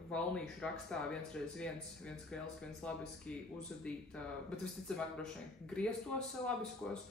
valnīšu rakstā 1x1, viens krēliski, viens labiski uzadīt, bet visticamāk droši vien grieztos labiskos,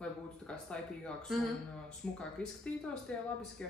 lai būtu tā kā staipīgāks un smukāk izskatītos tie labiskie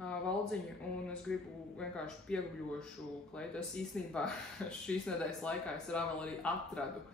valdziņi. Un es gribu vienkārši pieguļošu kleitu. Es īstenībā šīs nedēļas laikā es vēl arī atradu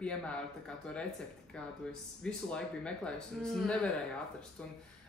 piemēru, tā kā to recepti, kādu es visu laiku biju meklējusi, un es nevarēju atrast.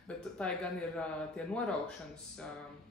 Bet tā gan ir tie noraukšanas,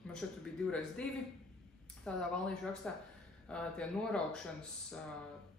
man šeit tur bija 2x2, tādā valnīšu rakstā, tie noraukšanas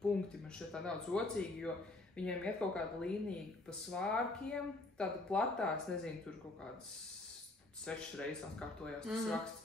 punkti man šeit tā daudz rocīgi, jo viņiem iet kaut kāda līnija pa svārkiem, tāda platā, es nezinu, tur kaut kādas 6 reizes atkārtojās tas raksts,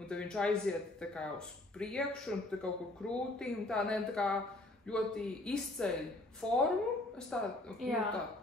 un tad viņš aiziet tā kā uz priekšu, un tā kaut kur krūtī, un tā kā ļoti izceļ formu, es tā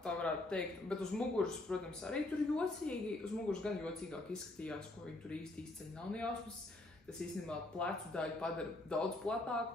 varētu teikt, bet uz muguras, protams, arī tur jocīgi, uz muguras gan jocīgāk izskatījās, ko viņi tur īsti izceļ, nav nejausmas, tas īstenībā plecu daļu padara daudz platāku,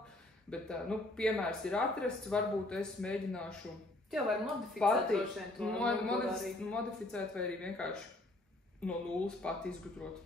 bet, piemērs ir atrasts, varbūt es mēģināšu vai modificēt modificēt vai arī vienkārši no nulles pati izgudrot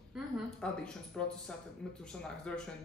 ādīšanas procesā, bet tur sanāks droši vien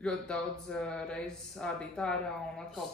ļoti daudz reizes ādīt ārā un atkal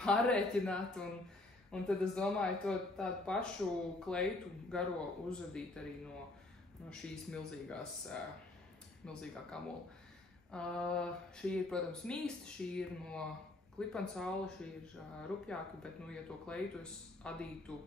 pārrēķināt, un tad es domāju to tādu pašu kleitu garo uzadīt arī no šīs milzīgā kamola. Šī ir, protams, mīsta, šī ir no klipansāla, šī ir rupjāka, bet, ja to kleitu es adītu,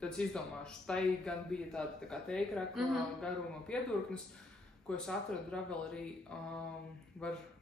tad es izdomāšu, tai gan bija tāda tā kā teikraka garuma piedurknes, ko es atradu Ravel arī,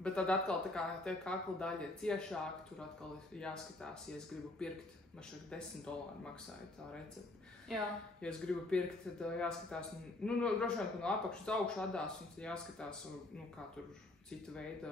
bet tad atkal tā kā tie kakla daļa ir ciešāka, tur atkal jāskatās, ja es gribu pirkt, man šeit $10 maksāja tā recepte. Jā. Ja es gribu pirkt, tad jāskatās, droši vien, ka no apakšas augšu atdās, un tad jāskatās, kā tur cita veida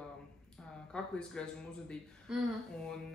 kakla izgriezumu uzadīt. Un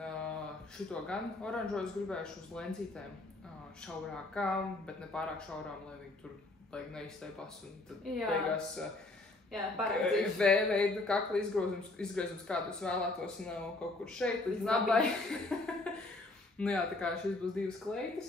šito gan oranžo es gribēšu uz lencītēm šaurākām, bet ne pārāk šaurām, lai viņi tur neizsteipās, un tad beigās V-veida kakla izgriezums, kādu es vēlētos, nav kaut kur šeit, līdz nabai. Tā kā šis būs 2 kleitas.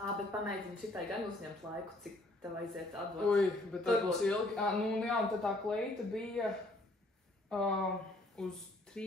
Bet pamēģini šitai gan uzņemt laiku, cik tev aiziet atdot. Bet tad būs ilgi. Un tad tā kleita bija uz 3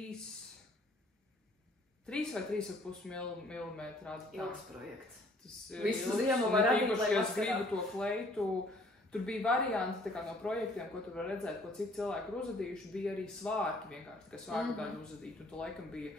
vai 3,5 milimetrā. Ilgs projekts. Tas ir ilgs, ja es gribu to kleitu. Tur bija varianti no projektiem, ko tu var redzēt, ko citi cilvēki ir uzadījuši, bija arī svārki vienkārši, tikai svārku daļu uzadīt, un tu laikam bija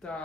tā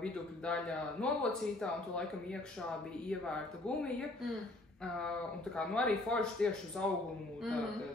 vidukļa daļa nolocītā, un tu laikam iekšā bija ievērta gumija, un tā kā, arī forši tieši uz augumu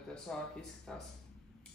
tie svārki izskatās.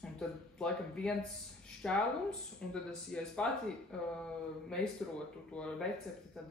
Un tad laikam viens šķēlums, un tad ja es pati meistarotu to recepti, tad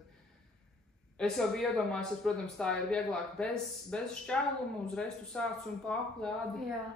es jau biju iedomājies, protams, tā ir vieglāk bez šķēluma, uzreiz tu sāc un pārkli ādi. Jā.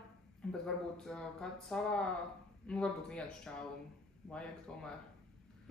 Bet varbūt kāds savā, varbūt vienu šķēlumu vajag tomēr.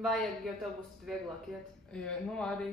Vajag, jo tev būs tad vieglāk iet. Arī.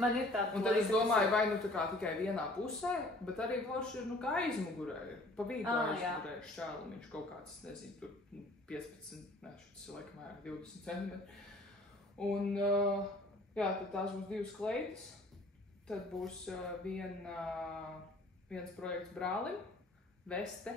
Man ir tāda un tad es domāju, vai tā kā tikai vienā pusē, bet arī forši ir, kā aizmugurē, pa vidu aizmugurē šķēlumiņš kaut kāds, nezinu, tur 15, šis ir laikam 20 centimetri. Un, tad tās būs 2 kleitas, tad būs viens projekts brālim, veste,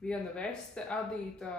viena veste adīta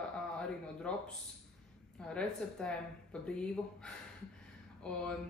arī no drops receptēm pa brīvu, un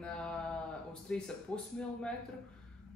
uz 3,5 mm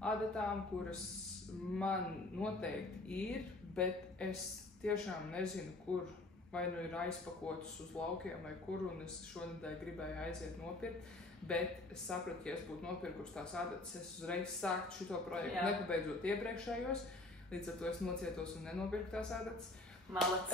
adatām, kuras man noteikti ir, bet es tiešām nezinu, kur, vai ir aizpakotas uz laukiem vai kur, un es šonedēļ gribēju aiziet nopirkt. Bet es sapratu, ja es būtu nopirkusi tās adatas, es uzreiz sāktu šito projektu, nepabeidzot iepriekšējos, līdz ar to es nocietos un nenopirku tās adatas. Malac.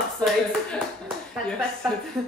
Apsveic.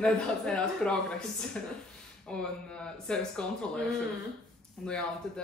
Nedaudz progress. un sevis kontrolēšanu. Nu jā, un tad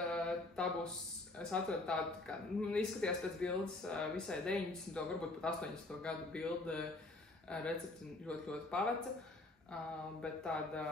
tā būs, es atradu tādu, kā, izskatījās pēc bildes visai 90. varbūt pat 80. gadu bilde recepti ļoti, ļoti paveca. Bet tāda,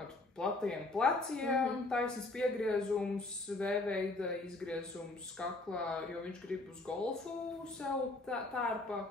ar platiem pleciem, taisnas piegriezums, V-veida izgriezums kaklā, jo viņš grib uz golfu sev tērpa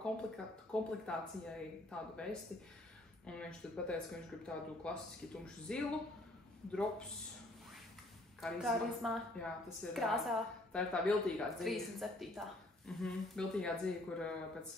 komplektācijai tādu vesti. Un viņš tad pateica, ka viņš grib tādu klasiski tumšu zilu, drops, karizmā. Jā, tas ir krāsā. Tā ir tā viltīgā dzīve. 37. Viltīgā dzīve, kur pēc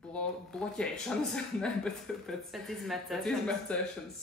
bloķēšanas, ne, bet pēc izmercēšanas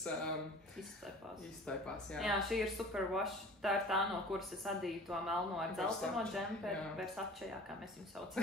iztaipās, jā. Jā, šī ir super wash. Tā ir tā, no kuras es adīju to melno ar dzelteno džemperi, Versace, kā mēs viņu saucam.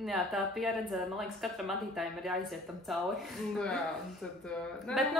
Jā, tā pieredze, man liekas, katram adītājiem ir jāiziet tam cauri. Jā, tad... Bet,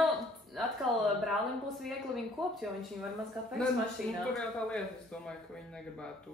atkal brālim būs viegli viņu kopt, jo viņš viņu var mazgāt pēc mašīnā. Tur jau tā lieta, es domāju, ka viņi negribētu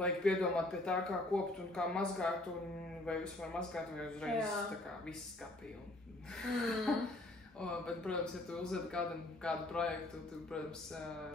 baigi piedomāt pie tā, kā kopt un kā mazgāt, vai vispār mazgāt, vai uzreiz tā kā viss skapī. Bet, protams, ja tu uzvedi kādu projektu, tu, protams,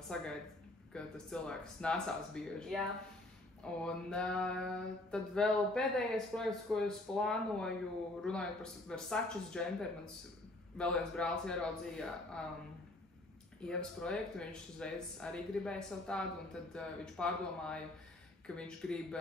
sagaidi, ka tas cilvēks nesās bieži. Jā. Un tad vēl pēdējais projekts, ko es plānoju, runājot par Versace's džemperi, mans vēl viens brālis ieraudzīja Ievas projektu, viņš uzreiz arī gribēja savu tādu, un tad viņš pārdomāja, ka viņš grib,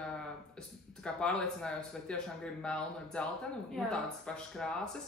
es tā kā pārliecinājos, vai tiešām grib melnu ar dzeltenu, tādas pašas krāsas,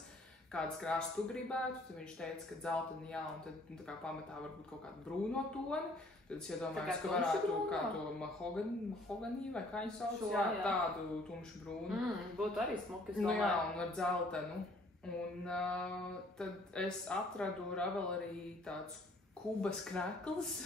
kādas krāsas tu gribētu, tad viņš teica, ka dzelteni jā, un tad tā kā pamatā varbūt kaut kādu brūno toni, tad es iedomājos, ka varētu kā to mahogani, vai kā viņi sauc, tādu tumšu brūnu. Būtu arī smuki, es domāju. Nu jā, un ar dzeltenu. Un tad es atradu Ravelry tāds Kubas krekls,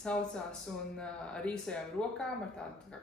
saucās, un ar īsajām rokām, ar tādu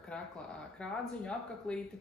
krādziņu, apkaklīti.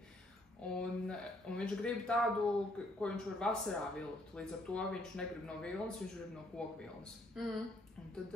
Un viņš grib tādu, ko viņš var vasarā vilkt. Līdz ar to viņš negrib no vilnas, viņš grib no koku vilnas. Un tad,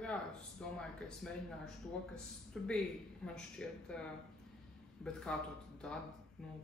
jā, es domāju, ka es mēģināšu to, kas tur bija, man šķiet, bet kā to tad,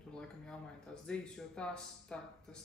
tur laikam jāmaina tās dzīves, jo tas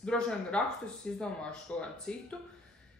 droši vien rakstus izdomāšu kaut ar citu,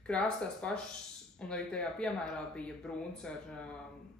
krās tās pašas, un arī tajā piemērā bija brūns ar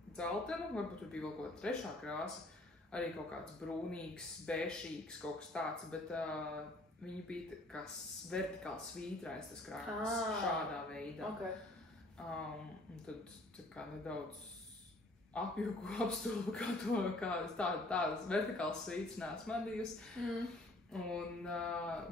dzeltenu, varbūt tur bija vēl kaut kā trešā krāsa, arī kaut kāds brūnīgs, bēšīgs, kaut kas tāds, bet viņi bija kā vertikāls svītrains tas krāsas šādā veidā. Okay. Un tad tā kā nedaudz apjuku apstulbu, kā tādas vertikāls svīts neesmu adījusi.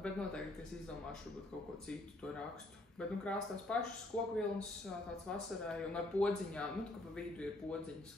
Bet noteikti, ka es izdomāšu varbūt kaut ko citu to rakstu. Bet krās tās pašas kokvilnas, tāds vasarai, un ar podziņām, ka pa vidu ir podziņas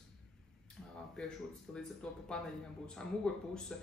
piešūtas, tad līdz ar to pa paneļiem būs mugurpuse,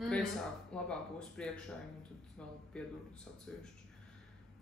kreisā labā puse priekšai, un tad vēl piedurnes atsevišķi.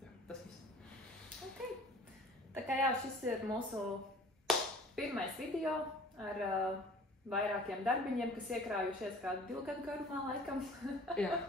Jā, tas viss. Ok. Tā kā jā, šis ir mūsu pirmais video ar vairākiem darbiņiem, kas iekrājušies kādu 2 gadu garumā laikam. Jā.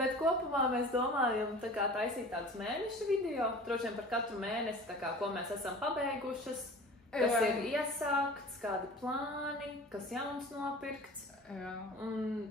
Bet kopumā mēs domājam taisīt tādus mēnešu video, droši vien par katru mēnesi, ko mēs esam pabeigušas, kas ir iesākts, kādi plāni, kas jauns nopirkts. Jā. Un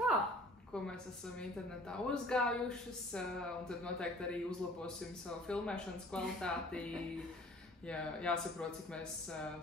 tā. Ko mēs esam internetā uzgājušas, un tad noteikti arī uzlabosim savu filmēšanas kvalitāti. Jāsaprot, cik mēs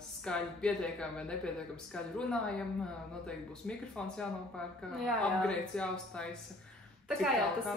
skaļi pietiekam vai nepietiekam skaļi runājam. Noteikti būs mikrofons jānopērk, upgrades jāuztaisa. Tā kā jā, tas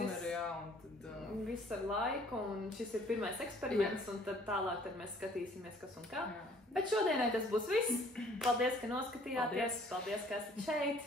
viss ar laiku, un šis ir pirmais eksperiments, un tad tālāk tad mēs skatīsimies, kas un kā. Jā. Bet šodienai tas būs viss. Paldies, ka noskatījāties. Paldies, ka esat šeit.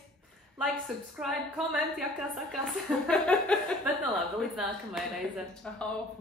Like, subscribe, comment, ja kā sakās. Bet labi, līdz nākamajai reizei. Čau!